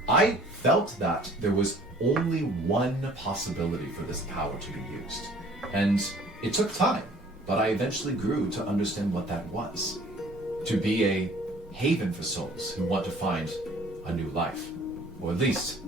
I felt that there was only one possibility for this power to be used. And it took time, but I eventually grew to understand what that was. To be a haven for souls who want to find a new life. Or at least,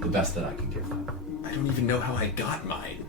the best that I can give them. I don't even know how I got mine.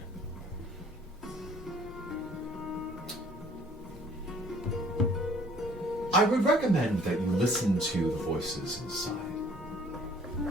I would recommend that you listen to the voices inside.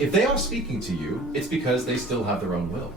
If they are speaking to you, it's because they still have their own will.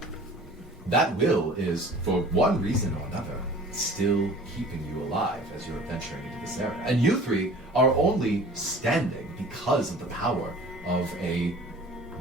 That will is, for one reason or another, still keeping you alive as you're venturing into this area. And you 3 are only standing because of the power of a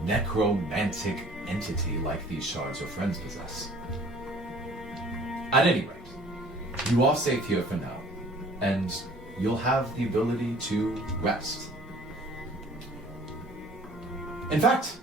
necromantic entity like these shards your friends possess. At any rate, you are safe here for now, and you'll have the ability to rest. In fact,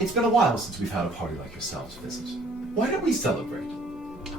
it's been a while since we've had a party like yourselves visit. Why don't we celebrate?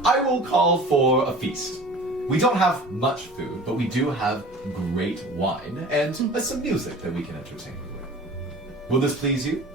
I will call for a feast. We don't have much food, but we do have great wine and some music that we can entertain you with. Will this please you?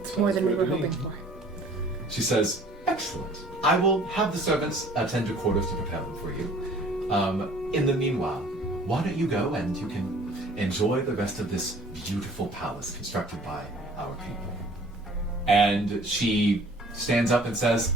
It's more than we were hoping for. She says, excellent. I will have the servants attend to quarters to prepare them for you. In the meanwhile, why don't you go and you can enjoy the rest of this beautiful palace constructed by our people. And she stands up and says,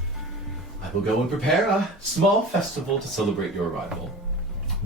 I will go and prepare a small festival to celebrate your arrival.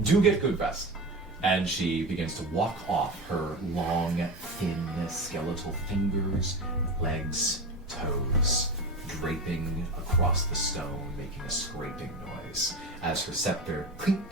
Do get good rest. And she begins to walk off, her long, thin, skeletal fingers, legs, toes, draping across the stone, making a scraping noise, as her scepter clink,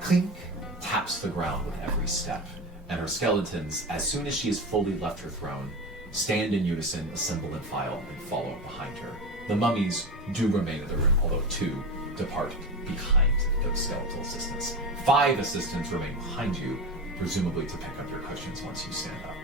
clink, taps the ground with every step. And her skeletons, as soon as she has fully left her throne, stand in unison, assemble in file, and follow behind her. The mummies do remain in the room, although 2 depart behind those skeletal assistants. 5 assistants remain behind you, presumably to pick up your cushions once you stand up.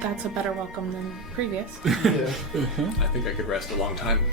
That's a better welcome than previous. I think I could rest a long time.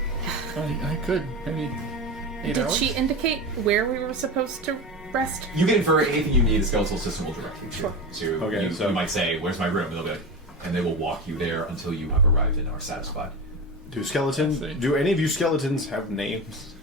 I could, maybe 8 Did hours? she indicate where we were supposed to rest? You can infer anything you need, the skeletal assistant will direct you to. Sure. So Okay, you so- might say, where's my room? And they'll be like, and they will walk you there until you have arrived and are satisfied. Do any of you skeletons have names?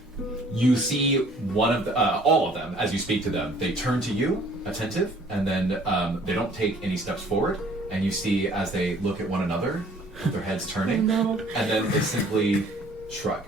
You see one of the, all of them, as you speak to them, they turn to you, attentive, and then they don't take any steps forward, and you see as they look at one another, their heads turning, No. and then they simply shrug.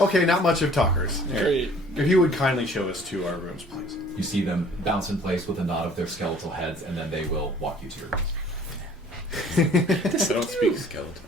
Okay, not much of talkers. Great. If you would kindly show us to our rooms, please. You see them bounce in place with a nod of their skeletal heads, and then they will walk you to your rooms. I don't speak skeleton.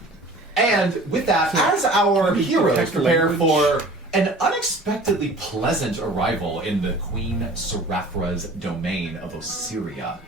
And with that, as our heroes protect prepare language? for an unexpectedly pleasant arrival in the Queen Seraphra's domain of Osiria,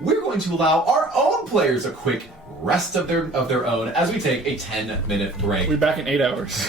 we're going to allow our own players a quick rest of their own as we take a 10-minute break. We'll be back in 8 hours.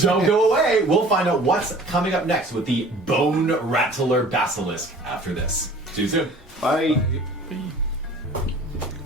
Don't go away. We'll find out what's coming up next with the Bone Rattler Basilisk after this. See you soon. Bye.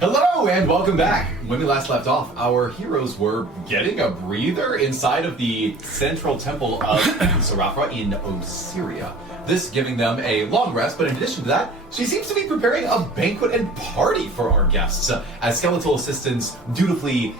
Hello and welcome back. When we last left off, our heroes were getting a breather inside of the central temple of Seraphra in Osiria. This giving them a long rest, but in addition to that, she seems to be preparing a banquet and party for our guests, as skeletal assistants dutifully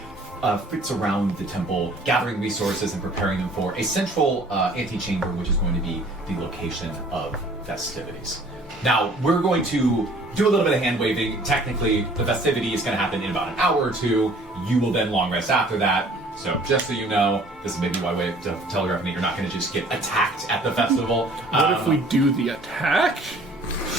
fits around the temple, gathering resources and preparing them for a central antechamber, which is going to be the location of festivities. Now, we're going to do a little bit of hand waving. Technically, the festivity is going to happen in about an hour or two. You will then long rest after that. So, just so you know, this is maybe my way of telegraphing that you're not going to just get attacked at the festival. What if we do the attack?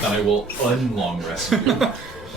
Then I will unlong rest you,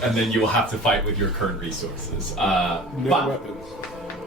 and then you will have to fight with your current resources. No weapons.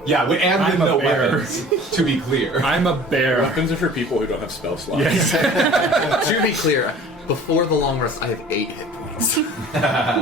Yeah, and I'm with a no bear. weapons, to be clear. I'm a bear. Weapons are for people who don't have spell slots. To be clear, before the long rest, I have 8 hit points.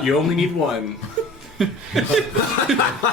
You only need 1.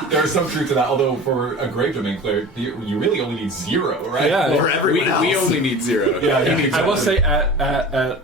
There's some truth to that, although for a Grave Domain cleric, you really only need 0, right? Yeah. For everyone else. We only need 0. Yeah, I will say at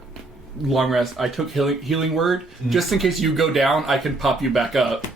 long rest, I took healing word just in case you go down. I can pop you back up,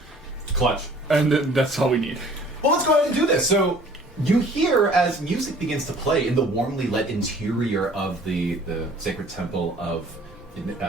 Clutch. and then that's all we need. Well, let's go ahead and do this. So, you hear as music begins to play in the warmly lit interior of the sacred temple of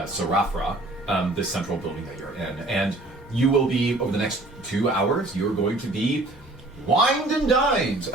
Seraphra, the central building that you're in. And you will be, over the next 2 hours, you're going to be wined and dined.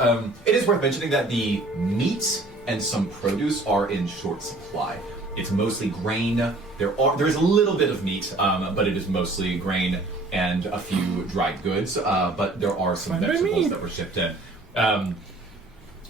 It is worth mentioning that the meat and some produce are in short supply. It's mostly grain. There is a little bit of meat, but it is mostly grain and a few dried goods. But there are some vegetables that were shipped in.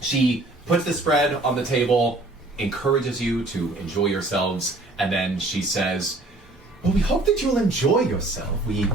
She puts the spread on the table, encourages you to enjoy yourselves, and then she says, well, we hope that you'll enjoy yourself. We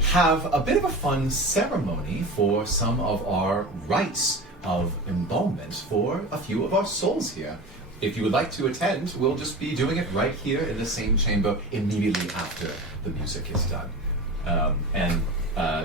have a bit of a fun ceremony for some of our rites of embalmment for a few of our souls here. If you would like to attend, we'll just be doing it right here in the same chamber immediately after the music is done.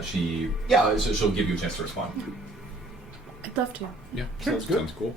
She'll give you a chance to respond. I'd love to. Yeah, sounds good. Sounds cool.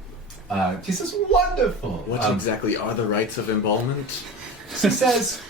She says, wonderful. What exactly are the rites of embalmment? She says,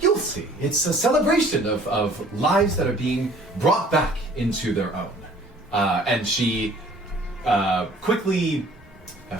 you'll see. It's a celebration of lives that are being brought back into their own. And she quickly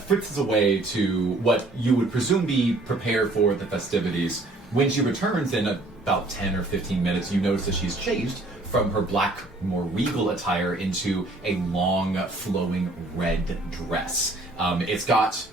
fritzes away to what you would presume be prepared for the festivities. When she returns in about 10 or 15 minutes, you notice that she's changed from her black, more regal attire into a long, flowing red dress. It's got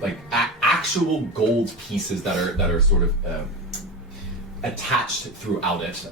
like actual gold pieces that are sort of attached throughout it.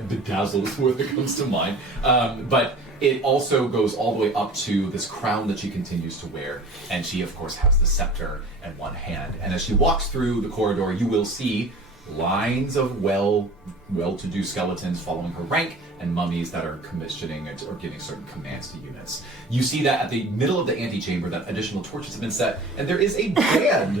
Bedazzled is the word that comes to mind. But it also goes all the way up to this crown that she continues to wear, and she, of course, has the scepter in one hand. And as she walks through the corridor, you will see lines of well-to-do skeletons following her rank, and mummies that are commissioning or giving certain commands to units. You see that at the middle of the antechamber, that additional torches have been set, and there is a band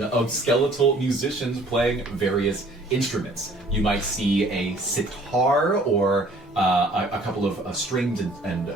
of skeletal musicians playing various instruments. You might see a sitar or a couple of stringed and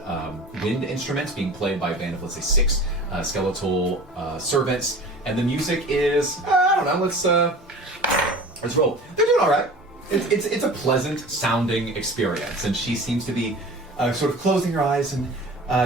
wind instruments being played by a band of, let's say, 6 skeletal servants, and the music is, I don't know, let's roll. They're doing all right. It's a pleasant sounding experience, and she seems to be sort of closing her eyes and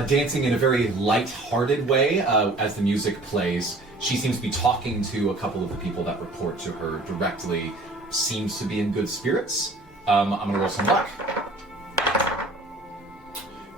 dancing in a very light-hearted way as the music plays. She seems to be talking to a couple of the people that report to her directly. Seems to be in good spirits. I'm gonna roll some luck.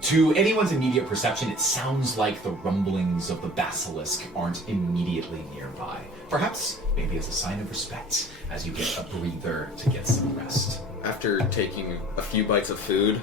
To anyone's immediate perception, it sounds like the rumblings of the basilisk aren't immediately nearby. Perhaps, maybe as a sign of respect, as you get a breather to get some rest. After taking a few bites of food,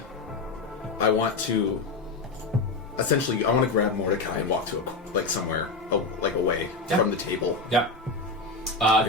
I want to essentially, I want to grab Mordecai and walk to somewhere away from the table. Yep.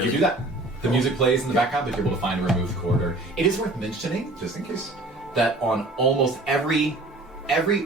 You do that. The music plays in the background, but you're able to find a removed corridor. It is worth mentioning, just in case, that on almost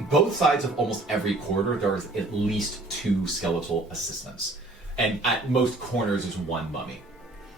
both sides of almost every corridor, there is at least 2 skeletal assistants. And at most corners, there's 1 mummy.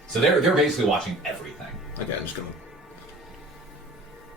So they're basically watching everything. Okay, I'm just gonna...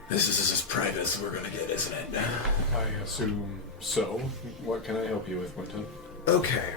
This is as private as we're gonna get, isn't it? I assume so. What can I help you with, Quentin? Okay.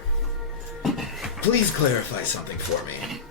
Please clarify something for me.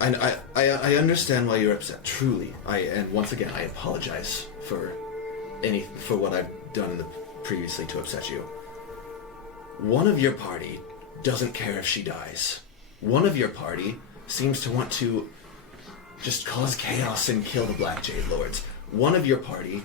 I understand why you're upset. Truly, and once again, I apologize for what I've done previously to upset you. One of your party doesn't care if she dies. One of your party seems to want to just cause chaos and kill the Black Jade Lords. One of your party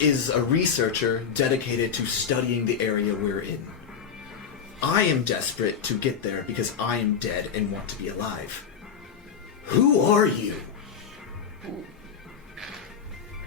is a researcher dedicated to studying the area we're in. I am desperate to get there because I am dead and want to be alive. Who are you?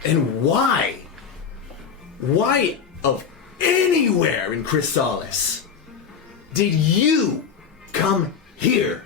And why? Why of anywhere in Chrysalis did you come here?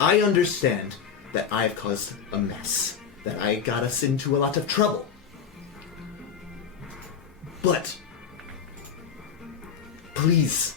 I understand that I've caused a mess, that I got us into a lot of trouble. But please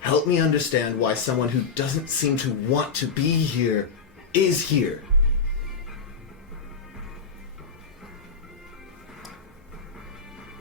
help me understand why someone who doesn't seem to want to be here is here.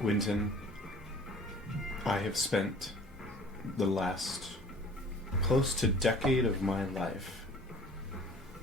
Winton, I have spent the last close to decade of my life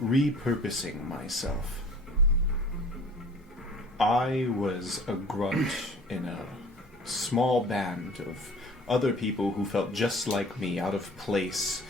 repurposing myself. I was a grunt in a small band of other people who felt just like me, out of place,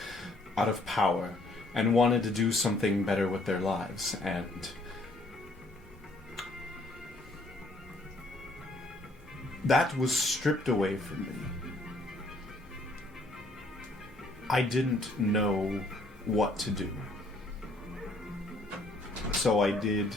out of power, and wanted to do something better with their lives. And that was stripped away from me. I didn't know what to do. So I did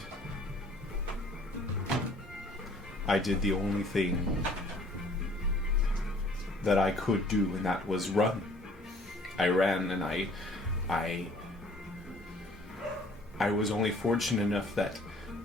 the only thing that I could do, and that was run. I ran, and I was only fortunate enough that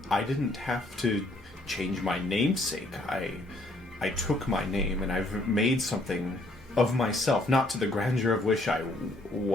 I didn't have to change my namesake. I took my name, and I've made something of myself, not to the grandeur of what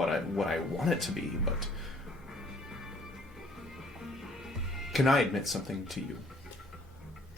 I want it to be, but can I admit something to you?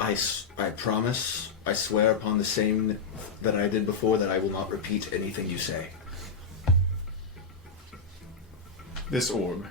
I promise, I swear upon the same that I did before, that I will not repeat anything you say. This orb,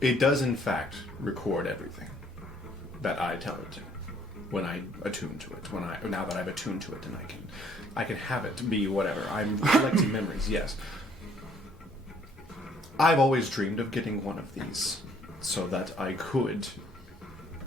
it does in fact record everything that I tell it to when I attune to it. Now that I've attuned to it, and I can have it be whatever. I'm collecting memories, yes. I've always dreamed of getting one of these so that I could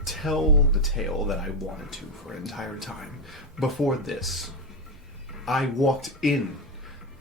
tell the tale that I wanted to for an entire time. Before this, I walked in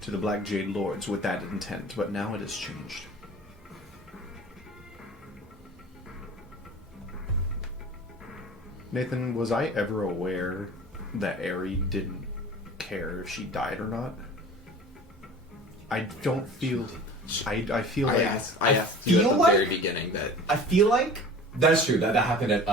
to the Black Jade Lords with that intent, but now it has changed. Nathan, was I ever aware that Eri didn't care if she died or not? I don't feel... I feel like... I asked you at the very beginning that... I feel like... That is true. That happened at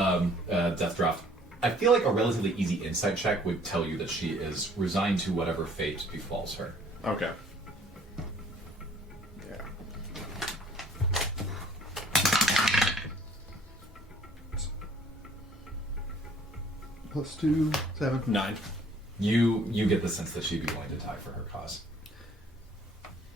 Death Draft. I feel like a relatively easy insight check would tell you that she is resigned to whatever fate befalls her. Okay. Yeah. +2, 7. 9. You get the sense that she'd be willing to die for her cause.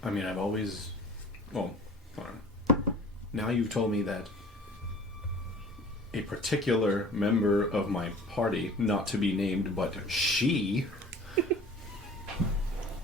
I mean, I've always... Well, hold on. Now you've told me that a particular member of my party, not to be named, but she,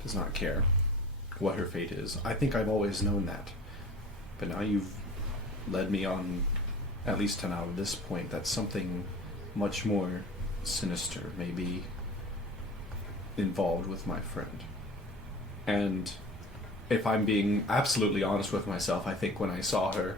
does not care what her fate is. I think I've always known that. But now you've led me on, at least to now this point, that something much more sinister may be involved with my friend. And if I'm being absolutely honest with myself, I think when I saw her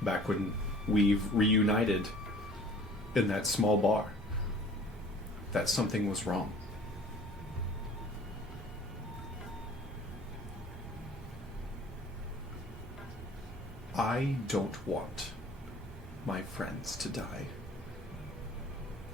back when we've reunited in that small bar, that something was wrong. I don't want my friends to die.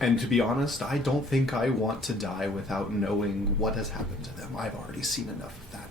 And to be honest, I don't think I want to die without knowing what has happened to them. I've already seen enough of that.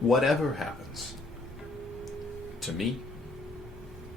Whatever happens to me,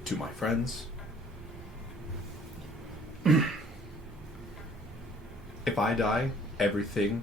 to my friends, if I die, everything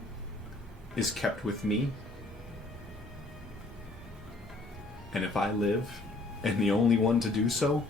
is kept with me. And if I live, and the only one to do so,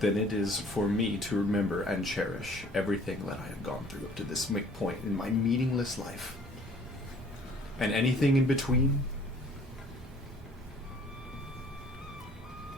then it is for me to remember and cherish everything that I have gone through up to this point in my meaningless life. And anything in between,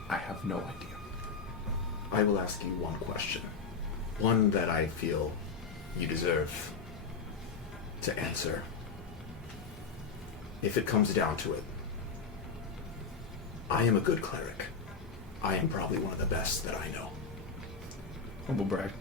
I have no idea. I will ask you one question. One that I feel you deserve to answer. If it comes down to it, I am a good cleric. I am probably one of the best that I know. Humble brag.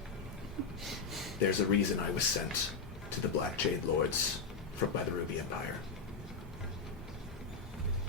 There's a reason I was sent to the Black Jade Lords by the Ruby Empire.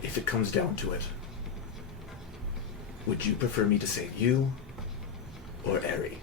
If it comes down to it, would you prefer me to save you or Eri?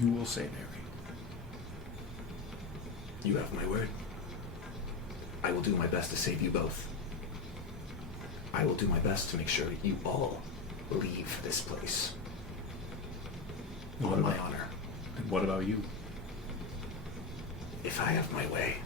You will save Eri. You have my word. I will do my best to save you both. I will do my best to make sure you all leave this place. On my honor. And what about you? If I have my way,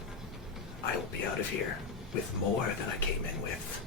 I will be out of here with more than I came in with.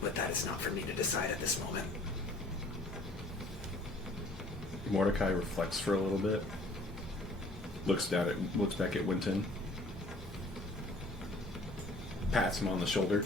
But that is not for me to decide at this moment. Mordecai reflects for a little bit. Looks back at Winton. Pats him on the shoulder.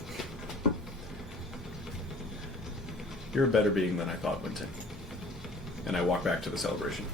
You're a better being than I thought, Winton. And I walk back to the celebration.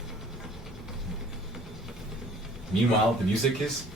Meanwhile, the music is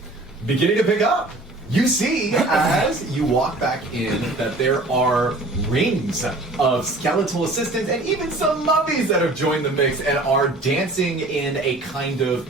beginning to pick up. You see, as you walk back in, that there are rings of skeletal assistants and even some mummies that have joined the mix and are dancing in a kind of,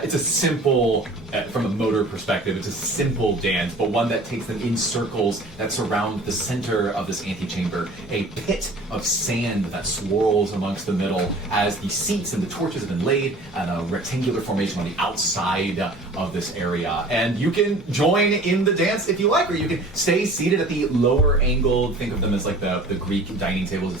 it's a simple, from a motor perspective, it's a simple dance, but one that takes them in circles that surround the center of this antechamber, a pit of sand that swirls amongst the middle as the seats and the torches have been laid in a rectangular formation on the outside of this area. And you can join in the dance if you like, or you can stay seated at the lower angle. Think of them as like the Greek dining tables at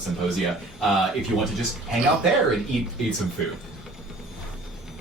symposia, if you want to just hang out there and eat some food.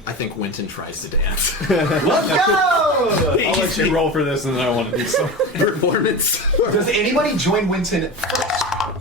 I think Winton tries to dance. Let's go! I'll let you roll for this and then I want to do some Performance. Does anybody join Winton?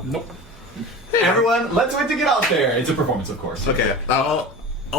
Nope. Everyone, let's Winton get out there. It's a performance, of course. Okay. I'll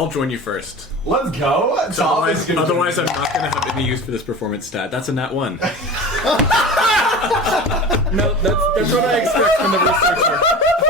join you first. Let's go. Tom is gonna Otherwise, I'm not going to have any use for this performance stat. That's a nat 1. No, that's what I expect from the researcher.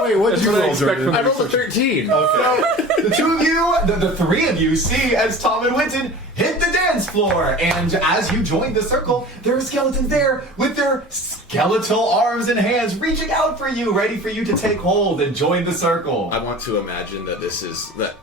Wait, what'd you roll? I rolled a 13. So, the two of you, the three of you, see as Tom and Winton hit the dance floor. And as you join the circle, there are skeletons there with their skeletal arms and hands reaching out for you, ready for you to take hold and join the circle. I want to imagine that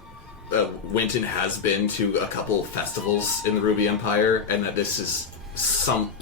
Winton has been to a couple festivals in the Ruby Empire, and that this is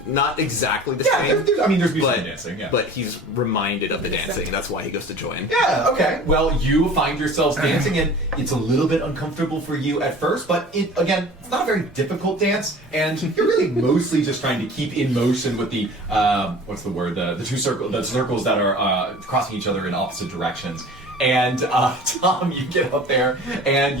not exactly the same. There's music and dancing, yeah. But he's reminded of the dancing. That's why he goes to join. Yeah, okay. Well, you find yourselves dancing, and it's a little bit uncomfortable for you at first, but it's not a very difficult dance, and you're really mostly just trying to keep in motion with the, the circles that are crossing each other in opposite directions. And Tom, you get up there, and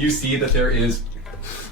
you see that there is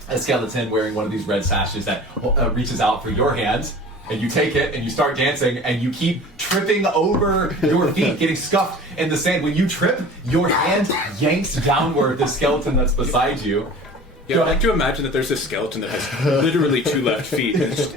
a skeleton wearing one of these red sashes that reaches out for your hand, and you take it and you start dancing, and you keep tripping over your feet, getting scuffed in the sand. When you trip, your hand yanks downward the skeleton that's beside you, Yeah, I like to imagine that there's a skeleton that has literally 2 left feet. And it's just,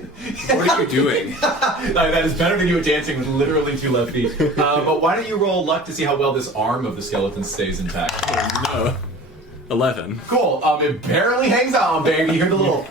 what are you doing? That is better than you dancing with literally 2 left feet. But why don't you roll luck to see how well this arm of the skeleton stays intact? No. 11. Cool. It barely hangs on, baby. You hear the little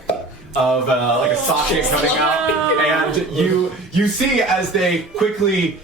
of like a socket coming out, and you see as they quickly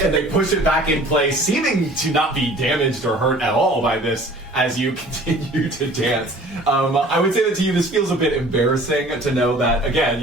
and they push it back in place, seeming to not be damaged or hurt at all by this. As you continue to dance, I would say that to you, this feels a bit embarrassing to know that again,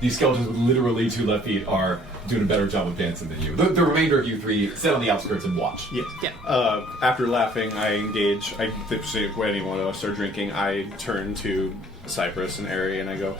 these skeletons with literally 2 left feet are doing a better job of dancing than you. The remainder of you 3 sit on the outskirts and watch. Yes. Yeah. After laughing, I engage. If any one of us are drinking, I turn to Cypress and Eri and I go,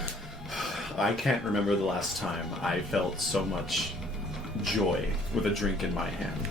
I can't remember the last time I felt so much joy with a drink in my hand.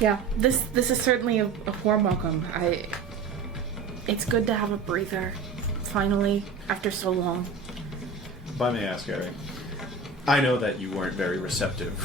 Yeah, this is certainly a warm welcome. It's good to have a breather, finally, after so long. If I may ask, Eri, I know that you weren't very receptive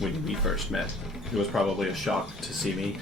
when we first met. It was probably a shock to see me.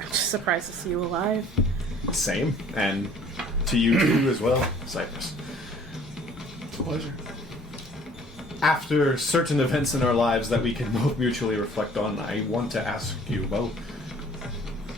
I'm just surprised to see you alive. Same, and to you too as well, Cypress. It's a pleasure. After certain events in our lives that we can both mutually reflect on, I want to ask you, well,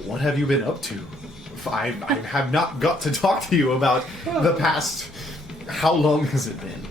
what have you been up to? I have not got to talk to you about the past. How long has it been?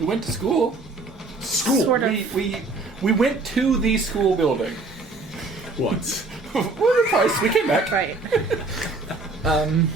We went to school. School? Sort of. We went to the school building. Once. Twice. We came back. Right. And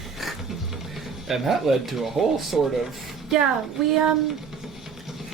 that led to a whole sort of... Yeah, we,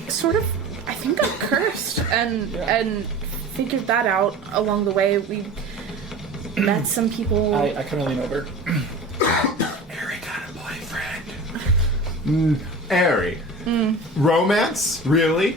sort of, I think got cursed and figured that out along the way. We met some people. I kind of lean over. Eri got a boyfriend. Eri. Romance? Really?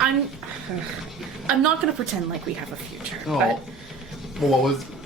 I'm not gonna pretend like we have a future, Oh. but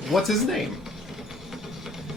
What's his name?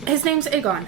his name's Aegon.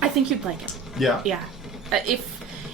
I think you'd like him. Yeah. Yeah.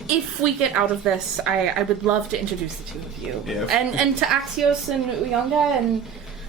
If we get out of this, I would love to introduce the 2 of you. If. And to Axios and Uyanga and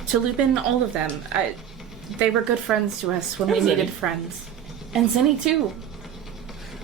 to Lupin, all of them. They were good friends to us when we And needed Zinni. friends. And Zinni too.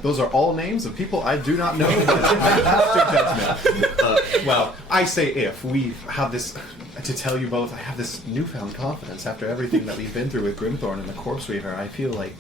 Those are all names of people I do not know, but I have to judgment. Well, I say if. We have this, to tell you both, I have this newfound confidence after everything that we've been through with Grimthorn and the Corpseweaver. I feel like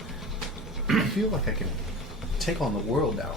I can take on the world now.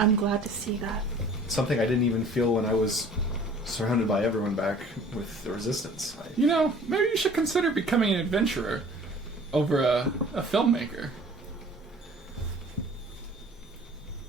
I'm glad to see that. Something I didn't even feel when I was surrounded by everyone back with the Resistance. You know, maybe you should consider becoming an adventurer over a filmmaker.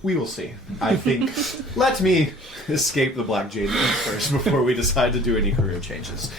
We will see. I think. Let me escape the Black Jade first before we decide to do any career changes.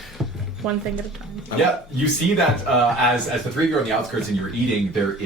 One thing at a time. Yeah, you see that as the 3 of you are on the outskirts and you're eating, there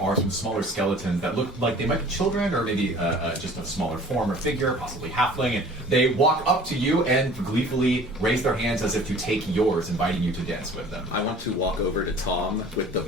are some smaller skeletons that look like they might be children or maybe just a smaller form or figure, possibly halfling, and they walk up to you and gleefully raise their hands as if to take yours, inviting you to dance with them. I want to walk over to Tom with the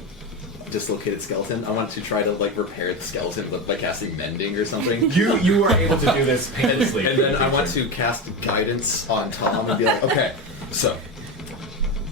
dislocated skeleton. I want to try to repair the skeleton by casting mending or something. You are able to do this painlessly. And then I want to cast guidance on Tom and be like, okay, so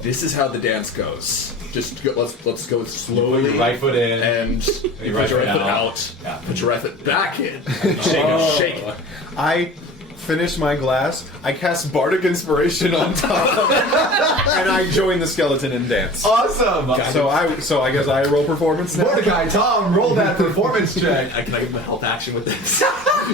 this is how the dance goes. Just go, let's go slowly. Right foot in. And right put your right foot foot out. out. Yeah. Put your right foot back in. Shake it. I finish my glass, I cast Bardic Inspiration on top, and I join the skeleton in dance. Awesome! So I guess I roll performance now? Mordecai, Tom, roll that performance check. Can I give him a help action with this?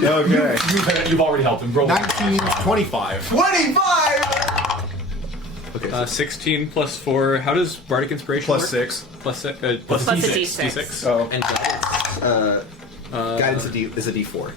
Okay. You've already helped him. Roll 19, 25. 25! Okay. 16 plus 4. How does Bardic Inspiration Plus work? 6. Plus 6. Plus a D6. D6. Oh. And guidance is a D4.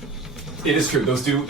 It is true. Those do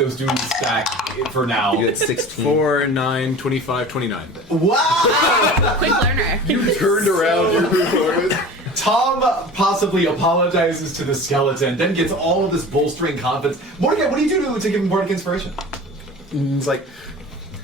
stack for now. You get 16. 4, 9, 25, 29. Wow! Quick learner. You turned around your performance. Tom possibly apologizes to the skeleton, then gets all of this bolstering confidence. Mordecai, what do you do to give him Bardic Inspiration? It's like,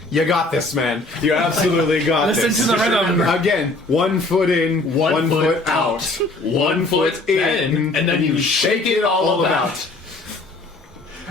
you got this, man. You absolutely got Listen this. to the rhythm. Again, 1 foot in, one foot out. 1 foot in, and then you shake it all about.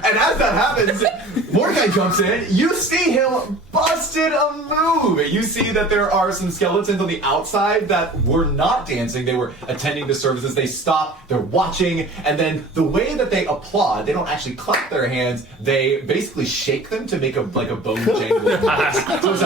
And as that happens, Mordecai jumps in. You see him busted a move. You see that there are some skeletons on the outside that were not dancing. They were attending to services. They stop, they're watching, and then the way that they applaud, they don't actually clap their hands. They basically shake them to make a bone jangling noise. So it's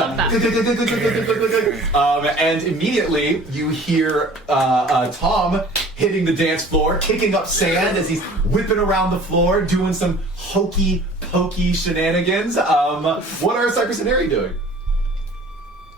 and immediately you hear Tom hitting the dance floor, kicking up sand as he's whipping around the floor, doing some hokey pokey shenanigans. What are Cypress and Eri doing?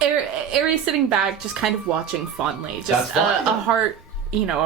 Eri sitting back, just kind of watching fondly, just a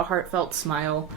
heartfelt smile.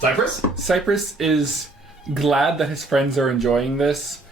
Cypress is glad that his friends are enjoying this,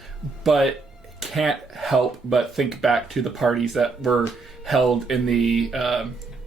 but can't help but think back to the parties that were held in the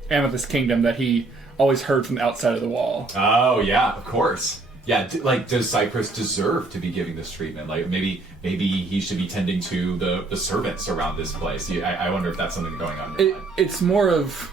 Amethyst Kingdom that he always heard from the outside of the wall. Oh yeah, of course. Yeah, does Cypress deserve to be giving this treatment? Like, maybe he should be tending to the servants around this place. I wonder if that's something going on in your mind. It's more of,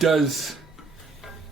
does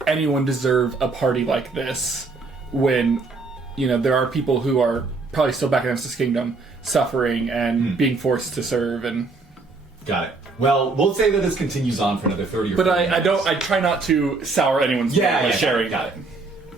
anyone deserve a party like this when, there are people who are probably still back in Amethyst Kingdom suffering and being forced to serve and... Got it. Well, we'll say that this continues on for another 30 or 40 minutes. But I try not to sour anyone's mood by sharing. Got it.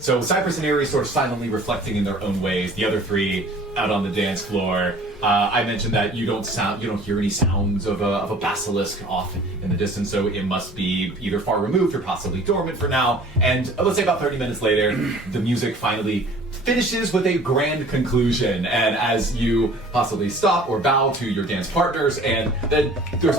So Cypress and Eri sort of silently reflecting in their own ways. The other three out on the dance floor. I mentioned that you don't hear any sounds of a basilisk off in the distance, so it must be either far removed or possibly dormant for now. And let's say about 30 minutes later, the music finally finishes with a grand conclusion, and as you possibly stop or bow to your dance partners, and then there's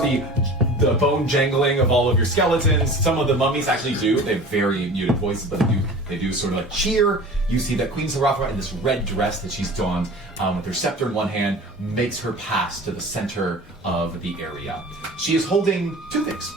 the bone jangling of all of your skeletons. Some of the mummies actually do. They have very muted voices, but they do sort of like cheer. You see that Queen Seraphra in this red dress that she's donned, with her scepter in one hand, makes her pass to the center of the area. She is holding two things.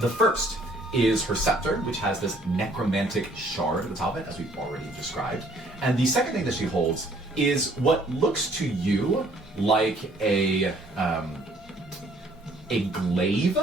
The first is her scepter, which has this necromantic shard at the top of it, as we've already described. And the second thing that she holds is what looks to you like a glaive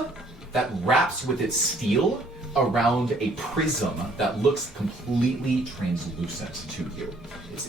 that wraps with its steel around a prism that looks completely translucent to you.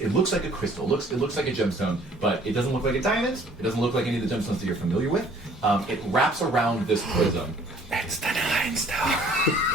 It looks like a crystal. It looks like a gemstone, but it doesn't look like a diamond. It doesn't look like any of the gemstones that you're familiar with. It wraps around this prism. It's the Nine Stone.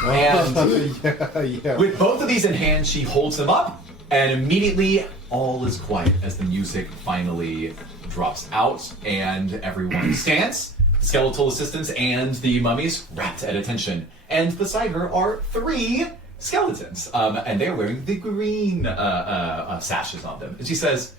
And with both of these in hand, she holds them up, and immediately all is quiet as the music finally drops out, and everyone stands. The skeletal assistants and the mummies wrapped at attention. And beside her are three skeletons, and they're wearing the green sashes on them. And she says,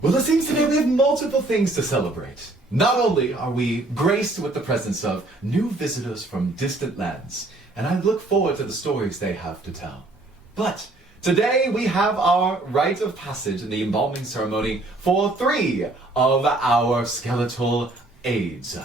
well, it seems to me we have multiple things to celebrate. Not only are we graced with the presence of new visitors from distant lands, and I look forward to the stories they have to tell, but today we have our rite of passage in the embalming ceremony for three of our skeletal aides.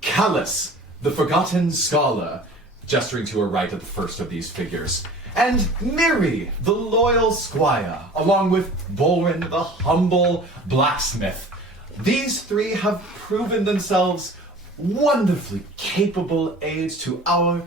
Callus, the forgotten scholar, gesturing to her right at the first of these figures, and Miri, the loyal squire, along with Bolrin, the humble blacksmith. These three have proven themselves wonderfully capable aides to our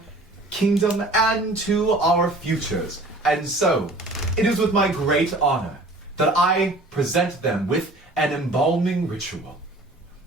kingdom and to our futures. And so, it is with my great honor that I present them with an embalming ritual.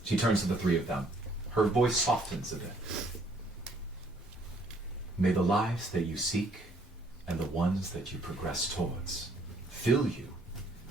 She turns to the three of them. Her voice softens a bit. May the lives that you seek and the ones that you progress towards fill you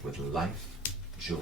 with life, joy,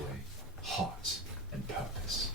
heart, and purpose.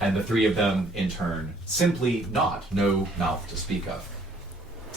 And the three of them, in turn, simply nod, no mouth to speak of.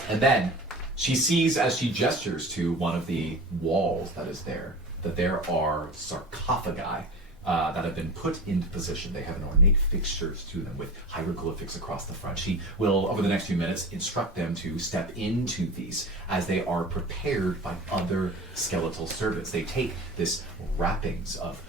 And then she sees, as she gestures to one of the walls that is there, that there are sarcophagi that have been put into position. They have an ornate fixtures to them with hieroglyphics across the front. She will, over the next few minutes, instruct them to step into these as they are prepared by other skeletal servants. They take this wrappings of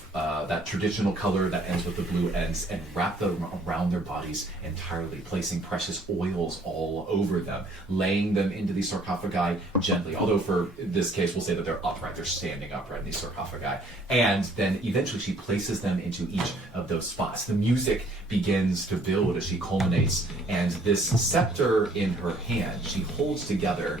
that traditional color that ends with the blue ends and wrap them around their bodies entirely, placing precious oils all over them, laying them into these sarcophagi gently. Although for this case, we'll say that they're upright. They're standing upright in these sarcophagi. And then eventually she places them into each of those spots. The music begins to build as she culminates, and this scepter in her hand, she holds together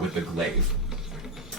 with the glaive.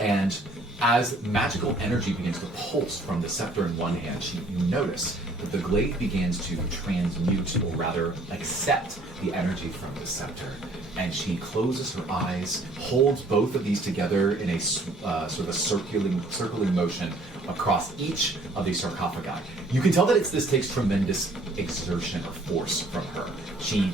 And As magical energy begins to pulse from the scepter in one hand, you notice that the glaive begins to transmute, or rather accept, the energy from the scepter. And she closes her eyes, holds both of these together in a sort of a circling motion across each of these sarcophagi. You can tell that this takes tremendous exertion or force from her. She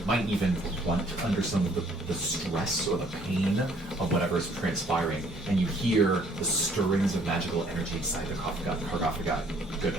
might even want under some of the stress or the pain of whatever is transpiring, and you hear the stirrings of magical energy inside the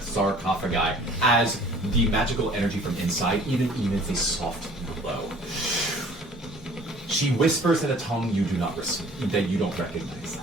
sarcophagi, as the magical energy from inside even emits a soft glow. She whispers in a tongue you do not that you don't recognize.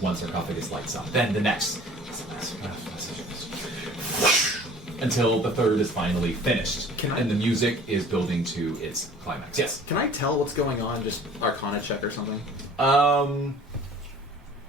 One sarcophagus lights up, then the next, until the third is finally finished, and the music is building to its climax. Yes. Can I tell what's going on? Just Arcana check or something?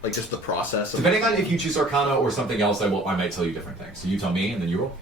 Like just the process. Depending on if you choose Arcana or something else, I might tell you different things. So you tell me, and then you roll.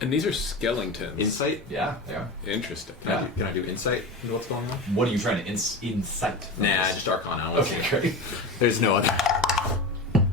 And these are skeletons. Insight? Yeah, they are. Interesting. Can I do insight into what's going on? What are you trying to insight? Nah, just Arcana. Okay, great. There's no other.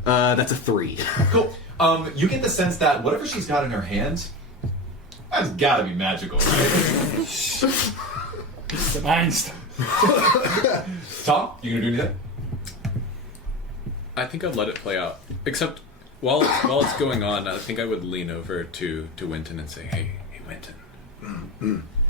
That's a 3. Cool. You get the sense that whatever she's got in her hands, that's gotta be magical, right? The mind stuff. Tom, you gonna do anything? I think I'd let it play out. Except while it's going on, I think I would lean over to Winton and say, "Hey, Winton.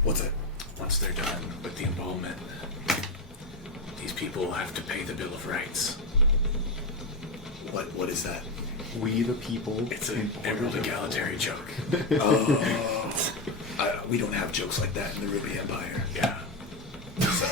What's it? Once they're done with the embalmment, these people have to pay the Bill of Rights." What is that? We the people. It's an Emerald Egalitary joke. We don't have jokes like that in the Ruby Empire. Yeah. So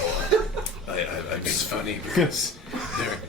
it's funny because they're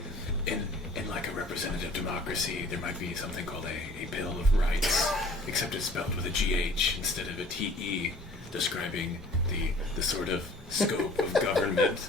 in like a representative democracy. There might be something called a Bill of Rights, except it's spelled with a GH instead of a TE, describing the sort of scope of government.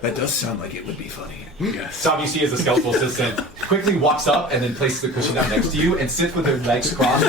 That does sound like it would be funny. Yes. Tom, you see as the skeletal assistant quickly walks up and then places the cushion down next to you and sits with her legs crossed,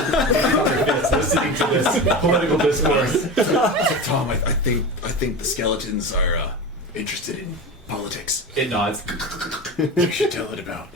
listening to this political discourse. Tom, I think the skeletons are interested in politics. It nods. You should tell it about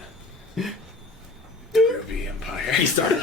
the Ruby Empire. He started.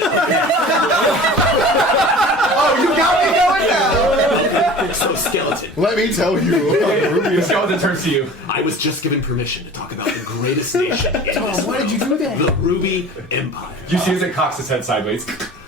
Oh, you got me going now! So, skeleton. Let me tell you. The skeleton turns to you. I was just given permission to talk about the greatest nation in this why did you world, do that? the Ruby Empire. You see as it cocks his head sideways.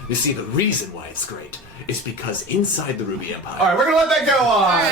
You see, the reason why it's great is because inside the Ruby Empire. All right, we're gonna let that go on.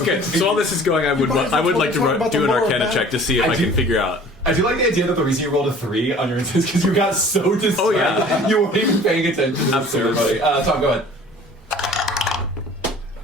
Okay, so while this is going, I would like to do an Arcana check to see if I can figure out. I do like the idea that the reason you rolled a 3 on your instance because you got so distracted. Oh yeah, you weren't even paying attention to the ceremony. Tom, go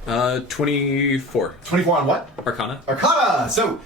ahead. 24. 24 on what? Arcana. Arcana! So,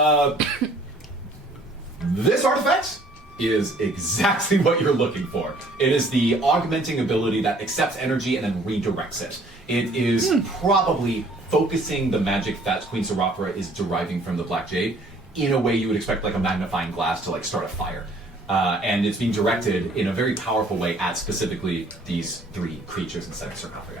this artifact is exactly what you're looking for. It is the augmenting ability that accepts energy and then redirects it. It is probably focusing the magic that Queen Seraphra is deriving from the Black Jade in a way you would expect like a magnifying glass to like start a fire. And it's being directed in a very powerful way at specifically these 3 creatures instead of sarcophagi.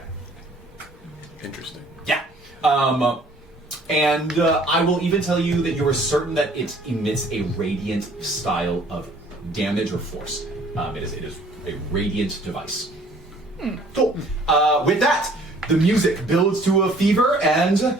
Interesting. Yeah. And I will even tell you that you are certain that it emits a radiant style of damage or force. It is a radiant device. Cool. With that, the music builds to a fever and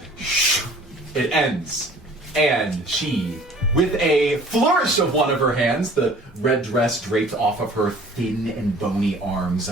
it ends. And she, with a flourish of one of her hands, the red dress draped off of her thin and bony arms,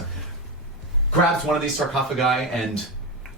grabs one of these sarcophagi and,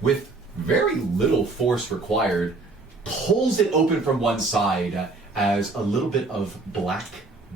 with very little force required, pulls it open from one side as a little bit of black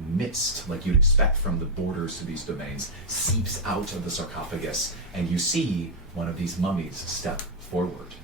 mist, like you'd expect from the borders to these domains, seeps out of the sarcophagus, and you see one of these mummies step forward.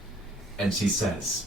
And she says,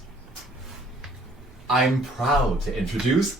"I'm proud to introduce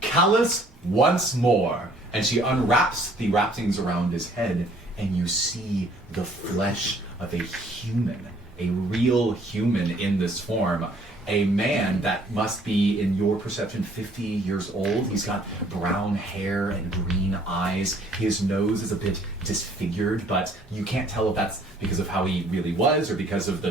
Callus once more." And she unwraps the wrappings around his head, and you see the flesh of a human, a real human in this form. A man that must be, in your perception, 50 years old. He's got brown hair and green eyes. His nose is a bit disfigured, but you can't tell if that's because of how he really was or because of the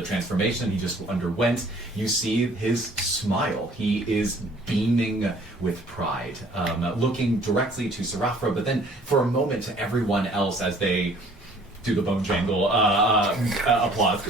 transformation he just underwent. You see his smile. He is beaming with pride, looking directly to Seraphra, but then for a moment to everyone else as they do the bone jangle applause.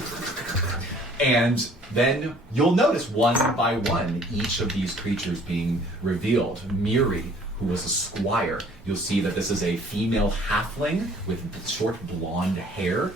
And then you'll notice one by one each of these creatures being revealed. Miri, who was a squire, you'll see that this is a female halfling with short blonde hair.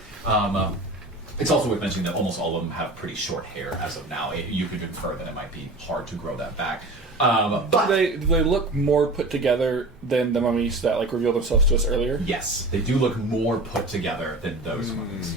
It's also worth mentioning that almost all of them have pretty short hair as of now. You could infer that it might be hard to grow that back. But do they look more put together than the mummies that like revealed themselves to us earlier? yes, they do look more put together than those ones.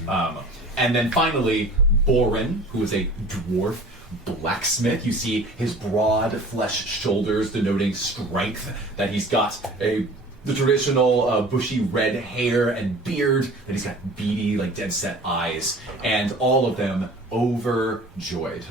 And then finally, Borin, who is a dwarf blacksmith. You see his broad flesh shoulders denoting strength, that he's got the traditional bushy red hair and beard, that he's got beady, like dead-set eyes, and all of them overjoyed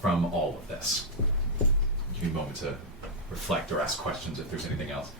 from all of this. Give me a moment to reflect or ask questions if there's anything else.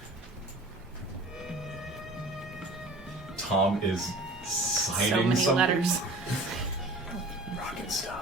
Tom is signing So many something. letters. Rocket Stone.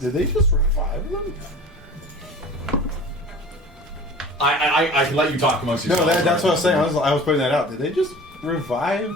Did they just revive them? I can let you talk amongst No, yourselves. that's what I was saying. I was putting that out. Did they just revive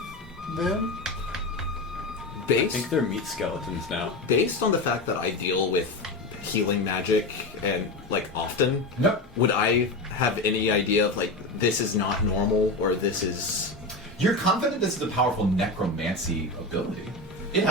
them? I Based think they're meat skeletons now. based on the fact that I deal with healing magic and like often, Nope. would I have any idea of like this is not normal or this is? You're confident this is a powerful necromancy ability. It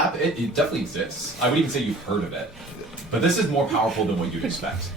definitely exists. I would even say you've heard of it. But this is more powerful than what you'd expect.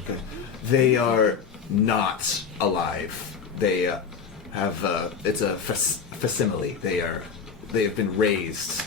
They are not alive. They have it's a facsimile. They have been raised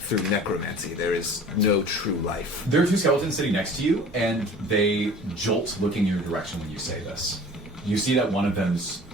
through necromancy. There is no true life. There are two skeletons sitting next to you, and they jolt looking in your direction when you say this. You see that one of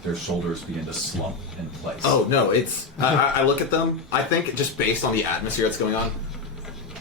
their shoulders begin to slump in place. Oh no, it's I look at them. I think just based on the atmosphere that's going on,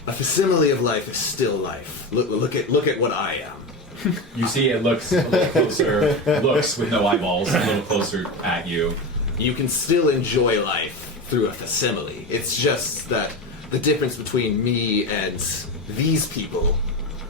a facsimile of life is still life. Look at what I am. You see it looks a little closer, looks with no eyeballs, a little closer at you. You can still enjoy life through a facsimile. It's just that the difference between me and these people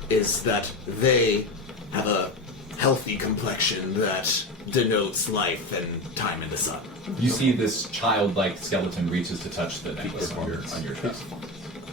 is that they have a healthy complexion that denotes life and time in the sun. You see this childlike skeleton reaches to touch the necklace on your chest.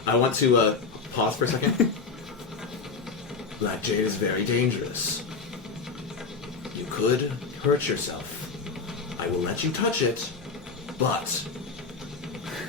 I want to pause for a second. Black jade is very dangerous. You could hurt yourself. I will let you touch it, but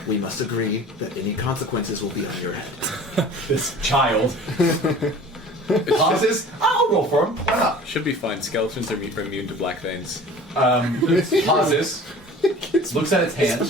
we must agree that any consequences will be on your head. This child pauses. I'll roll for him. Why not? Should be fine. Skeletons are immune to black veins. Pauses. Looks at its hand.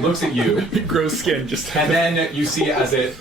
Looks at you. Gross skin, just And then you see as it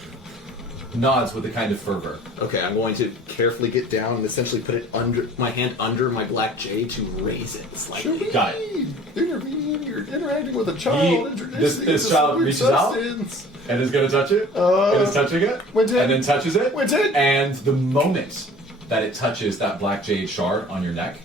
nods with a kind of fervor. Okay, I'm going to carefully get down and essentially put it under my hand under my black jade to raise it slightly. Got it. Intervening, you're interacting with a child. This child reaches out and is going to touch it. And is touching it. Went in. And then touches it. Went in. And the moment that it touches that black jade shard on your neck,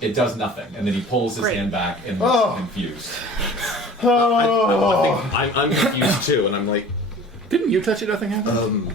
it does nothing. And then he pulls his Great. hand back and looks confused. I think I'm confused too, and I'm like, Didn't you touch it? Nothing happened.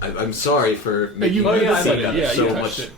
I'm sorry for making you- it yeah, I seem know that. Yeah, so you much touched it.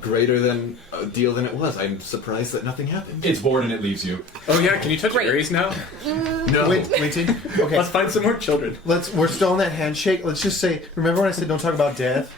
greater than a deal than it was. I'm surprised that nothing happened. It's bored and it leaves you. Oh yeah, can you touch Great. Ares now? No. Wait. Okay. Let's find some more children. We're still on that handshake. Let's just say. Remember when I said don't talk about death?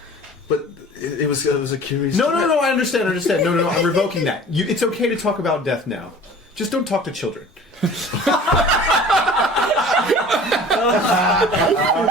But it was a curious. No. I understand. No. I'm revoking that. It's okay to talk about death now. Just don't talk to children.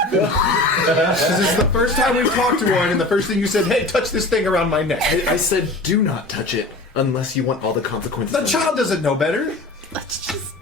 This is the first time we've talked to one, and the first thing you said, "Hey, touch this thing around my neck." I said, do not touch it unless you want all the consequences. The child doesn't know better. Let's just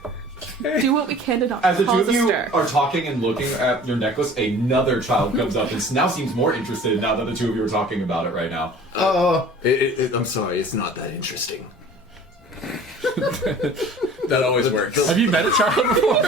do what we can to not As the two cause of a you stir. are talking and looking at your necklace, another child comes up and now seems more interested now that the two of you are talking about it right now. I'm sorry, it's not that interesting. That always works. Have you met a child before?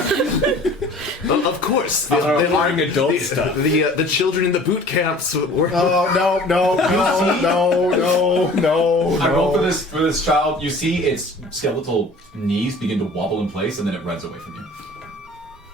Of course. Learning adult stuff. The children in the boot camps were... Oh, no. I roll for this child. You see its skeletal knees begin to wobble in place, and then it runs away from you.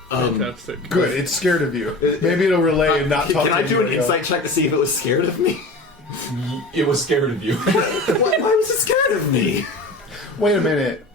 Fantastic. Good, it's scared of you. Maybe it'll relay and not talk to you. Can I do an insight check to see if it was scared of me? It was scared of you. Why was it scared of me? Wait a minute.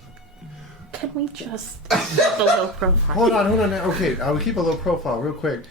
Can we just keep a low profile? Hold on. Okay, I will keep a low profile real quick.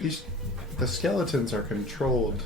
The skeletons are controlled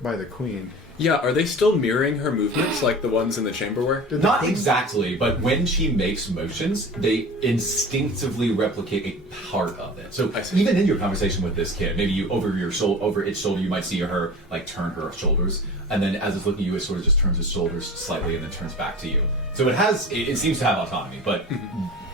by the queen. Yeah, are they still mirroring her movements like the ones in the chamber were? Not exactly, but when she makes motions, they instinctively replicate a part of it. So even in your conversation with this kid, maybe you over its shoulder, you might see her like turn her shoulders, and then as it's looking at you, it sort of just turns its shoulders slightly and then turns back to you. So it seems to have autonomy, but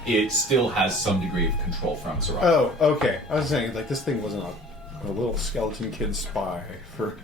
it still has some degree of control from Seraphra. Oh, okay. I was saying, like, this thing wasn't a little skeleton kid spy for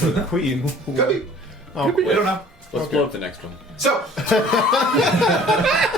the queen. Could be. We don't know. Let's blow up the next one. So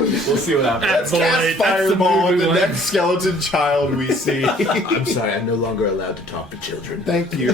we'll see what happens. Let's cast fireball on the next skeleton child we see. I'm sorry, I'm no longer allowed to talk to children. Thank you.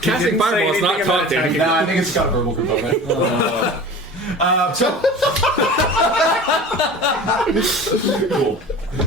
Casting fireball is not talking. Nah, I think it's got a verbal component.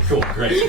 Cool, great.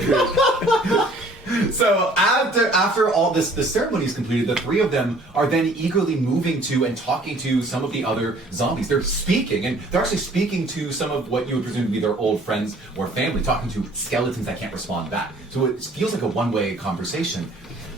So after all this, the ceremony is completed, the three of them are then eagerly moving to and talking to some of the other zombies. They're speaking, and they're actually speaking to some of what you would presume to be their old friends or family, talking to skeletons that can't respond back. So it feels like a one-way conversation.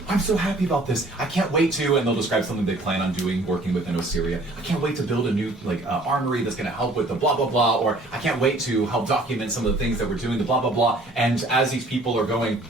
I'm so happy about this. I can't wait to, and they'll describe something they plan on doing, working within Osiria. I can't wait to build a new armory that's going to help with the blah, blah, blah, or I can't wait to help document some of the things that we're doing, the blah, blah, blah. And as these people are going,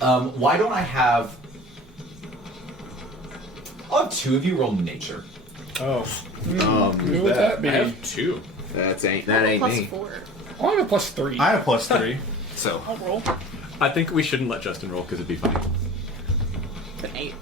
why don't I have... I'll have two of you roll nature. Oh. Who would that be? I have 2. That ain't Plus me. 4. Oh, I have a +3. I have +3. So I'll roll. I think we shouldn't let Justin roll because it'd be funny. It's an 8.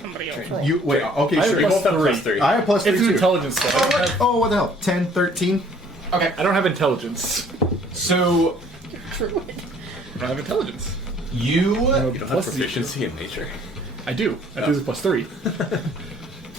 Somebody else roll. You wait. Okay, I have sure. +3. I have +3 It's an too. intelligence though. Oh, what the hell? 10, 13. Okay, I don't have intelligence. so True. I don't have intelligence. you... You don't have proficiency in nature. I do. I do the +3.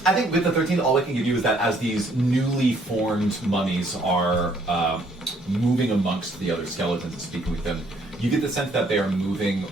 I think with the 13, all I can give you is that as these newly formed mummies are moving amongst the other skeletons and speaking with them, you get the sense that they are moving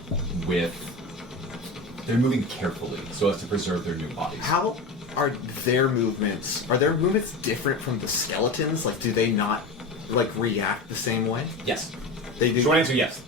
carefully so as to preserve their new bodies. how are their movements? Are their movements different from the skeletons? Like, do they not react the same way? Yes. They do. Short answer, yes.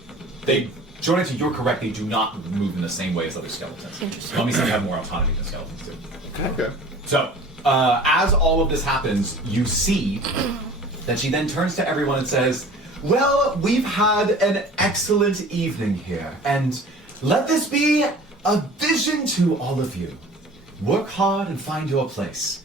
Short answer, you're correct. They do not move in the same way as other skeletons. Interesting. Mummies seem to have more autonomy than skeletons do. Okay. So, as all of this happens, you see that she then turns to everyone and says, well, we've had an excellent evening here, and let this be a vision to all of you. Work hard and find your place.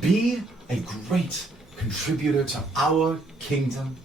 Be a great contributor to our kingdom,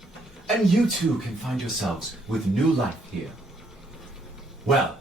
and you too can find yourselves with new life here. Well,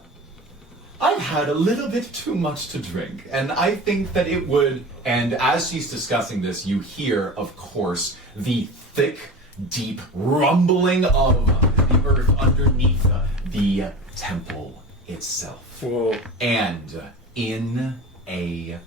I've had a little bit too much to drink, and I think that it would... And as she's discussing this, you hear, of course, the thick, deep rumbling of the earth underneath the temple itself. Whoa. And in an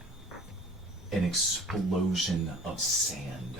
explosion of sand,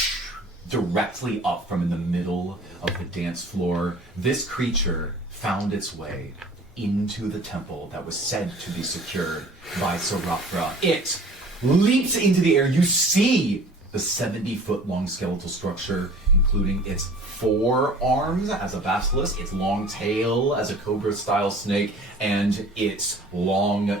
directly up from in the middle of the dance floor, this creature found its way into the temple that was said to be secured by Seraphra. It leaps into the air. You see the 70-foot-long skeletal structure, including its 4 arms as a basilisk, its long tail as a cobra-style snake, and its long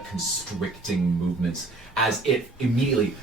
constricting movements as it immediately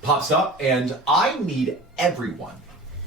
pops up. And I need everyone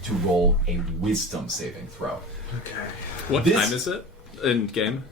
to roll a wisdom saving throw. Okay. What time is it in game?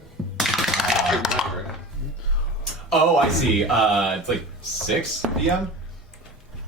Oh, I see. It's like 6 p.m.?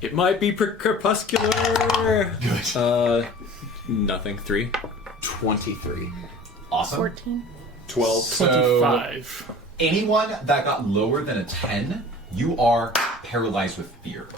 It might be crepuscular. Good. Nothing. 3. 23. Awesome. 14. 12. So, 25. anyone that got lower than a 10, you are paralyzed with fear,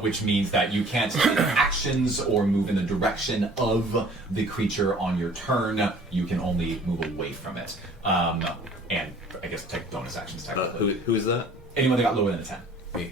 which means that you can't take actions or move in the direction of the creature on your turn. You can only move away from it. And I guess take bonus actions technically. Who is that? Anyone that got lower than a 10,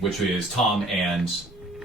which is Tom and...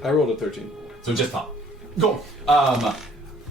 I rolled a 13. So just Tom. Cool.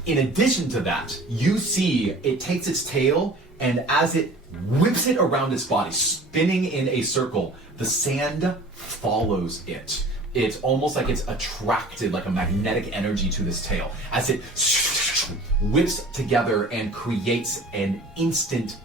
In addition to that, you see it takes its tail, and as it whips it around its body, spinning in a circle, the sand follows it. It's almost like it's attracted, like a magnetic energy to this tail, as it whips together and creates an instant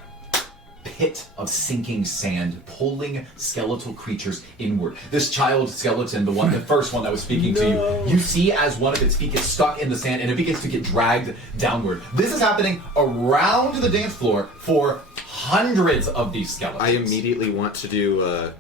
pit of sinking sand, pulling skeletal creatures inward. This child skeleton, the first one that was speaking to you, you see as one of its feet gets stuck in the sand and it begins to get dragged downward. This is happening around the dance floor for hundreds of these skeletons. I immediately want to do a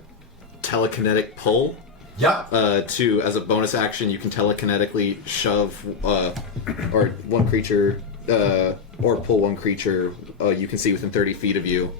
telekinetic pull. Yep. As a bonus action, you can telekinetically shove or one creature or pull one creature you can see within 30 feet of you.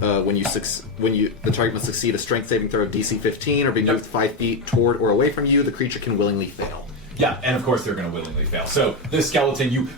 The target must succeed a strength saving throw of DC 15 or be moved 5 feet toward or away from you. The creature can willingly fail. Yeah, and of course they're going to willingly fail. So this skeleton, you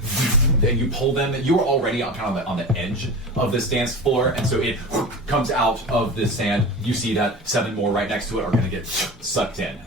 pull them. You are already on the edge of this dance floor, and so it comes out of this sand. You see that 7 more right next to it are going to get sucked in.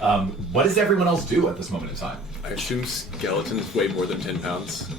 What does everyone else do at this moment in time? I assume skeletons weigh more than 10 pounds.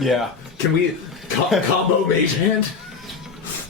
Yeah. Can we combo mage hand?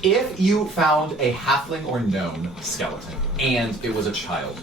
If you found a halfling or gnome skeleton and it was a child,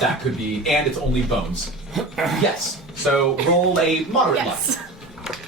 that could be, and it's only bones. Yes. So roll a moderate Yes. luck.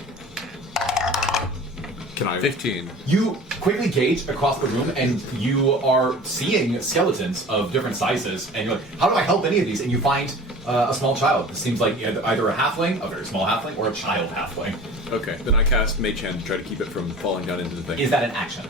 Can I? 15. You quickly gauge across the room and you are seeing skeletons of different sizes, and you're like, how do I help any of these? And you find a small child. It seems like either a halfling, a very small halfling, or a child halfling. Okay, then I cast Mage Hand to try to keep it from falling down into the thing. Is that an action?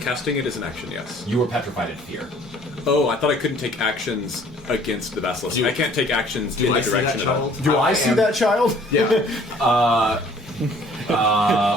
Casting it is an action, yes. You were petrified in fear. Oh, I thought I couldn't take actions against the basilisk. I can't take actions in the direction at all. Do I see that child? Yeah.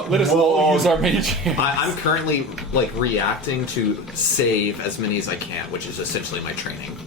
Let us all use our mage hands. I'm currently reacting to save as many as I can, which is essentially my training.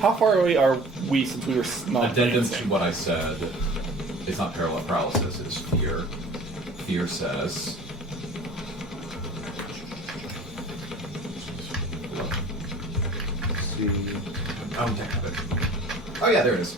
How far away are we since we were not Addendum dancing? to what I said, it's not paralysis, it's fear. Fear says... Oh yeah, there it is.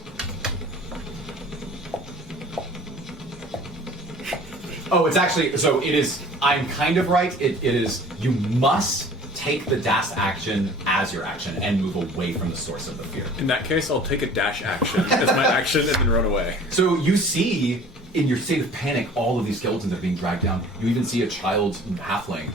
Oh, it's actually, so it is, I'm kind of right, it is, you must take the dash action as your action and move away from the source of the fear. In that case, I'll take a dash action as my action and then run away. So you see, in your state of panic, all of these skeletons are being dragged down. You even see a child halfling,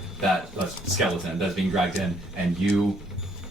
skeleton, that's being dragged in, and you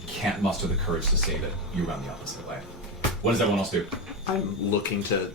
can't muster the courage to save it. You run the opposite way. What does everyone else do? I'm looking to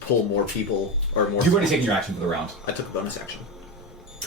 pull more people or more. You've already taken your action for the round. I took a bonus action.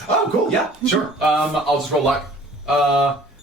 Oh, cool. Yeah, sure. I'll just roll luck.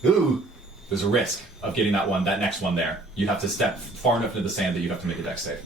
There's a risk of getting that next one there. You'd have to step far enough into the sand that you'd have to make a dex save.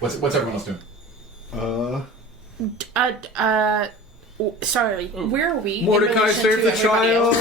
What's everyone else doing? Sorry, where are we? Mordecai saved the child.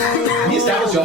We established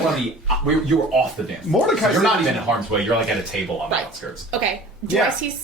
you were off the dance. Mordecai So you're not saved- even in harm's way. You're like at a table on the Right. outskirts. Okay. Do Yeah. I see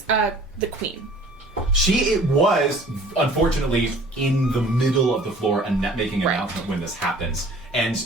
the queen? It was unfortunately in the middle of the floor and making an Right. announcement when this happens. And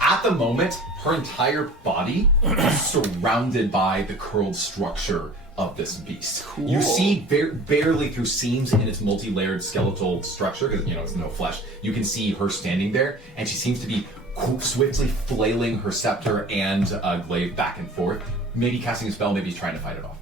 at the moment, her entire body is surrounded by the curled structure of this beast. Cool. You see barely through seams in its multi-layered skeletal structure, because it's no flesh. You can see her standing there, and she seems to be swiftly flailing her scepter and glaive back and forth. Maybe casting a spell, maybe trying to fight it off.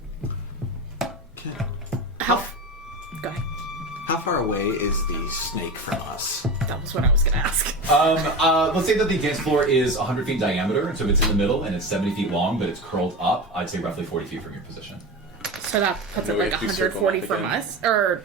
Go ahead. How far away is the snake from us? That was what I was gonna ask. Let's say that the dance floor is 100 feet diameter, and so it's in the middle, and it's 70 feet long, but it's curled up. I'd say roughly 40 feet from your position. So that puts it No, like if you circle 140 up from again. us, or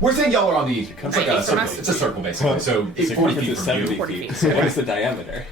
We're saying y'all are on the. It's like a From circle. us? It's a circle basically. So it's 40 feet from you. 40 feet. So what is the diameter?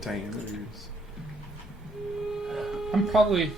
Diameters. I'm probably.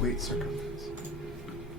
Wait, circumference.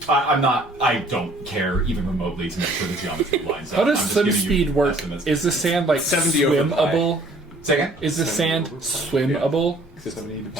I don't care even remotely to make sure the geometry lines up. How does I'm just swim giving you speed work? estimates. Is the sand like 70 over swimmable? Say again? Is the sand swimmable?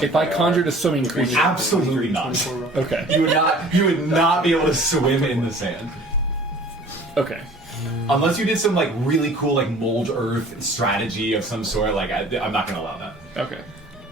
If I conjured a swimming creature. Absolutely not. Okay. You would not be able to swim in the sand. Okay. Unless you did some like really cool like mold earth strategy of some sort, like I'm not gonna allow that. Okay.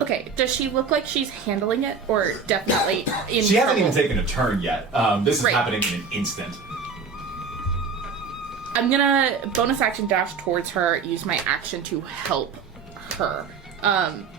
Okay, does she look like she's handling it, or definitely in She hasn't trouble? even taken a turn yet. This is Right. happening in an instant. I'm gonna bonus action dash towards her, use my action to help her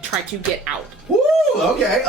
try to get out. Woo! Okay.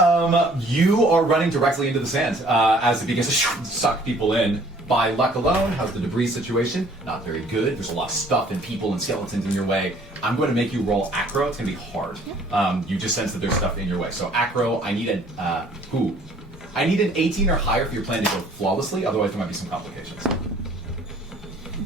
You are running directly into the sand as it begins to suck people in. By luck alone, how's the debris situation? Not very good. There's a lot of stuff and people and skeletons in your way. I'm going to make you roll acro. It's going to be hard. You just sense that there's stuff in your way. So acro, I need I need an 18 or higher if you're planning to go flawlessly. Otherwise, there might be some complications.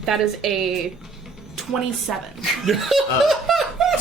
That is a 27.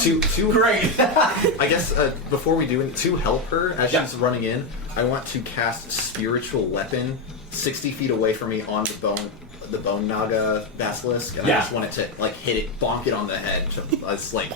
To Great. I guess before we do it, to help her as Yeah. she's running in, I want to cast Spiritual Weapon 60 feet away from me on the Bone Naga Basilisk, and I just want it to like hit it, bonk it on the head, to, it's like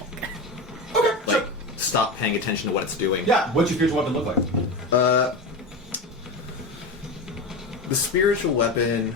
Okay. like Sure. stop paying attention to what it's doing. Yeah. What's your spiritual weapon look like? The spiritual weapon,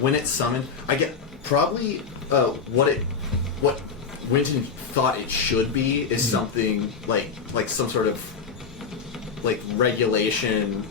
when it's summoned, I get probably what Winton thought it should be is something like some sort of like regulation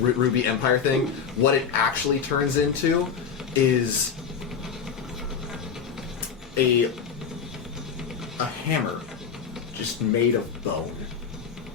Ruby Empire thing. What it actually turns into is a hammer just made of bone.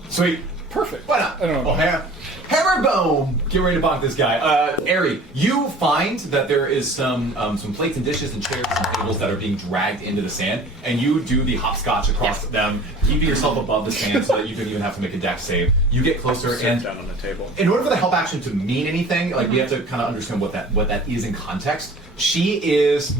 Sweet. Perfect. Why not? I don't know. Oh, hammer bone! Get ready to bonk this guy. Eri, you find that there is some plates and dishes and chairs and tables that are being dragged into the sand, and you do the hopscotch across them, keeping yourself above the sand so that you don't even have to make a dex save. You get closer, and down on the table. in order for the help action to mean anything, like we have to kind of understand what that is in context. She is.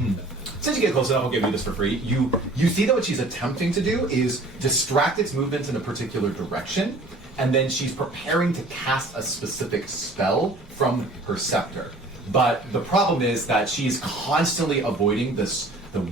Since you get close enough, I'll give you this for free. You see that what she's attempting to do is distract its movements in a particular direction, and then she's preparing to cast a specific spell from her scepter. But the problem is that she's constantly avoiding the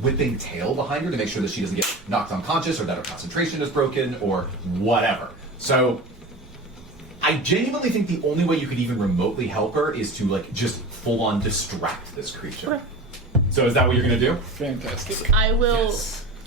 whipping tail behind her to make sure that she doesn't get knocked unconscious or that her concentration is broken or whatever. So I genuinely think the only way you could even remotely help her is to like just full on distract this creature. So is that what you're gonna do? Fantastic. I will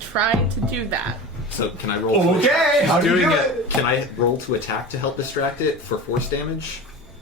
try to do that. So can I roll? Okay, how do you do it? Can I roll to attack to help distract it for force damage?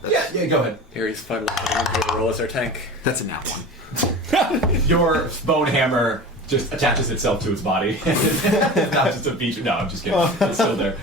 Yeah, go ahead. Eri's finally putting into a roll as our tank. That's a nat one. Your bone hammer just attaches itself to its body. It's not just a feature. No, I'm just kidding. It's still there.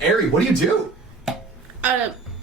Eri, what do you do?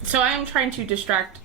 So I'm trying to distract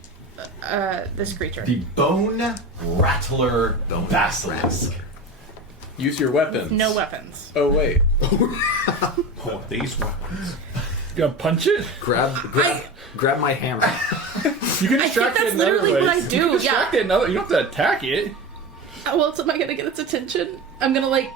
this creature. The Bone Rattler Basilisk. Use your weapons. No weapons. Oh wait. Oh, these weapons. You gonna punch it? Grab my hammer. You can I distract think it that's in other literally ways. what I You do, can distract yeah. it in other. You don't have to attack it. Well, so am I gonna get its attention? I'm gonna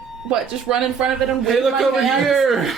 just run in front of it and Hey, wave look my over hands? here.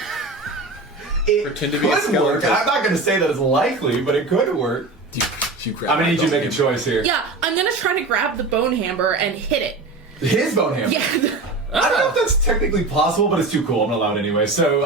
It Pretend to be a could work. skeleton. I'm not going to say that it's likely, but it could work. Do you grab I'm going to my need you to bone make a hammer? choice here. Yeah, I'm gonna try to grab the bone hammer and hit it. His bone hammer. Yeah. I don't know if that's technically possible, but it's too cool. I'm gonna allow it anyway. So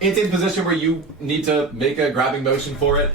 it's in a position where you need to make a grabbing motion for it.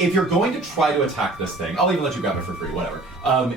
If you're going to try to attack this thing, I'll even let you grab it for free, whatever.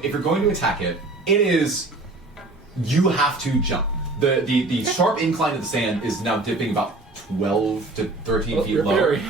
If you're going to attack it, you have to jump. The sharp incline of the sand is now dipping about 12 to 13 feet lower. Very.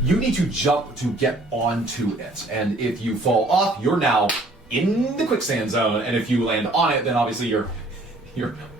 You need to jump to get onto it, and if you fall off, you're now in the quicksand zone, and if you land on it, then obviously you're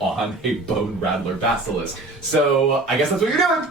on a Bone Rattler Basilisk. So I guess that's what you're doing.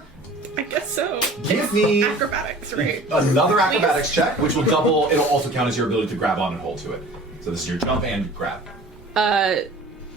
I guess so. Give me Acrobatics, right? another acrobatics check, which will double. It'll also count as your ability to grab on and hold to it. So this is your jump and grab.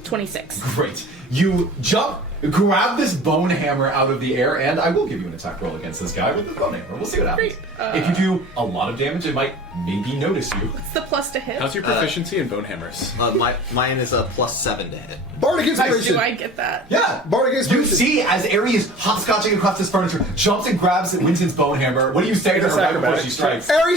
26. Great. You jump, grab this bone hammer out of the air, and I will give you an attack roll against this guy with the bone hammer. We'll see what happens. Great. If you do a lot of damage, it might maybe notice you. What's the plus to hit? How's your proficiency in bone hammers? Mine is a +7 to hit. Bardic inspiration. Do I get that? Yeah. Bardic You inspiration. see, as Eri is hopscotching across this furniture, jumps and grabs Winston's bone hammer. What do you say to her right before she strikes? Eri,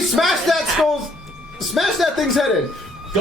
smash that skull! Smash that thing's head in!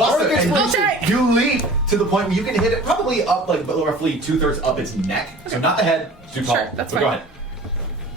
Awesome. And Okay. you leap to the point where you can hit it probably up like roughly 2/3 up its neck. So not the head. It's too tall. Sure, that's but fine.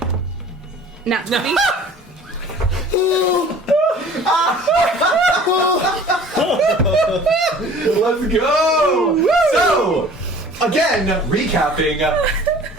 Go ahead. Nat 20. Let's go! So, again, recapping,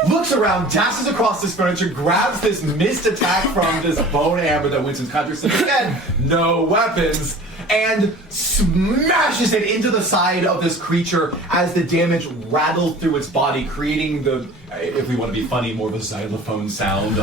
looks around, dashes across this furniture, grabs this missed attack from this bone hammer that Winston's conjured. So again, no weapons, and smashes it into the side of this creature as the damage rattles through its body, creating the, if we want to be funny, more of a xylophone sound.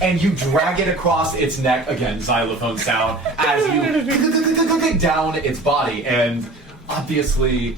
And you drag it across its neck, again, xylophone sound, as you down its body, and obviously,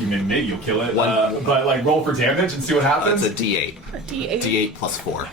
maybe you'll kill it, but like roll for damage and see what happens. It's a D8. A D8. D8 plus 4.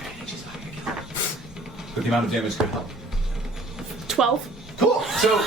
But the amount of damage could help. 12. Cool. So,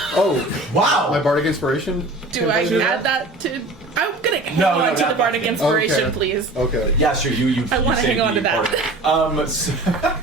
wow. My bardic inspiration. Do I add that to? I'm gonna hang No, on to not the bardic that. inspiration, Okay. please. Okay. Yeah, sure. You. I wanna say hang on to the that. part. So,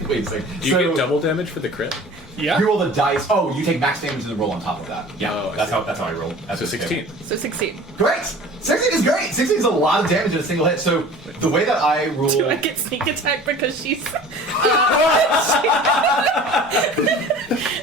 wait a second. Do you get double damage for the crit? Yeah. You roll the dice. Oh, you take max damage and then roll on top of that. Yeah, Oh, I that's see. how I roll. That's So the 16. So 16. Great. 16 is great. 16 is a lot of damage in a single hit. So the way that I rule. Do I get sneak attack because she's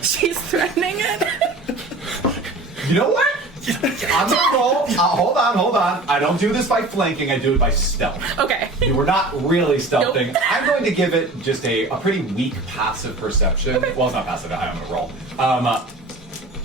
she's threatening it? You know what? I'm gonna roll. Hold on. I don't do this by flanking. I do it by stealth. Okay. You were not really stealthing. Nope. I'm going to give it just a pretty weak passive perception. Okay. Well, it's not passive. I'm going to roll.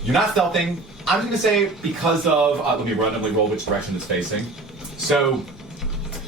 You're not stealthing. I'm going to say because of... let me randomly roll which direction it's facing. So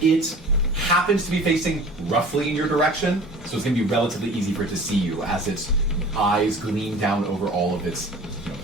it happens to be facing roughly in your direction, so it's going to be relatively easy for it to see you as its eyes gleam down over all of its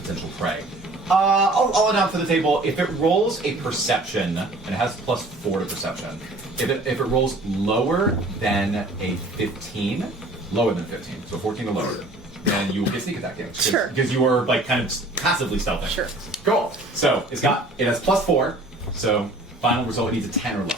potential prey. I'll announce to the table, if it rolls a perception, and it has plus 4 to perception, if it rolls lower than a 15, lower than 15, so 14 or lower, then you will get sneak attack damage. Sure. Because you are like kind of passively stealthing. Sure. Cool. So it has plus 4, so final result it needs a 10 or lower.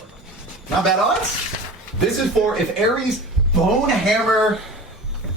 Not bad odds. This is for if Eri's Bone Hammer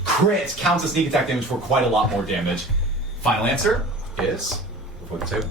crit counts as sneak attack damage for quite a lot more damage. Final answer is... before the table.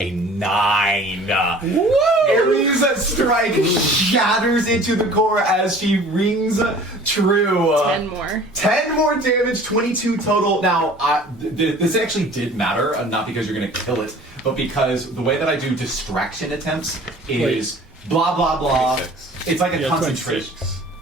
A 9. Woo! Eri's strike shatters into the core as she rings true. 10 more. 10 more damage, 22 total. Now, this actually did matter, not because you're going to kill it, but because the way that I do distraction attempts is blah, blah, blah. 26. It's like a Yeah, concentration.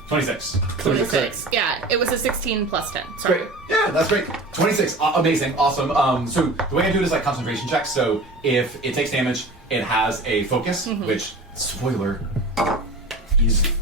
26. 26. Yeah, it was a 16 plus 10. Sorry. Great. Yeah, that's great. 26. Amazing. Awesome. So the way I do it is like concentration checks. So if it takes damage, it has a focus, which, spoiler,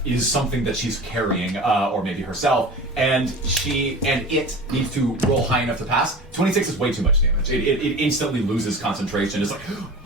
is something that she's carrying, or maybe herself, and it needs to roll high enough to pass. 26 is way too much damage. It instantly loses concentration.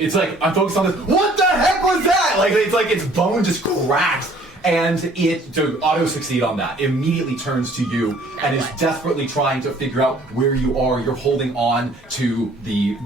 It's like I'm focused on this. What the heck was that? It's like its bone just cracked. And it, to auto-succeed on that, immediately turns to you and is desperately trying to figure out where you are. You're holding on to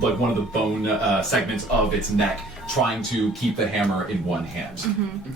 one of the bone segments of its neck, trying to keep the hammer in one hand.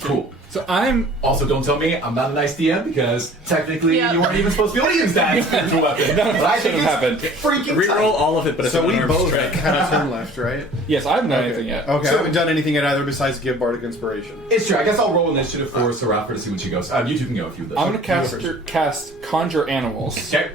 Cool. So I'm Also, don't tell me I'm not a nice DM because technically Yeah. you weren't even supposed to be able to use that spiritual weapon. But I think should've happened. it's freaking Reroll tight. all of it, but it's So an we unarmed both strike. have a turn left, right? yes, I haven't done anything yet. Okay, So- I haven't done anything yet either besides give bardic inspiration. It's true. I guess I'll roll initiative for Seraphra to see when she goes. You two can go if you. I'm gonna cast Conjure Animals, Okay.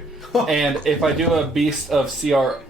and if I do a beast of CR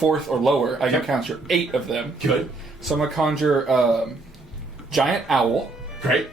4th or lower, I can Okay. conjure 8 of them. Good. So I'm gonna conjure Giant Owl, Great.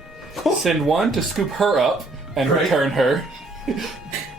send one to scoop her up and Great. return her.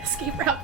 Escape route.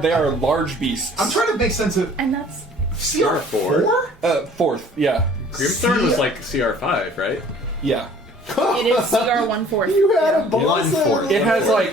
They are large beasts. I'm trying to make sense of And that's CR4. 4th, yeah, Grimthorn was like CR5, right? yeah. it is CR 1/4. You had a boss. 1/4. It has like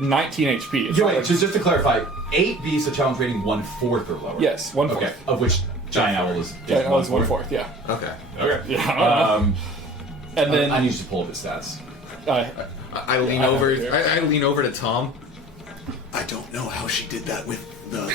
19 HP. It's Yeah, not wait, like- just to clarify, 8 beasts of challenge rating 1/4 or lower. yes, 1/4. Okay, of which Giant Owl is Giant Owl is 1/4. 1/4. Yeah, Okay. Okay. yeah. And then I need you to pull up his stats. I lean over. I lean over to Tom. I don't know how she did that with the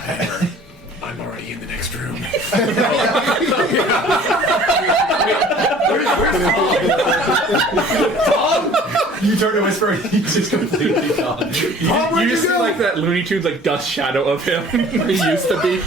hammer. I'm already in the next room. Tom, You turn to whisper, and he's just completely gone. You just see like that Looney Tunes like dust shadow of him. He used to be.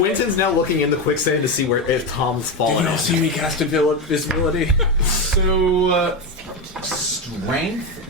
Winton's now looking in the quicksand to see if Tom's fallen. You don't see me cast invisibility. So, strength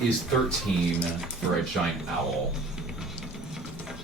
is 13 for a giant owl.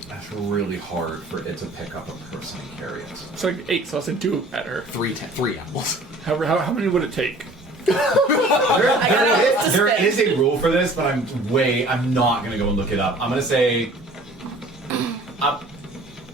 That's really hard for it to pick up a person and carry it. It's like 8, so I'll send 2 at her. 3 owls. How many would it take? There is a rule for this, but I'm not gonna go and look it up. I'm gonna say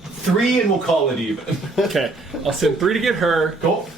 3, and we'll call it even. Okay, I'll send 3 to get her. Cool.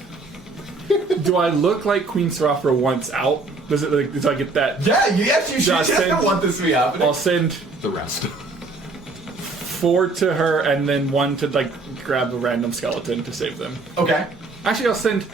Do I look like Queen Seraphra wants out? Does I get that? Yeah, yes, you should. Just Just want this to be happening. I'll send The rest. 4 to her, and then 1 to like grab a random skeleton to save them. Okay. Actually, I'll send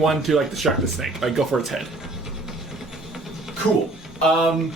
1 to like distract the snake. Like go for its head. Cool. So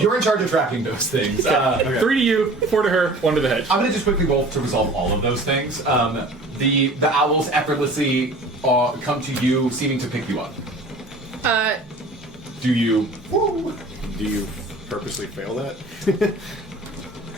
You're in charge of tracking those things. okay. 3 to you, 4 to her, 1 to the head. I'm gonna just quickly roll to resolve all of those things. The owls effortlessly come to you, seeming to pick you up. Do you? Do you purposely fail that?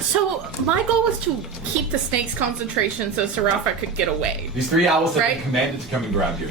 So my goal was to keep the snake's concentration so Seraphra could get away. These 3 owls have Right. been commanded to come and grab you.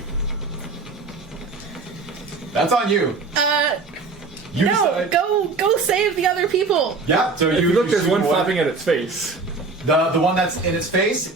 That's on you. You No, decide. go save the other people. Yeah. So If you look, there's shoot one flapping at its face. The one that's in its face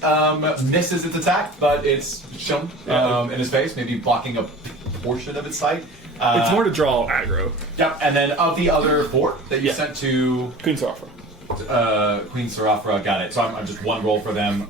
misses its attack, but it's shown in its face, maybe blocking a portion of its sight. It's more to draw aggro. Yep. And then of the other 4 that you sent to Queen Seraphra. Queen Seraphra, got it. So I'm just 1 roll for them.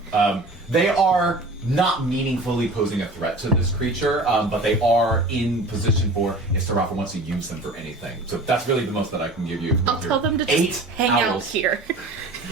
They are not meaningfully posing a threat to this creature, but they are in position for if Seraphra wants to use them for anything. So that's really the most that I can give you. I'll tell them to just 8 hang out owls. here.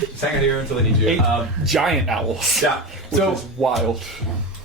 Just hang out here until they need you. 8 giant owls. Yeah. Which So is wild.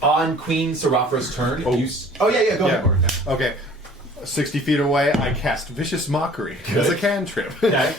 on Queen Seraphra's turn, go ahead. Gordon. Okay. 60 feet away, I cast Vicious Mockery as a cantrip. Okay.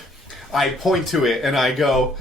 I point to it and I go,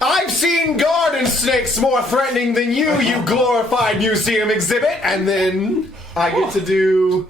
I've seen garden snakes more threatening than you, you glorified museum exhibit! And then I get to do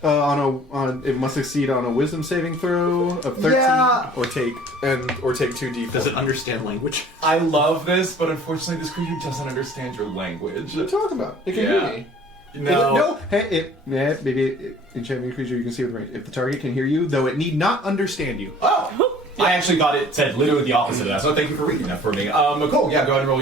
it must succeed on a wisdom saving throw of 13 Yeah. or take 2d4. Does it understand language? I love this, but unfortunately this creature doesn't understand your language. What are you talking about? It can Yeah. hear me. No. Hey, maybe enchantment creature you can see with range. If the target can hear you, though it need not understand you. Oh! I actually thought it said literally the opposite of that, so thank you for reading that for me. Cool, yeah, go ahead and roll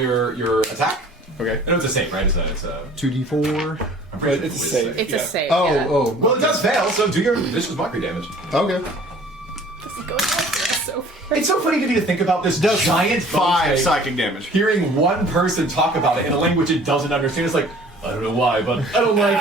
your attack. Okay. I know it's a save, right? It's a 2d4. I'm pretty It's a sure save. It's a save. Oh, yeah. oh. Well, it does fail, so do your vicious mockery damage. Okay. This is going on for us so far. It's so funny to me to think about this giant 5 bone snake, psychic damage. hearing one person talk about it in a language it doesn't understand. It's like, I don't know why, but I don't like it.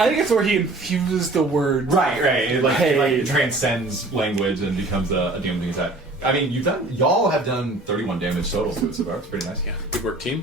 I think it's where he infuses the word. Right. It Hey. it transcends language and becomes a damaging attack. I mean, y'all have done 31 damage total to it so far. It's pretty nice. Yeah. Good work, team.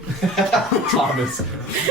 Thomas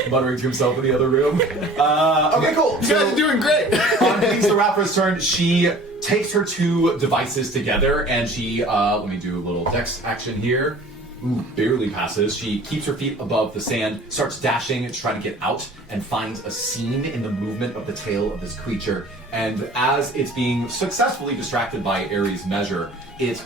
muttering to himself in the other room. Okay, cool. You guys are doing great! On Queen Seraphra's turn, she takes her 2 devices together and she, let me do a little dex action here. Ooh, barely passes. She keeps her feet above the sand, starts dashing, trying to get out, and finds a seam in the movement of the tail of this creature. And as it's being successfully distracted by Eri's measure, its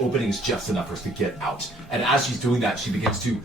opening is just enough for us to get out. And as she's doing that, she begins to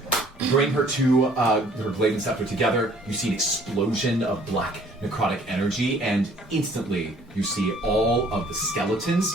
bring her blade and scepter together. You see an explosion of black necrotic energy, and instantly you see all of the skeletons,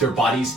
their bodies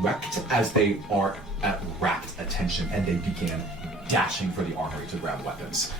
erect as they are at rapt attention, and they began dashing for the armory to grab weapons.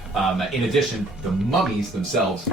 In addition, the mummies themselves,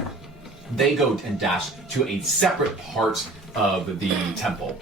they go and dash to a separate part of the temple,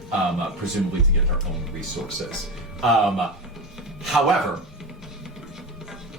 presumably to get their own resources. However,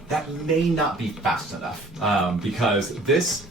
that may not be fast enough, because this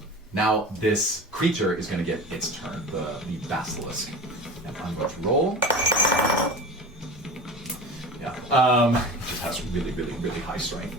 creature is going to get its turn, the basilisk. And I'm going to roll. Yeah. It just has really, really, really high strength.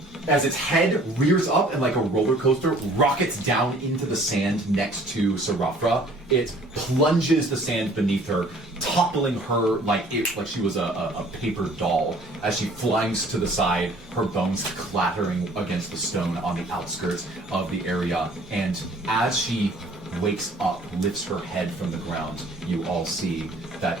As its head rears up and like a roller coaster rockets down into the sand next to Seraphra, it plunges the sand beneath her, toppling her like she was a paper doll as she flings to the side, her bones clattering against the stone on the outskirts of the area. And as she wakes up, lifts her head from the ground, you all see that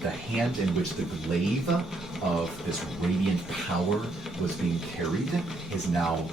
the hand in which the glaive of this radiant power was being carried has now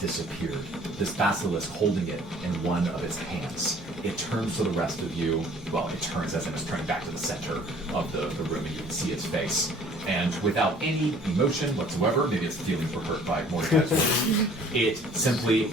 disappeared. This basilisk holding it in one of its hands. It turns to the rest of you. Well, it turns as in it's turning back to the center of the room, and you can see its face. And without any emotion whatsoever, maybe it's feelings were hurt by Mordecai's words, it simply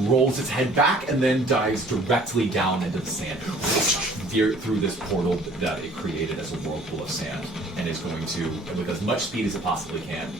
rolls its head back and then dives directly down into the sand, through this portal that it created as a whirlpool of sand, and is going to, with as much speed as it possibly can,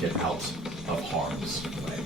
get out of harm's way.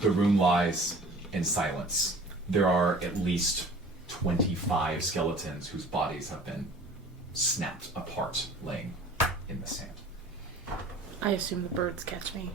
The room lies in silence. There are at least 25 skeletons whose bodies have been snapped apart, laying in the sand. I assume the birds catch me.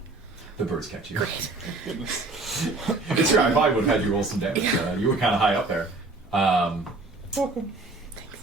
The birds catch you. Great. It's true, I probably would have had you roll some damage. You were kind of high up there. Welcome. Thanks.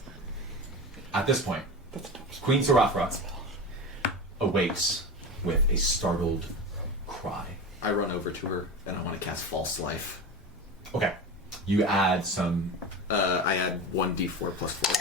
At this point, Queen Seraphra awakes with a startled cry. I run over to her and I want to cast False Life. Okay. You add some... I add 1d4 plus 4.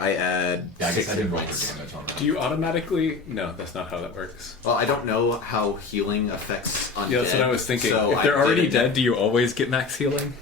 I add Yeah, I guess I didn't roll points. for damage on that. Do you automatically? No, that's not how that works. Well, I don't know how healing affects undead. Yeah, that's what I was thinking. So If they're I already didn't- dead, do you always get max healing?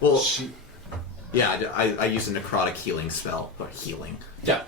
Well, yeah, I use a necrotic healing spell. Or healing. Yeah.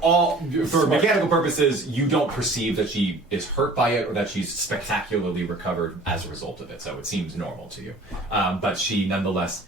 For mechanical purposes, you don't perceive that she is hurt by it or that she's spectacularly recovered as a result of it, so it seems normal to you. But she nonetheless,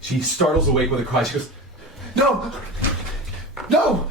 she startles awake with a cry. She goes, "No! No!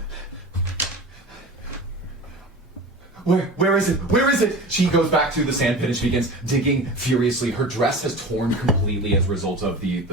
Where is it? Where is it?" She goes back to the sand pit and she begins digging furiously. Her dress has torn completely as a result of the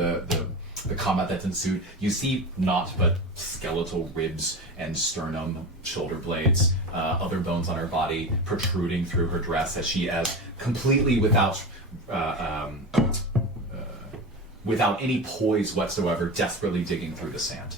combat that's ensued. You see naught but skeletal ribs and sternum, shoulder blades, other bones on her body protruding through her dress as she is completely without any poise whatsoever, desperately digging through the sand.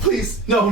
Please, no.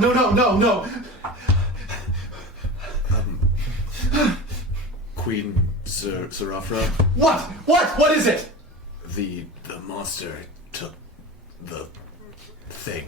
Queen Seraphra. What is it? The monster took the thing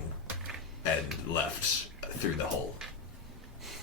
and left through the hole.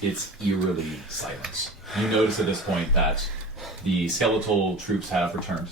It's eerily silent. You notice at this point that the skeletal troops have returned,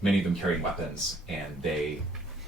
many of them carrying weapons, and they,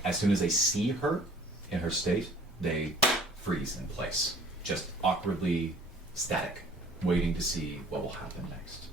as soon as they see her in her state, they freeze in place, just awkwardly static, waiting to see what will happen next.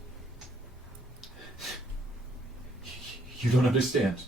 You don't understand.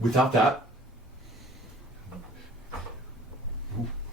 Without that,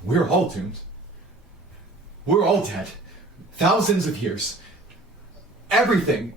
we're all doomed. We're all dead. Thousands of years. Everything.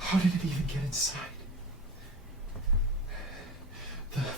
How did it even get inside?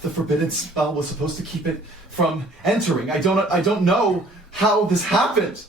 The forbidden spell was supposed to keep it from entering. I don't know how this happened.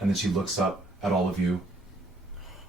And then she looks up at all of you,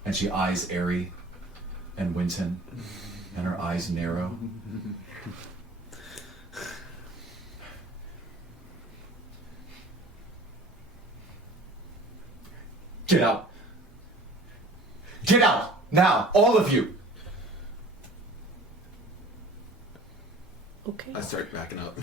and she eyes Eri and Winton, and her eyes narrow. Get out. Get out! Now, all of you! Okay. I start backing up.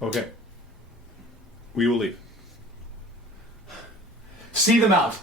Okay. We will leave. See them out!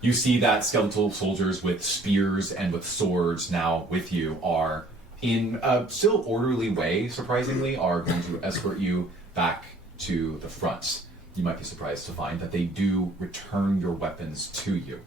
You see that skeletal soldiers with spears and with swords now with you are, in a still orderly way, surprisingly, are going to escort you back to the front. You might be surprised to find that they do return your weapons to you.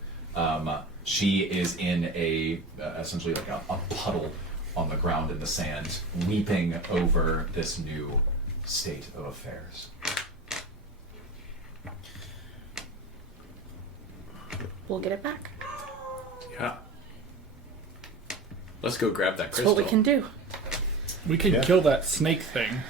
She is in essentially like a puddle on the ground in the sand, weeping over this new state of affairs. We'll get it back. Yeah. Let's go grab that That's crystal. what we can do. We can kill that snake thing.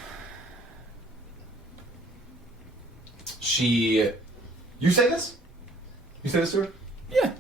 You say this? You say this to her? Yeah.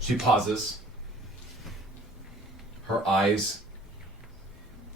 She pauses, Her eyes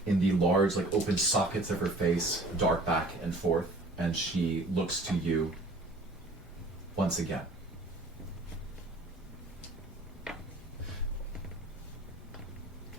in the large, like, open sockets of her face dart back and forth, and she looks to you once again.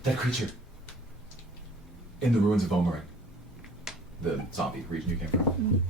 That creature in the ruins of Omering, the zombie region you came from.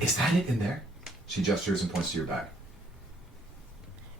Is that it in there? She gestures and points to your bag.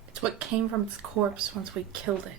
It's what came from its corpse once we killed it.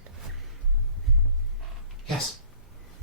Yes.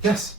Yes.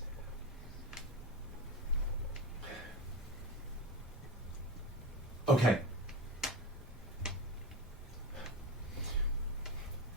Okay.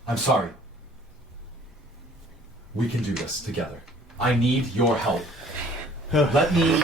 I'm sorry. We can do this together. I need your help. Let me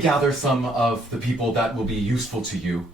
gather some of the people that will be useful to you,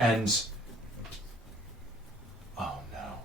and... Oh no.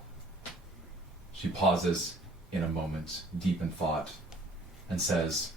She pauses in a moment, deep in thought, and says,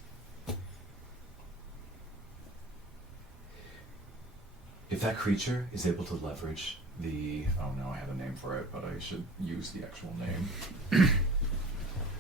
if that creature is able to leverage the... Oh no, I have a name for it, but I should use the actual name.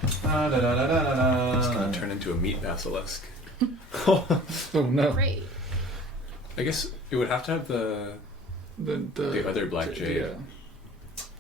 It's gonna turn into a meat basilisk. Oh no. Great. I guess it would have to have the other black jade. Yeah.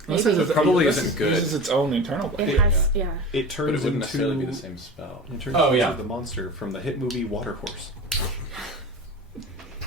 Maybe. It Probably isn't good. Uses its own internal blade. It has, yeah. It But turns it wouldn't into necessarily be the same spell. It turns Oh, into yeah. the monster from the hit movie Waterhorse.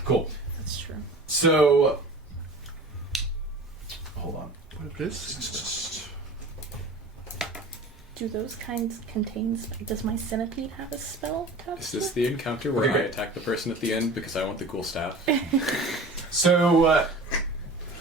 Cool. That's true. So... Hold on. What is Do those kinds contain... Does my centipede have a spell attached Is to this it? the encounter where Okay. I attack the person at the end because I want the cool staff? So,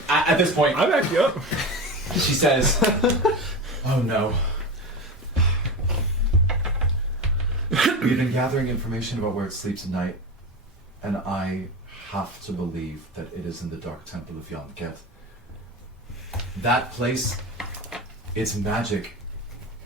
at this point, I'm actually up. she says, oh no. We've been gathering information about where it sleeps at night, and I have to believe that it is in the Dark Temple of Yom-Ket. That place, its magic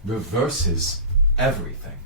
reverses everything.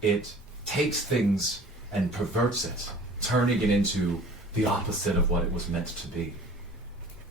It takes things and perverts it, turning it into the opposite of what it was meant to be.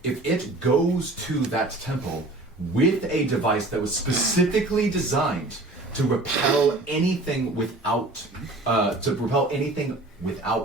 If it goes to that temple with a device that was specifically designed to repel anything without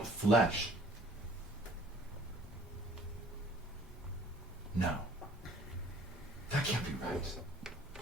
flesh, no, that can't be right.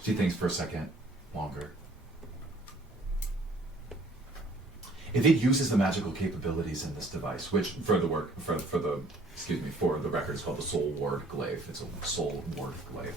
She thinks for a second longer. If it uses the magical capabilities in this device, which for the record is called the Soul Ward Glaive. It's a Soul Ward Glaive.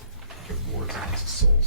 Give wards against souls.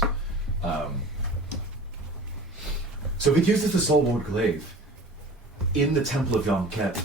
So if it uses the Soul Ward Glaive in the Temple of Yom-Ket,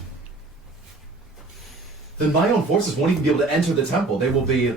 then my own forces won't even be able to enter the temple. They will be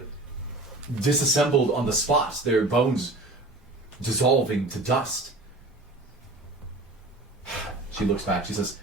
disassembled on the spot, their bones dissolving to dust. She looks back, she says,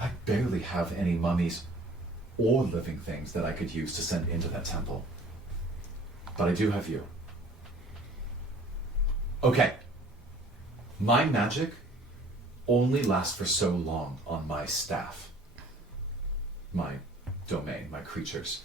I barely have any mummies or living things that I could use to send into that temple. But I do have you. Okay. My magic only lasts for so long on my staff. My domain, my creatures.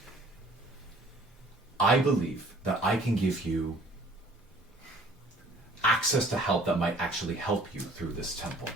I believe that I can give you access to help that might actually help you through this temple.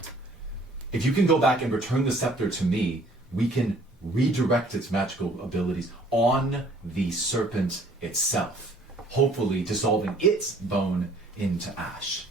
If you can go back and return the scepter to me, we can redirect its magical abilities on the serpent itself, hopefully dissolving its bone into ash.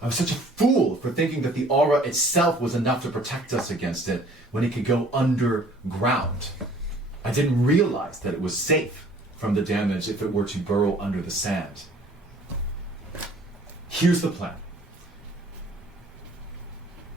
I was such a fool for thinking that the aura itself was enough to protect us against it when it could go underground. I didn't realize that it was safe from the damage if it were to burrow under the sand. Here's the plan.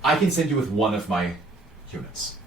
I can send you with one of my units.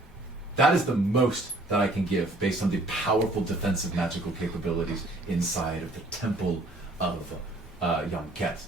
That is the most that I can give based on the powerful defensive magical capabilities inside of the Temple of Yom-Ket.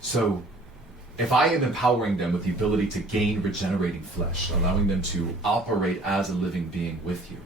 So, if I am empowering them with the ability to gain regenerating flesh, allowing them to operate as a living being with you,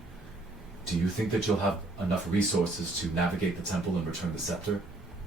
do you think that you'll have enough resources to navigate the temple and return the scepter?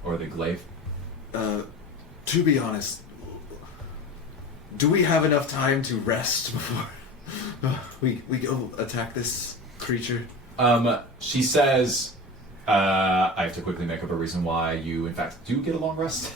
Or the glaive? To be honest, do we have enough time to rest before we go attack this creature? She says, I have to quickly make up a reason why you, in fact, do get a long rest.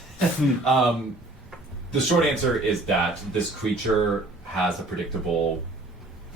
The short answer is that this creature has a predictable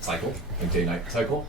cycle, a day-night cycle,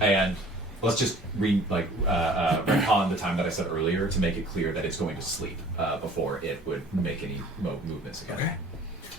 and let's just retcon the time that I said earlier to make it clear that it's going to sleep before it would make any movements again.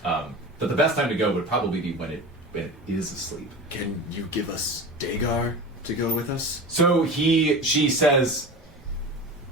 Okay. But the best time to go would probably be when it is asleep. Can you give us Dagar to go with us? So she says,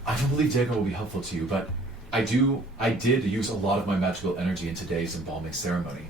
I don't believe Dago will be helpful to you, but I did use a lot of my magical energy in today's embalming ceremony.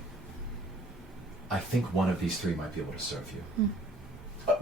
I think one of these three might be able to serve you.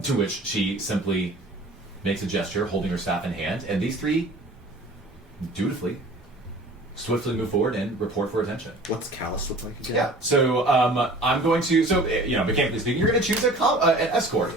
To which she simply makes a gesture, holding her staff in hand, and these three dutifully, swiftly move forward and report for attention. What's Callus look like again? Yeah. So I'm going to. So mechanically speaking, you're going to choose an escort.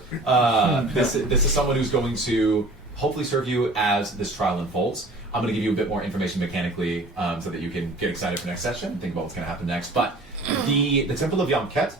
This is someone who's going to hopefully serve you as this trial unfolds. I'm going to give you a bit more information mechanically so that you can get excited for next session and think about what's going to happen next. But the Temple of Yom Ket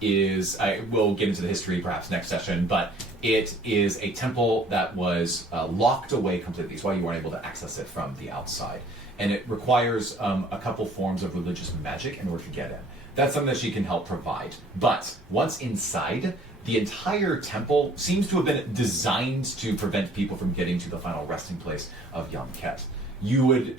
is, I will get into the history perhaps next session, but it is a temple that was locked away completely. That's why you weren't able to access it from the outside. And it requires a couple forms of religious magic in order to get in. That's something that she can help provide. But once inside, the entire temple seems to have been designed to prevent people from getting to the final resting place of Yom Ket. You would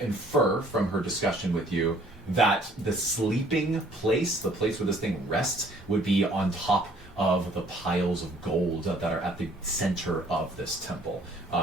infer from her discussion with you that the sleeping place, the place where this thing rests, would be on top of the piles of gold that are at the center of this temple,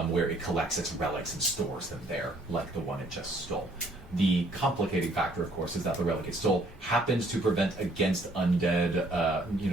where it collects its relics and stores them there, like the one it just stole. The complicating factor, of course, is that the relic it stole happens to prevent against undead,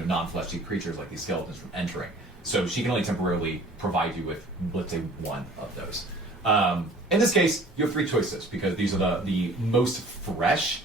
non-fleshy creatures like these skeletons from entering. So she can only temporarily provide you with, let's say, one of those. In this case, you have three choices, because these are the most fresh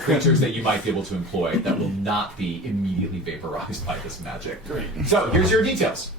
creatures that you might be able to employ that will not be immediately vaporized by this magic. Great. So here's your details.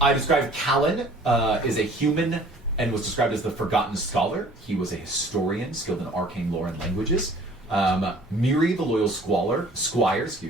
I described Callan is a human and was described as the Forgotten Scholar. He was a historian skilled in arcane lore and languages. Miri, the Loyal Squire, is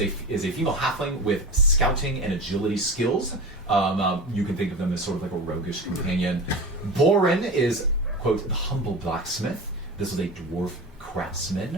a female halfling with scouting and agility skills. You can think of them as sort of like a roguish companion. Borin is, quote, the humble blacksmith. This is a dwarf craftsman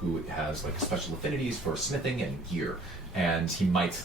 who has like special affinities for smithing and gear, and he might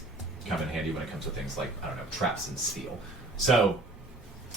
come in handy when it comes to things like, I don't know, traps and steel. So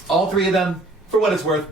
all three of them, for what it's worth,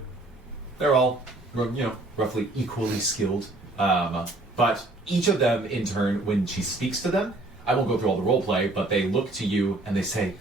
they're all, roughly equally skilled. But each of them, in turn, when she speaks to them, I won't go through all the role play, but they look to you and they say,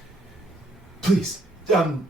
"Please,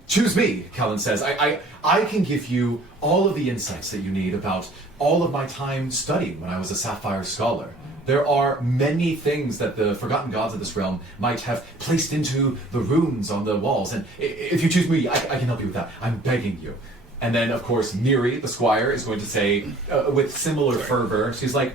choose me," Callan says. I can give you all of the insights that you need about all of my time studying when I was a Sapphire Scholar. There are many things that the forgotten gods of this realm might have placed into the runes on the walls, and if you choose me, I can help you with that. I'm begging you. And then, of course, Miri, the squire, is going to say, with similar fervor, she's like,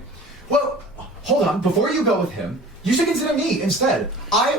"Well, hold on, before you go with him, you should consider me instead. I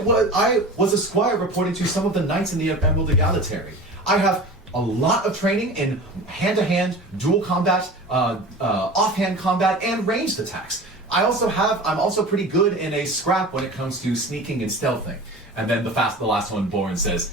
was a squire reporting to some of the knights in the Emerald Egalitary. I have a lot of training in hand-to-hand, dual combat, offhand combat, and ranged attacks. I'm also pretty good in a scrap when it comes to sneaking and stealthing." And then the last one, Borin, says,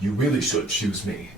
"You really should choose me.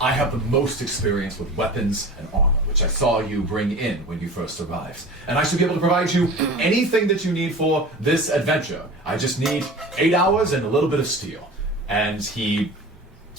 I have the most experience with weapons and armor, which I saw you bring in when you first arrived. And I should be able to provide you anything that you need for this adventure. I just need 8 hours and a little bit of steel." And she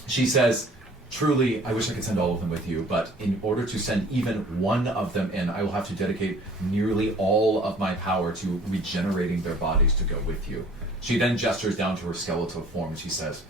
says, "Truly, I wish I could send all of them with you, but in order to send even one of them in, I will have to dedicate nearly all of my power to regenerating their bodies to go with you." She then gestures down to her skeletal form and she says,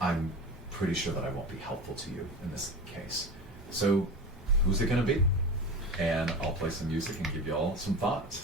"I'm pretty sure that I won't be helpful to you in this case. So, who's it going to be?" And I'll play some music and give you all some thought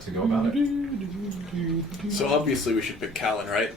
to go about it. So obviously we should pick Callan, right?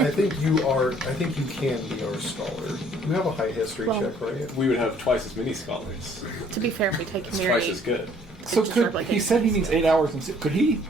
I think you can be our scholar. You have a high history check, right? We would have twice as many scholars. To be fair, if we take It's Mary, twice as good. So he said he needs 8 hours. Could he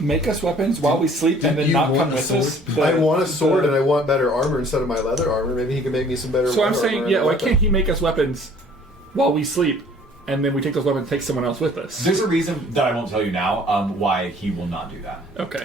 make us weapons while we sleep and then not come with us? I want a sword and I want better armor instead of my leather armor. Maybe he can make me some better. So I'm leather saying, armor yeah, and why weapon. can't he make us weapons while we sleep, and then we take those weapons and take someone else with us? There's a reason that I won't tell you now why he will not do that. Okay.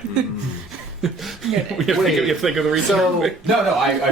You have to think of the reason. So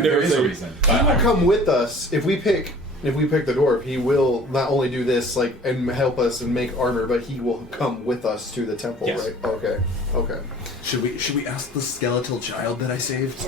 There is a reason. he will come with us if we pick the dwarf. He will not only do this and help us and make armor, but he will come with us to the temple. Yes. Right? Okay. Should we ask the skeletal child that I saved?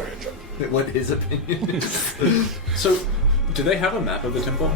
What his opinion is? So, do they have a map of the temple?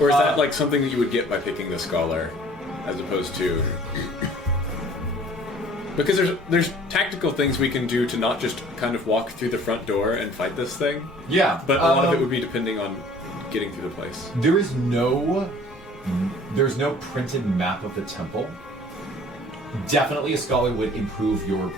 Or is that like something that you would get by picking the scholar, as opposed to... Because there's tactical things we can do to not just kind of walk through the front door and fight this thing. Yeah. But a lot of it would be depending on getting through the place. There's no printed map of the temple. Definitely a scholar would improve your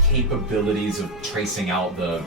capabilities of tracing out the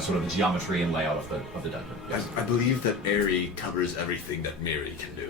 sort of the geometry and layout of the dungeon. Yes. I believe that Eri covers everything that Mary can do.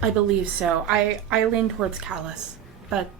I believe so. I lean towards Callus, but...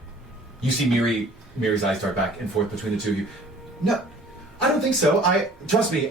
You see Mary's eyes dart back and forth between the two of you. No, I don't think so. Trust me.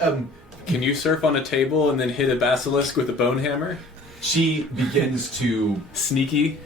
Can you surf on a table and then hit a basilisk with a bone hammer? She begins to... Sneaky.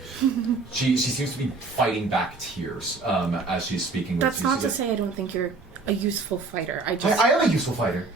She seems to be fighting back tears as she's speaking. That's not to say I don't think you're a useful fighter. I am a useful fighter.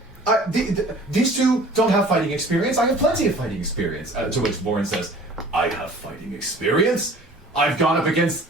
These two don't have fighting experience. I have plenty of fighting experience. To which Boren says, I have fighting experience. I've gone up against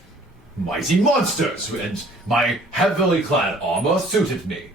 mighty monsters, and my heavily clad armor suited me.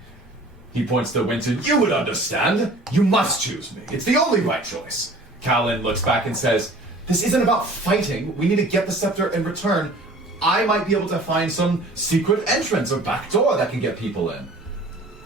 He points to Winton. You would understand. You must choose me. It's the only right choice. Callan looks back and says, this isn't about fighting. We need to get the scepter in return. I might be able to find some secret entrance or back door that can get people in.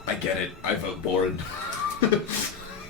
I get it. I vote Boren.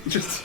Just...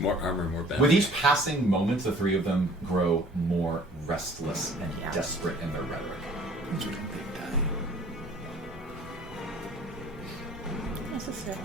More armor, more balance. With each passing moment, the three of them grow more restless and desperate in their rhetoric.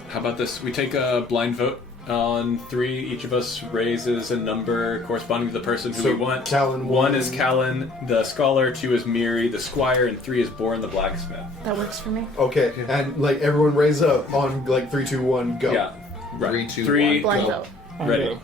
How about this? We take a blind vote on 3. Each of us raises a number corresponding to the person who we want. Callan 1 is Callan, the scholar. 2 is Miri, the squire, and 3 is Boren, the blacksmith. That works for me. Okay, and everyone raise up on 3, 2, 1, go. Yeah, right. 3, 2, 3, 1, Blind go. vote. Ready.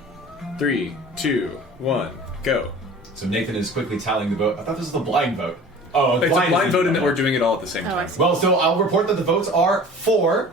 3, 2, 1, go. So Nathan is quickly tallying the vote. I thought this was the blind vote. Oh, It's a blind vote in that we're doing it all at the same Oh, I time. see. Well, so I'll report that the votes are 4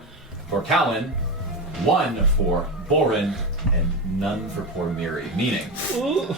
for Callan, 1 for Boren, and none for poor Miri. Meaning,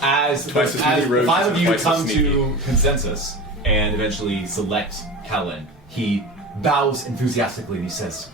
as Twice as many the roses 5 of and you twice as come sneaky. to consensus and eventually select Callan, he bows enthusiastically and he says,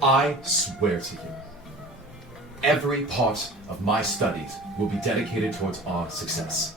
I swear to you, every part of my studies will be dedicated towards our success.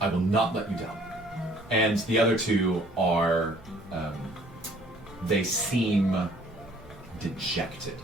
I will not let you down. And the other two are, they seem dejected.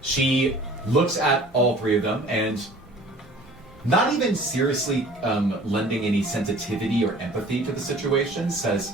She looks at all 3 of them and, not even seriously lending any sensitivity or empathy to the situation, says,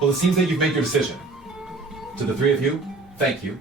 well, it seems that you've made your decision. To the 3 of you, thank you.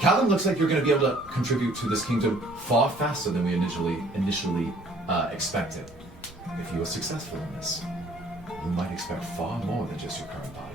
Callan looks like you're going to be able to contribute to this kingdom far faster than we initially expected. If you are successful in this, you might expect far more than just your current body.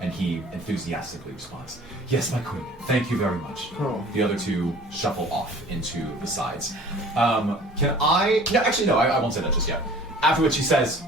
And he enthusiastically responds, yes, my queen, thank you very much. Oh. The other 2 shuffle off into the sides. Can I... No, actually, no, I won't say that just yet. After which he says,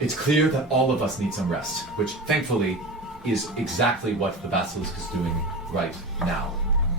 it's clear that all of us need some rest, which thankfully is exactly what the Basilisk is doing right now.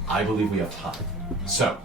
I believe we have time. So,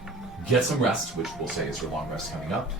get some rest, which we'll say is your long rest coming up.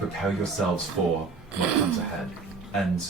Prepare yourselves for what comes ahead. And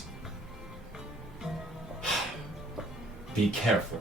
be careful.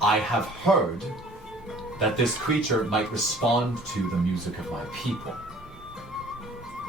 I have heard that this creature might respond to the music of my people.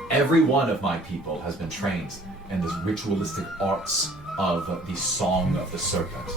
Every one of my people has been trained in the ritualistic arts of the Song of the Serpent.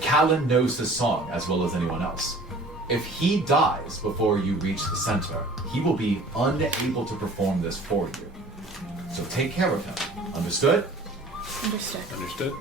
Callan knows this song as well as anyone else. If he dies before you reach the center, he will be unable to perform this for you. So take care of him. Understood? Understood. Understood?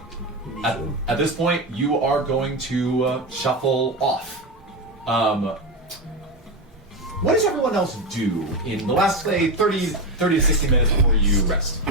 At this point, you are going to shuffle off. What does everyone else do in the last, say, 30 to 60 minutes before you rest?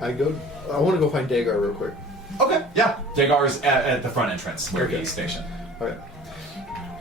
I want to go find Dagar real quick. Okay, yeah. Dagar is at the front entrance where he's stationed. Okay.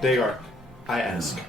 Dagar, I ask.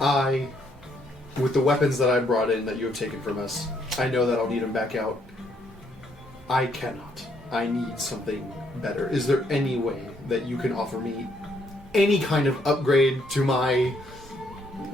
I with the weapons that I brought in that you have taken from us, I know that I'll need them back out. I cannot. I need something better. Is there any way that you can offer me any kind of upgrade to my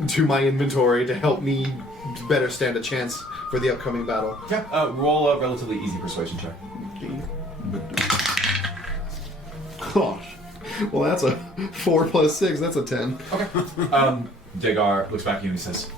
inventory to help me better stand a chance for the upcoming battle? Yeah, roll a relatively easy persuasion check. Gosh. Well, that's a 4 plus 6. That's a 10. Okay. Dagar looks back at you and he says,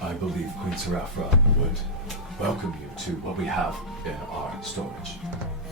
I believe Queen Seraphra would welcome you to what we have in our storage.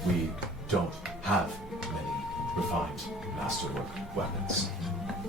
We don't have many refined masterwork weapons.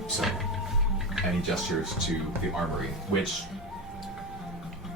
So, and he gestures to the armory, which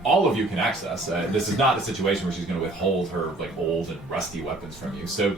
all of you can access. This is not a situation where she's going to withhold her like old and rusty weapons from you. So,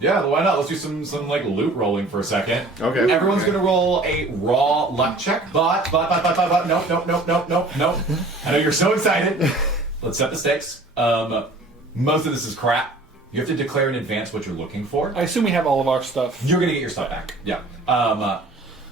yeah, why not? Let's do some like loot rolling for a second. Okay. Everyone's going to roll a raw luck check. But, nope. I know you're so excited. Let's set the stakes. Most of this is crap. You have to declare in advance what you're looking for. I assume we have all of our stuff. You're going to get your stuff back. Yeah.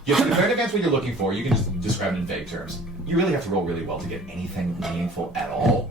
You have to declare in advance what you're looking for. You can just describe it in vague terms. You really have to roll really well to get anything meaningful at all.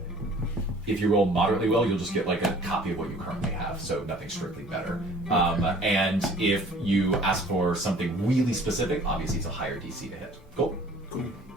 If you roll moderately well, you'll just get like a copy of what you currently have, so nothing strictly better. And if you ask for something really specific, obviously it's a higher DC to hit. Cool?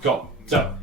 Cool. So,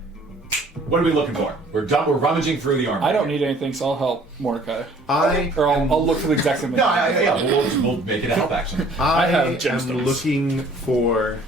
what are we looking for? We're done. We're rummaging through the armor. I don't need anything, so I'll help Mordecai. I'll look for the exact same thing. No, yeah, we'll make it a help action. I have am gemstones. looking for,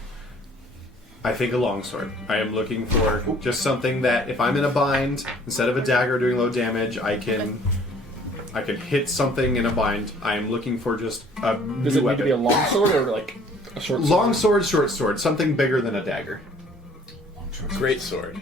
I think, a longsword. I am looking for just something that, if I'm in a bind, instead of a dagger doing low damage, I can hit something in a bind. I am looking for just a Does new it need weapon. to be a long sword or like a short sword? Long sword, short sword, something bigger than a dagger. Great sword.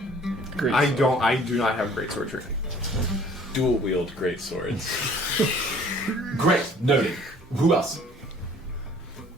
Great I sword. I do not have great sword training. Dual wield great swords. Great. Noted. Who else?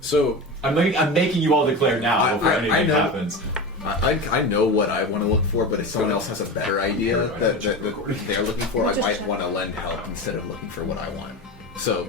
So I'm making you all declare now before anything I know. happens. I know what I want to look for, but if someone else has a better idea that they're looking for, I might want to lend help instead of looking for what I want. So,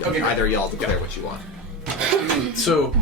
Okay. either y'all declare what you want. So,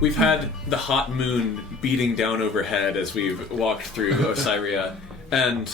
we've had the hot moon beating down overhead as we've walked through Osiria, and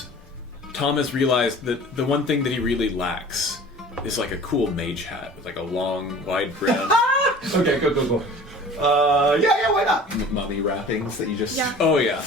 Tom has realized that the one thing that he really lacks is like a cool mage hat with like a long, wide brim. Okay, go. Yeah, why not? Mummy wrappings that you just... Yeah. Oh yeah.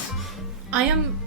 I am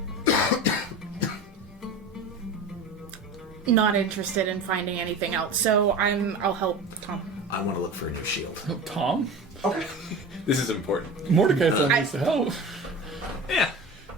not interested in finding anything else, so I'll help Tom. I want to look for a new shield. Tom? This is important. Mordecai's son needs to help. Yeah.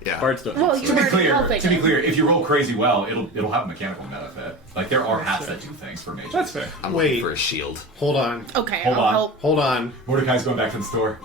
Yeah. Bards don't. Well, have you To be already clear, helping. if you roll crazy well, it'll have a mechanical benefit. Like there are hats that do things for mages. That's fair. I'm Wait. looking for a shield. Hold on. Okay, Hold I'll on. help. Hold on. Mordecai's going back to the store.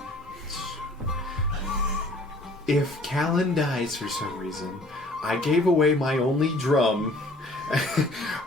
If Callan dies for some reason, I gave away my only drum.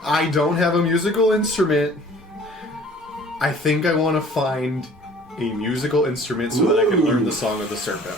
I don't have a musical instrument. I think I want to find a musical instrument so that I can learn the Song of the Serpent.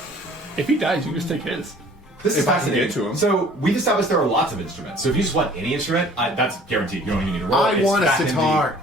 If he dies, you just take his. This is If I can fascinating. get to him. So we've established there are lots of instruments. So if you just want any instrument, that's guaranteed. You don't even need to roll. I It's want a back in the- sitar.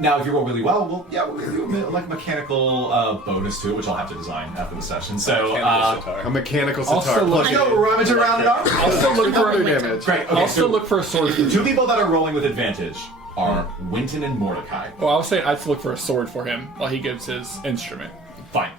Now, if you roll really well, we'll do like a mechanical bonus to it, which I'll have to design after the session. So, A mechanical sitar. Also look- I know, rummage around it up. I'll still look for Further damage. Great. Okay, I'll so still look for a sword. For two people that are rolling with advantage are Winton and Mordecai. Well, I was saying I'd still look for a sword for him while he gives his instrument. Fine.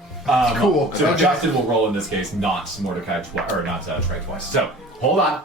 Cool. So Okay. Justin will roll in this case, not Mordecai twice, or not Trey twice. So hold on.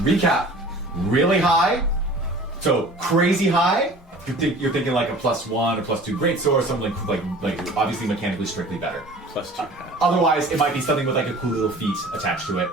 Recap. Really high. So crazy high. You're thinking like a +1 or +2 greatsword, something like obviously mechanically strictly better. +2 hat. Otherwise, it might be something with like a cool little feat attached to it.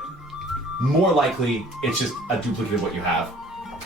More likely, it's just a duplicate of what you have.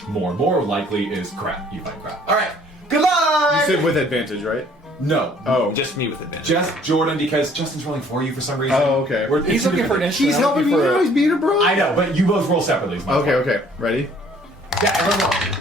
More likely is crap. You find crap. All right. Good luck. You said with advantage, right? No. Oh. Just me with advantage. Just Jordan, because Justin's rolling for you for some reason. Oh, okay. He's looking for an instrument. He's I'm helping looking me for out. a- He's being a bro. I know, but you both roll separately. is my Okay, point. okay. Ready? Yeah, everyone roll.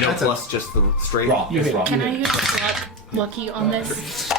No That's plus, just the straight. Wrong. You It's hit. wrong. Can I use a lucky on this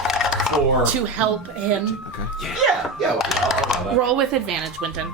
For to help him? Okay. yeah. I'll allow that. Roll with advantage, Winton.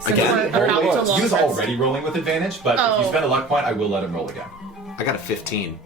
Since Again? we're about to He long was rest. already rolling with advantage, but if you Oh. spend a luck point, I will let him roll again. I got a 15.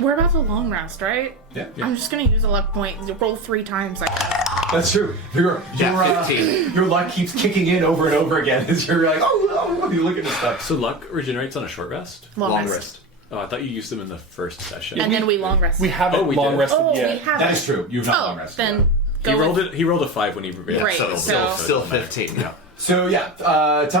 We're about to long rest, right? Yeah. I'm just gonna use a luck point. Roll 3 times. I guess. That's true. Your 15. your luck keeps kicking in over and over again as you're like, oh, you look at this stuff. So luck regenerates on a short rest? Long rest. Oh, I thought you used them in the first session. And then we long rest. We haven't we long did. rested Oh, yet. we haven't. That is true. You've not long Oh, rested. then he go rolled with... it. He rolled a 5 when he revealed. Right, So so- Still 15. Yeah. So yeah, tell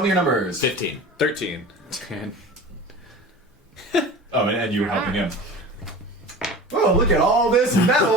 me your numbers. 15. 13. 10. Oh, and you were helping him. Oh, look at all this metal.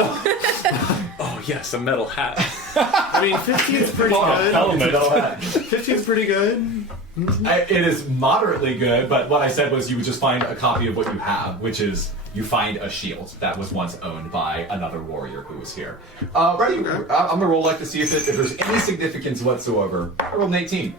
Oh yes, a metal hat. I mean, 15 is pretty good. Helmet. 15 is pretty good. It is moderately good, but what I said was you would just find a copy of what you have, which is you find a shield that was once owned by another warrior who was here. Ready? I'm gonna roll like to see if there's any significance whatsoever. I rolled an 18.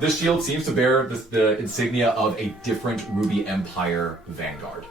This shield seems to bear the insignia of a different Ruby Empire vanguard.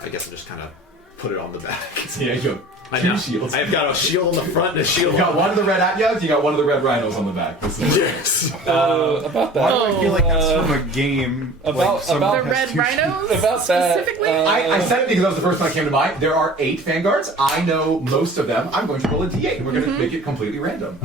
I guess I'm just kind of put it on the back. Yeah, you have two shields. I've got a shield on the front and a shield You got one of the red Atyugs, you got one of the red rhinos on the back. This is Yes. About that. Why do I feel like that's from a game? about- someone The has red two rhinos? About that, Specifically? I said it because that was the first one that came to mind. There are 8 vanguards. I know most of them. I'm going to roll a d8 and we're going to make it completely random.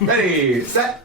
Ready, set.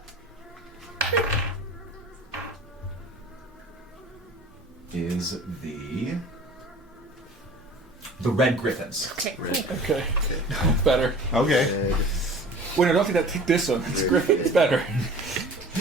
Is the red griffins. Okay, cool. Okay. It's better. Okay. Wait, no, don't think that. Take this one. It's Griffin. It's better.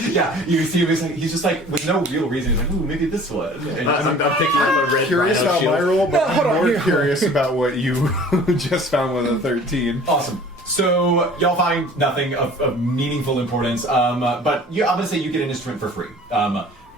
Yeah, you see him, he's just like, with no real reason, he's like, ooh, maybe this one. And I'm picking up a red Curious rhino about shield. my roll, but hold I'm on, more here. curious about what you just found with a 13. Awesome. So y'all find nothing of meaningful importance, but I'm gonna say you get an instrument for free.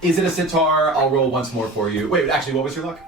Is it a sitar? I'll roll once more for you. Wait, actually, what was your luck?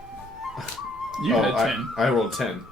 You had 10. I rolled 10.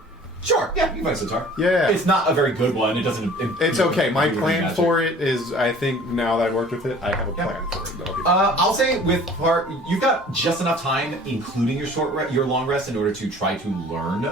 Sure, yeah, you can find a sitar. Yeah. It's not a very good one. It doesn't. It's okay. My plan magic. for it is, I think now that I've worked with it, I have a plan for it. That'll be fine. I'll say with part, you've got just enough time, including your long rest, in order to try to learn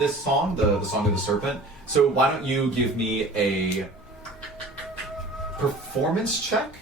this song, the Song of the Serpent. So why don't you give me a performance check?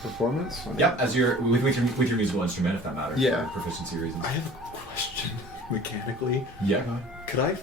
Performance? Yep, as your with your musical instrument, if that matters. Yeah. For proficiency reasons. I have a question. Mechanically, Yeah. could I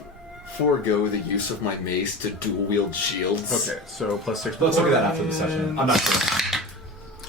forego the use of my mace to dual wield shields? Okay, so plus 6. Let's look at that after the session. I'm not sure.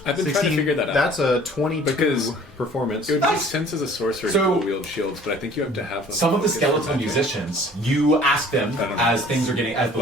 I've been trying to figure that out. That's a 22 Because performance. It would make Nice. sense as a sorcerer So- to wield shields, but I think you have to have Some of the focus for skeleton magic. musicians, you ask them I don't know. as things are getting as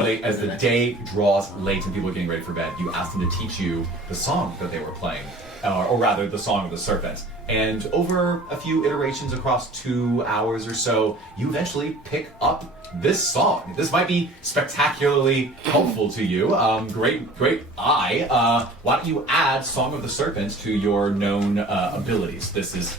the day draws late and people are getting ready for bed. You ask them to teach you the song that they were playing, or rather, the Song of the Serpent. And over a few iterations across 2 hours or so, you eventually pick up this song. This might be spectacularly helpful to you. Great eye. Why don't you add Song of the Serpent to your known abilities? This is.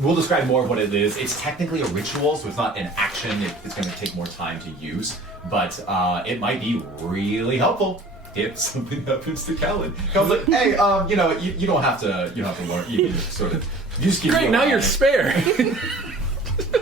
We'll describe more of what it is. It's technically a ritual, so it's not an action. It's going to take more time to use, but it might be really helpful if something happens to Callan. Callan's like, hey, you don't have to learn. You can just sort of. You just keep Great, going now on. you're spare.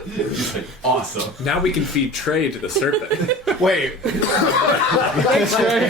He's like, awesome. Now we can feed Trey to the serpent. Wait, Thanks, Trey.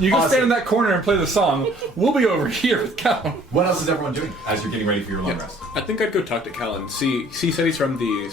You can stand in that corner and play the song. We'll be over here with Cal. What else is everyone doing as you're getting ready for your long rest? I think I'd go talk to Callan. See, he said he's from the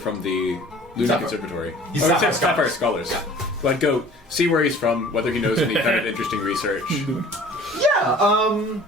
from the Luna Sapphire. Conservatory. He's Oh, Sapphire it's Sapphire Scholars. So I'd go see where he's from, whether he knows any kind of interesting research. Yeah,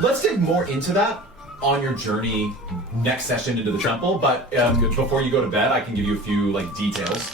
let's get more into that on your journey next session into the temple, but before you go to bed, I can give you a few details.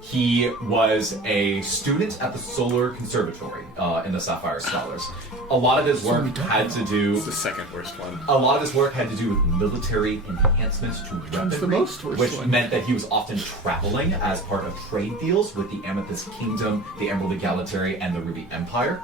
He was a student at the Solar Conservatory in the Sapphire Scholars. A lot of his work had to do. It's the second worst one. A lot of his work had to do with military enhancements to weaponry, the most worst which one. meant that he was often traveling as part of trade deals with the Amethyst Kingdom, the Emerald Egalitary, and the Ruby Empire.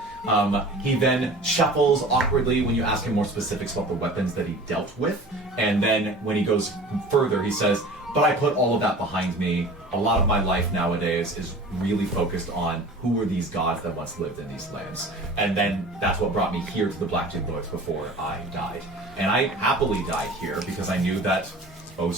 He then shuffles awkwardly when you ask him more specifics about the weapons that he dealt with, and then when he goes further, he says, but I put all of that behind me. A lot of my life nowadays is really focused on who were these gods that once lived in these lands. And then that's what brought me here to the Blackjade Lords before I died. And I happily died here because I knew that Queen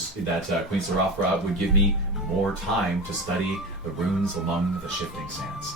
Seraphra would give me more time to study the runes among the shifting sands.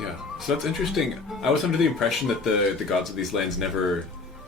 Yeah, so that's interesting. I was under the impression that the gods of these lands never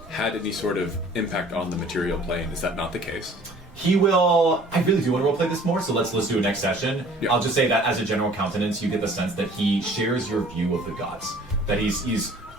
had any sort of impact on the material plane. Is that not the case? He will. I really do want to roleplay this more, so let's do it next session. Yeah. I'll just say that as a general countenance, you get the sense that he shares your view of the gods. That he's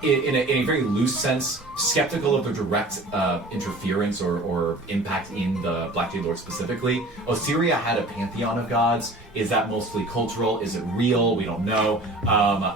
in a very loose sense skeptical of the direct interference or impact in the Black Jade Lord specifically. Osiria had a pantheon of gods. Is that mostly cultural? Is it real? We don't know.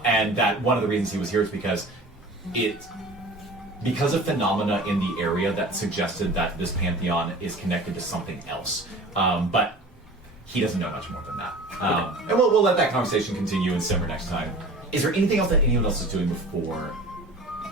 And that one of the reasons he was here is because of phenomena in the area that suggested that this pantheon is connected to something else. But he doesn't know much more than that. And we'll let that conversation continue and simmer next time. Is there anything else that anyone else is doing before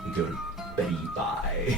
we go to bye?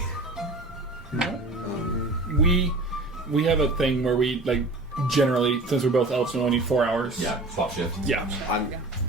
We have a thing where we, like, generally, since we're both elves, we only need 4 hours. Yeah, swap shift. Yeah.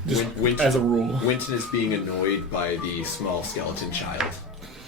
Just Winton, as a rule. Winton is being annoyed by the small skeleton child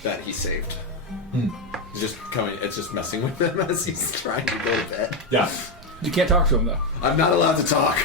that he saved. It's just messing with him as he's trying to go to bed. Yeah. You can't talk to him, though. I'm not allowed to talk.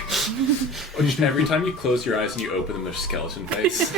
Every time you close your eyes and you open them, there's skeleton face.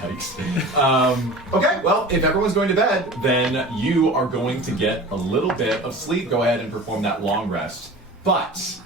Yikes. Okay, well, if everyone's going to bed, then you are going to get a little bit of sleep. Go ahead and perform that long rest. But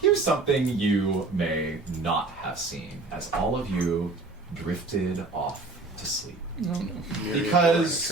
here's something you may not have seen, as all of you drifted off to sleep. Because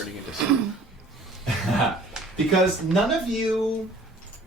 because none of you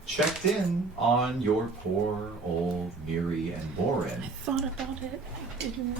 checked in on your poor old Miri and Boren. I thought about it. I didn't.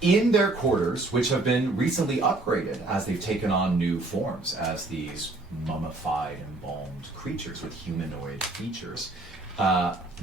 In their quarters, which have been recently upgraded as they've taken on new forms as these mummified, embalmed creatures with humanoid features.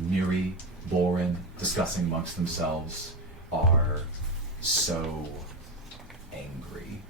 Miri, Boren, discussing amongst themselves, are so angry.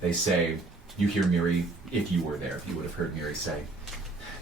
They say, you hear Miri, if you were there, if you would have heard Miri say,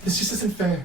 "This just isn't fair.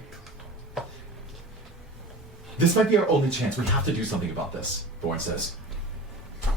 This might be our only chance. We have to do something about this." Boren says,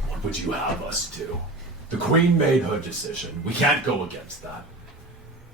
"What would you have us do? The Queen made her decision. We can't go against that."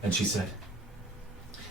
And she said,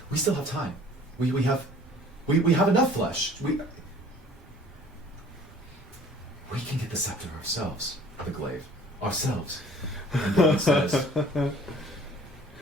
"We still have time. We have enough flesh. We can get the scepter ourselves, the glaive, ourselves." And Boren says,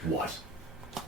"What?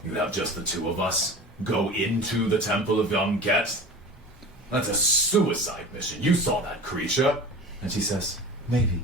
You'd have just the two of us go into the Temple of Young Get? That's a suicide mission. You saw that creature." And she says, "Maybe.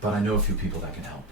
But I know a few people that can help."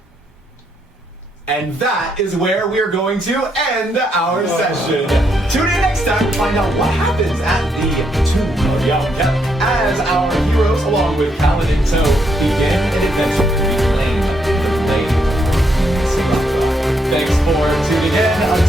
And that is where we're going to end our session. Tune in next time to find out what happens at the Tomb of Young Get as our heroes, along with Callan and Toe, begin an adventure to reclaim the blade of Queen Seraphra. Thanks for tuning in.